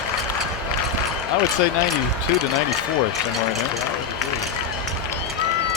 I would say 92 to 94, somewhere in there.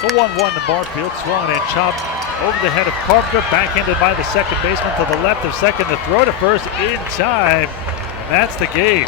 The 1-1 to Barfield, swung and chopped over the head of Carpenter, backhanded by the second baseman to the left of second to throw to first in time. And that's the game. A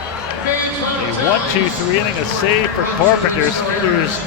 1-2-3 inning, a save for Carpenter. Skeeters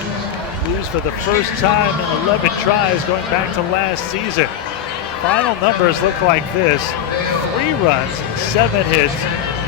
lose for the first time in 11 tries going back to last season. Final numbers look like this: 3 runs, 7 hits,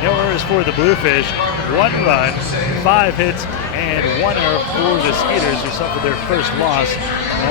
no errors for the Bluefish, 1 run, 5 hits, and 1 error for the Skeeters, who suffered their first loss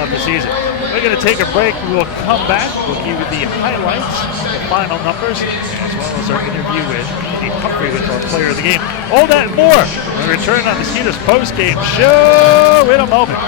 of the season. We're going to take a break. We will come back. We'll give you the highlights, the final numbers, as well as our interview with Andy Humphrey with our player of the game. All that and more when we return on the Skeeters postgame show in a moment.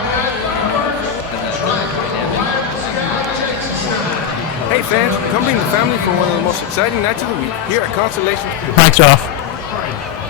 Hey fans, come bring the family for one of the most exciting nights of the week here at Constellation. Mics are off.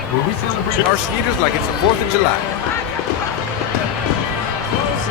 We celebrate our Skeeters like it's the 4th of July.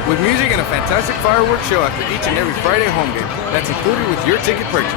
With music and a fantastic fireworks show after each and every Friday home game that's included with your ticket purchase.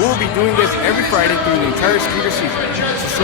We'll be doing this every Friday through the entire Skeeter season.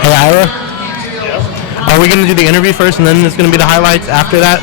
Hey, Ira? Are we going to do the interview first and then there's going to be the highlights after that?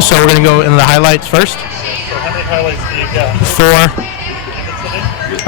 So we're going to go into the highlights first? How many highlights do you got? 4.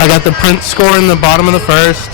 I got the Prince score in the bottom of the first.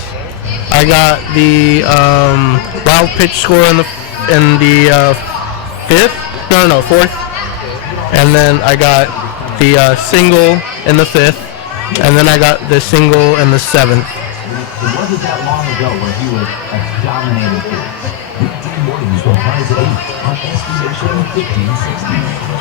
I got the wild pitch score in the fifth. No, fourth. And then I got the single in the fifth, and then I got the single in the seventh. It wasn't that long ago where he was a dominating force. Weekday mornings from 5 to 8 on SBNation 1560.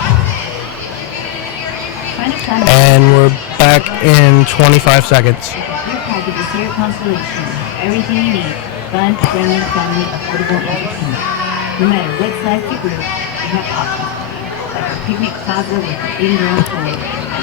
And we're back in 25 seconds. Group packages here at Constellation. Everything you need. Fun, friendly, family, affordable entertainment. No matter what size your group, we have options for you. Like a picnic plaza with an 80-room pool.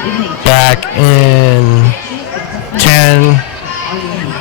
Even a Back in 10. all you need.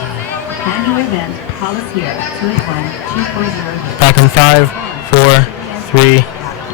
Plan your event. Call us here at 281-240. Back in 5, 4, 3,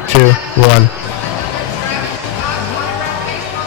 2, 1.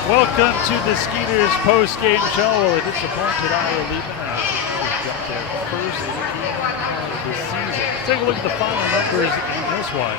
Welcome to the Skeeters post-game show. Well, a disappointed Iowa Liebman as the Skeeters got their first game of the season. Let's take a look at the final numbers in this one.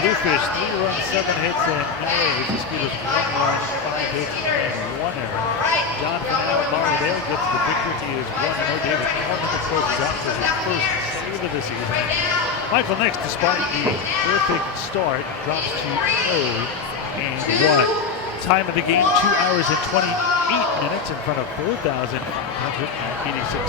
Bluefish, 3 runs, 7 hits, and no errors. The Skeeters 1 run, 5 hits, and 1 error. Jonathan Alabama gets the victory. He is 1-0. David Carmen closes out for his first save of the season. Michael Nix, despite the perfect start, drops to 0-1. Time of the game, 2 hours and 28 minutes in front of 4,586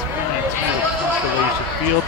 fans here at Constellation Field.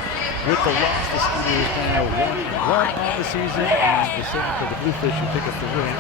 With the loss, the Skeeters now 1-1 on the season, and the same for the Bluefish who pick up the win.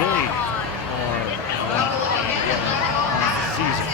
They are 1-1 on the season.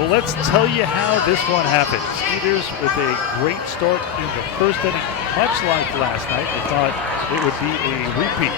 Well, let's tell you how this one happened. Skeeters with a great start in the first inning, much like last night. We thought it would be a repeat.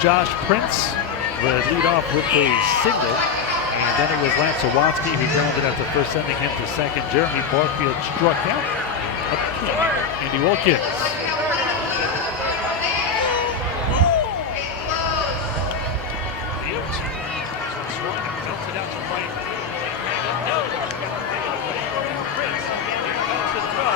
Josh Prince would lead off with a single, and then it was Lance Sawatsky who grounded out the first, sending him to second. Jeremy Barfield struck out. Up came Andy Wilkins.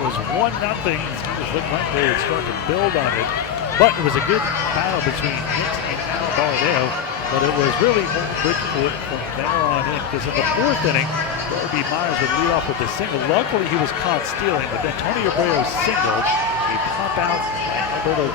It was 1-0. The Skeeters looked like they would start to build on it, but it was a good battle between Nix and Al Bardeo. But it was really old Bridgeport from there on in, because in the fourth inning, Darby Myers would lead off with a single. Luckily, he was caught stealing, but then Tony Abreu singled. A pop out by Alberto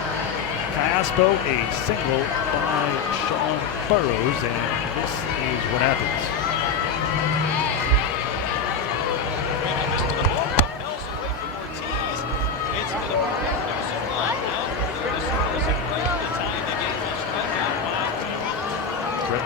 Caspo, a single by Sean Burrows, and this is what happens.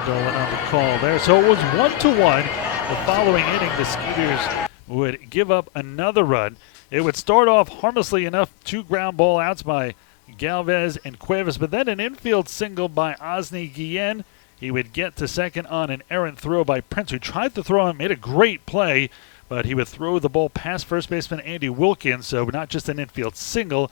Dolan on the call there. So it was 1-1. The following inning, the Skeeters would give up another run. It would start off harmlessly enough, 2 ground ball outs by Galvez and Cuevas, but then an infield single by Osni Guillen. He would get to second on an errant throw by Prince, who tried to throw him, made a great play, but he would throw the ball past first baseman Andy Wilkins, so not just an infield single,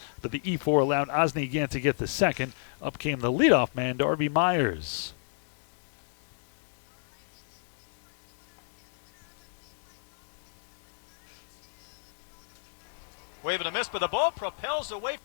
but the E4 allowed Osni Guillen to get to second. Up came the leadoff man, Darby Myers. Wave and a miss, but the ball propels away.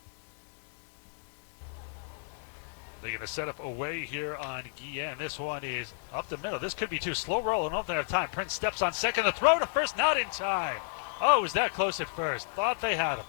They're going to set up away here on Guillen. This one is up the middle. This could be too slow rolling. Don't have time. Prince steps on second. The throw to first, not in time. Oh, it was that close at first. Thought they had him.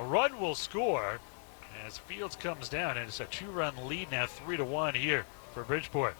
A run will score as Fields comes down, and it's a 2-run lead now, 3-1 here for Bridgeport.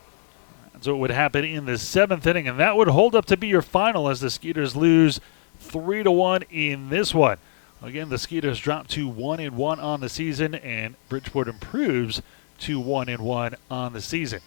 So it would happen in the 7th inning, and that would hold up to be your final as the Skeeters lose 3-1 in this one. Again, the Skeeters drop to 1-1 on the season, and Bridgeport improves to 1-1 on the season.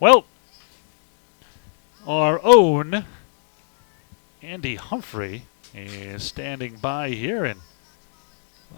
Well, our own Andy Humphrey is standing by here, and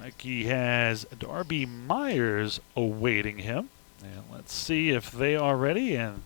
like he has Darby Myers awaiting him. And let's see if they are ready, and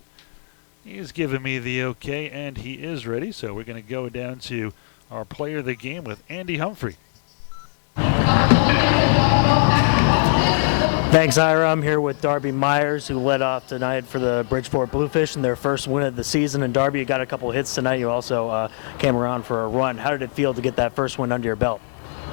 he's giving me the okay, and he is ready. So we're going to go down to our player of the game with Andy Humphrey. Thanks, Ira. I'm here with Darby Myers, who led off tonight for the Bridgeport Bluefish in their first win of the season. And Darby, you got a couple hits tonight. You also came around for a run. How did it feel to get that first win under your belt?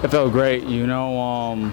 It felt great. You know,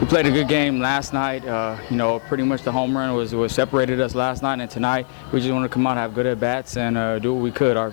we played a good game last night. You know, pretty much the home run was what separated us last night, and tonight we just want to come out, have good at bats, and do what we could. Our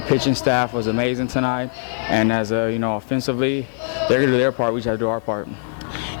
pitching staff was amazing tonight, and as you know, offensively, they're gonna do their part. We just have to do our part.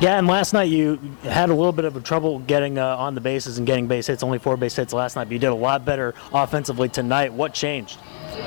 Yeah, and last night you had a little bit of a trouble getting on the bases and getting base hits. Only 4 base hits last night, but you did a lot better offensively tonight. What changed?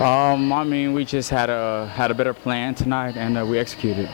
I mean, we just had a better plan tonight, and we executed.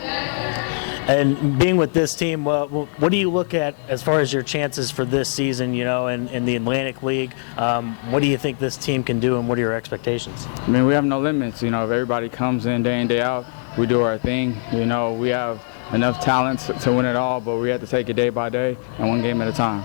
And being with this team, what do you look at as far as your chances for this season, you know, in the Atlantic League? What do you think this team can do, and what are your expectations? I mean, we have no limits. You know, if everybody comes in day out, we do our thing. You know, we have enough talent to win it all, but we have to take it day by day and one game at a time.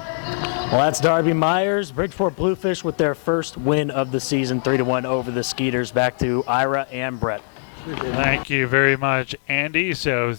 Well, that's Darby Myers, Bridgeport Bluefish with their first win of the season, 3-1 over the Skeeters. Back to Ira and Brett. Thank you very much, Andy. So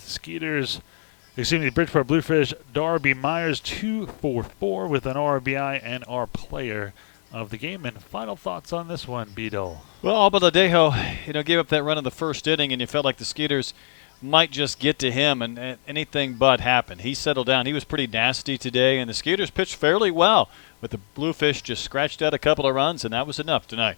Bridgeport Bluefish, Darby Myers, 2 for 4 with an RBI and our player of the game. And final thoughts on this one, Beadle. Well, Albaladejo, gave up that run in the first inning, and you felt like the Skeeters might just get to him, and anything but happened. He settled down. He was pretty nasty today, and the Skeeters pitched fairly well, but the Bluefish just scratched out a couple of runs, and that was enough tonight.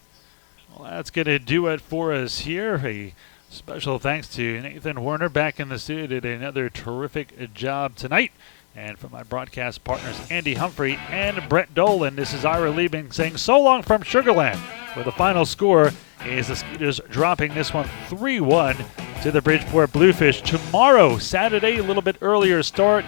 Well, that's going to do it for us here. A special thanks to Nathan Werner back in the studio. Did another terrific job tonight. And from my broadcast partners, Andy Humphrey and Brett Dolan, this is Ira Liebing saying so long from Sugarland, where the final score is the Skeeters dropping this one 3-1 to the Bridgeport Bluefish. Tomorrow, Saturday, a little bit earlier start,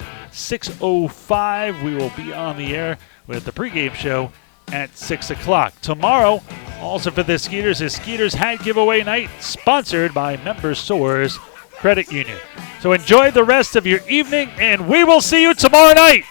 6:05. We will be on the air with the pregame show at 6 o'clock. Tomorrow, also for the Skeeters, is Skeeters Hat Giveaway Night, sponsored by Members Soares Credit Union. So enjoy the rest of your evening, and we will see you tomorrow night.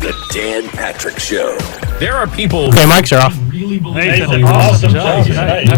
The Dan Patrick Show. There are people. Okay, mics are off. Nathan, awesome job tonight. I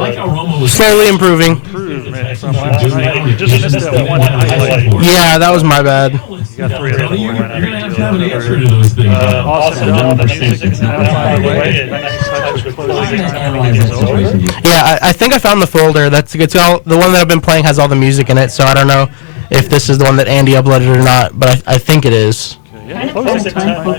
like how Romo was Slowly improving. Improvement from last night. You just missed that one highlight. Yeah, that was my bad. You got 3 of them. You're going to have to have an answer to those things. Awesome job. The music is now by the way. Nice touch with closing time. Yeah, I think I found the folder. It's all the one that I've been playing has all the music in it, so I don't know if this is the one that Andy uploaded or not, but I think it is. Yeah, closing time might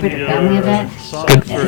be a song for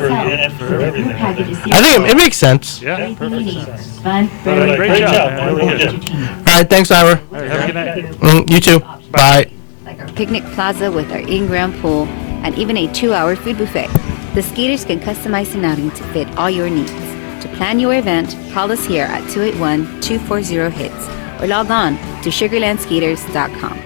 everything. I think it makes sense. Yeah, perfect sense. Great job, man. Really good. All right, thanks, Ira. All right, have a good night. You too. Bye. Like our picnic plaza with our in-ground pool and even a 2-hour food buffet. The Skeeters can customize an outing to fit all your needs. To plan your event, call us here at 281-240-HITS or log on to sugarlandskeeters.com.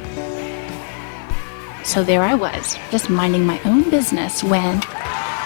So there I was, just minding my own business when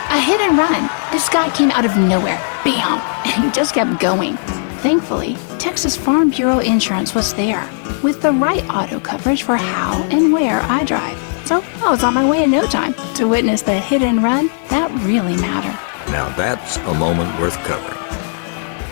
a hit and run. This guy came out of nowhere, bam, and he just kept going. Thankfully, Texas Farm Bureau Insurance was there with the right auto coverage for how and where I drive. So I was on my way in no time to witness the hit and run that really matter. Now that's a moment worth covering.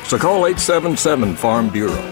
So call 877 Farm Bureau.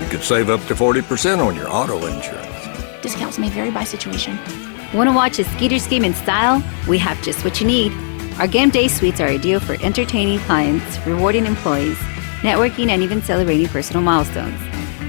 You could save up to 40% on your auto insurance. Discounts may vary by situation. Want to watch a Skeeters game in style? We have just what you need. Our game day suites are ideal for entertaining clients, rewarding employees, networking, and even celebrating personal milestones.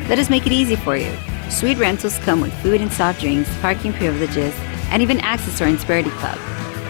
Let us make it easy for you. Suite rentals come with food and soft drinks, parking privileges, and even access to our Insperity Club.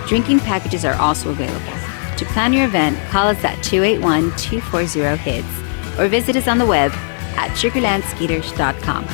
Drinking packages are also available. To plan your event, call us at 281-240-HITS or visit us on the web at sugarlandskeeters.com.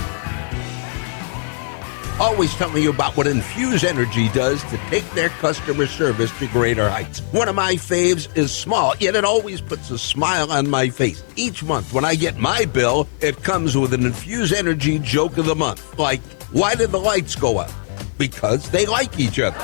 Always telling you about what Infuse Energy does to take their customer service to greater heights. One of my faves is small, yet it always puts a smile on my face. Each month when I get my bill, it comes with an Infuse Energy joke of the month. Like, why did the lights go up? Because they like each other.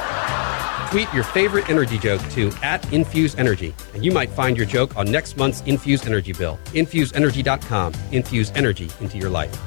Tweet your favorite energy joke to @InfuseEnergy, and you might find your joke on next month's Infuse Energy bill. InfuseEnergy.com. Infuse energy into your life.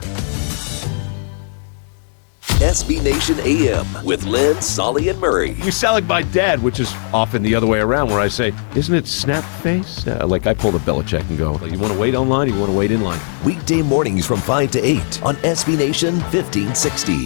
SB Nation AM with Lynn, Solly, and Murray. You sound like my dad, which is often the other way around, where I say, isn't it snap face? Like I pull the Belichick and go, you want to wait online or you want to wait in line? Weekday mornings from 5 to 8 on SB Nation 1560.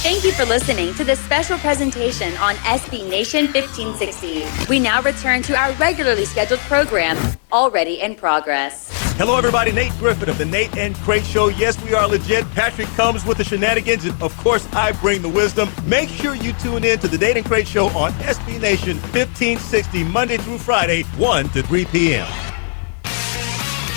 Thank you for listening to this special presentation on SB Nation 1560. We now return to our regularly scheduled program, already in progress. Hello, everybody. Nate Griffin of the Nate and Crate Show. Yes, we are legit. Patrick comes with the shenanigans, and of course, I bring the wisdom. Make sure you tune in to the Nate and Crate Show on SB Nation 1560, Monday through Friday, 1 to 3 p.m.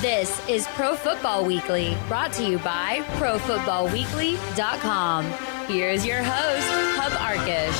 This is Pro Football Weekly, brought to you by ProFootballWeekly.com. Here's your host, Hub Arkish.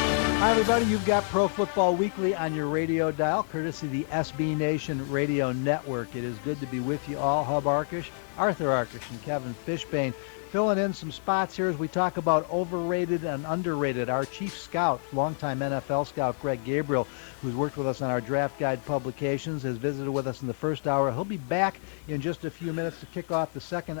Hi, everybody. You've got Pro Football Weekly on your radio dial, courtesy of the SB Nation Radio Network. It is good to be with you all. Hub Arkish, Arthur Arkish, and Kevin Fishbane filling in some spots here as we talk about overrated and underrated. Our chief scout, longtime NFL scout, Greg Gabriel, who's worked with us on our draft guide publications, has visited with us in the first hour. He'll be back in just a few minutes to kick off the second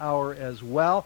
hour as well.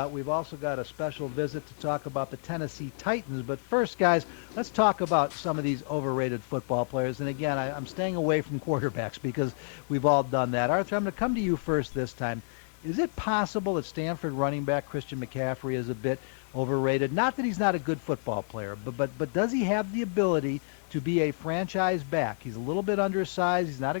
We've also got a special visit to talk about the Tennessee Titans. But first, guys, let's talk about some of these overrated football players. And again, I'm staying away from quarterbacks because we've all done that. Arthur, I'm going to come to you first this time. Is it possible that Stanford running back Christian McCaffrey is a bit overrated? Not that he's not a good football player, but does he have the ability to be a franchise back? He's a little bit undersized. He's not a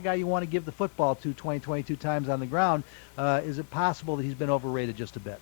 guy you want to give the football to 22 times on the ground. Is it possible that he's been overrated just a bit?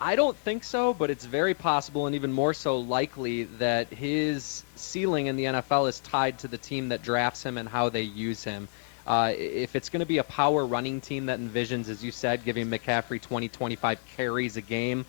I don't think so, but it's very possible and even more so likely that his ceiling in the NFL is tied to the team that drafts him and how they use him. If it's going to be a power running team that envisions, as you said, giving McCaffrey 20-25 carries a game,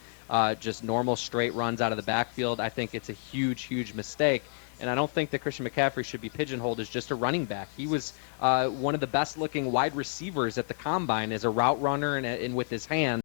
just normal straight runs out of the backfield, I think it's a huge, huge mistake. And I don't think that Christian McCaffrey should be pigeonholed as just a running back. He was one of the best-looking wide receivers at the Combine as a route runner and with his hands.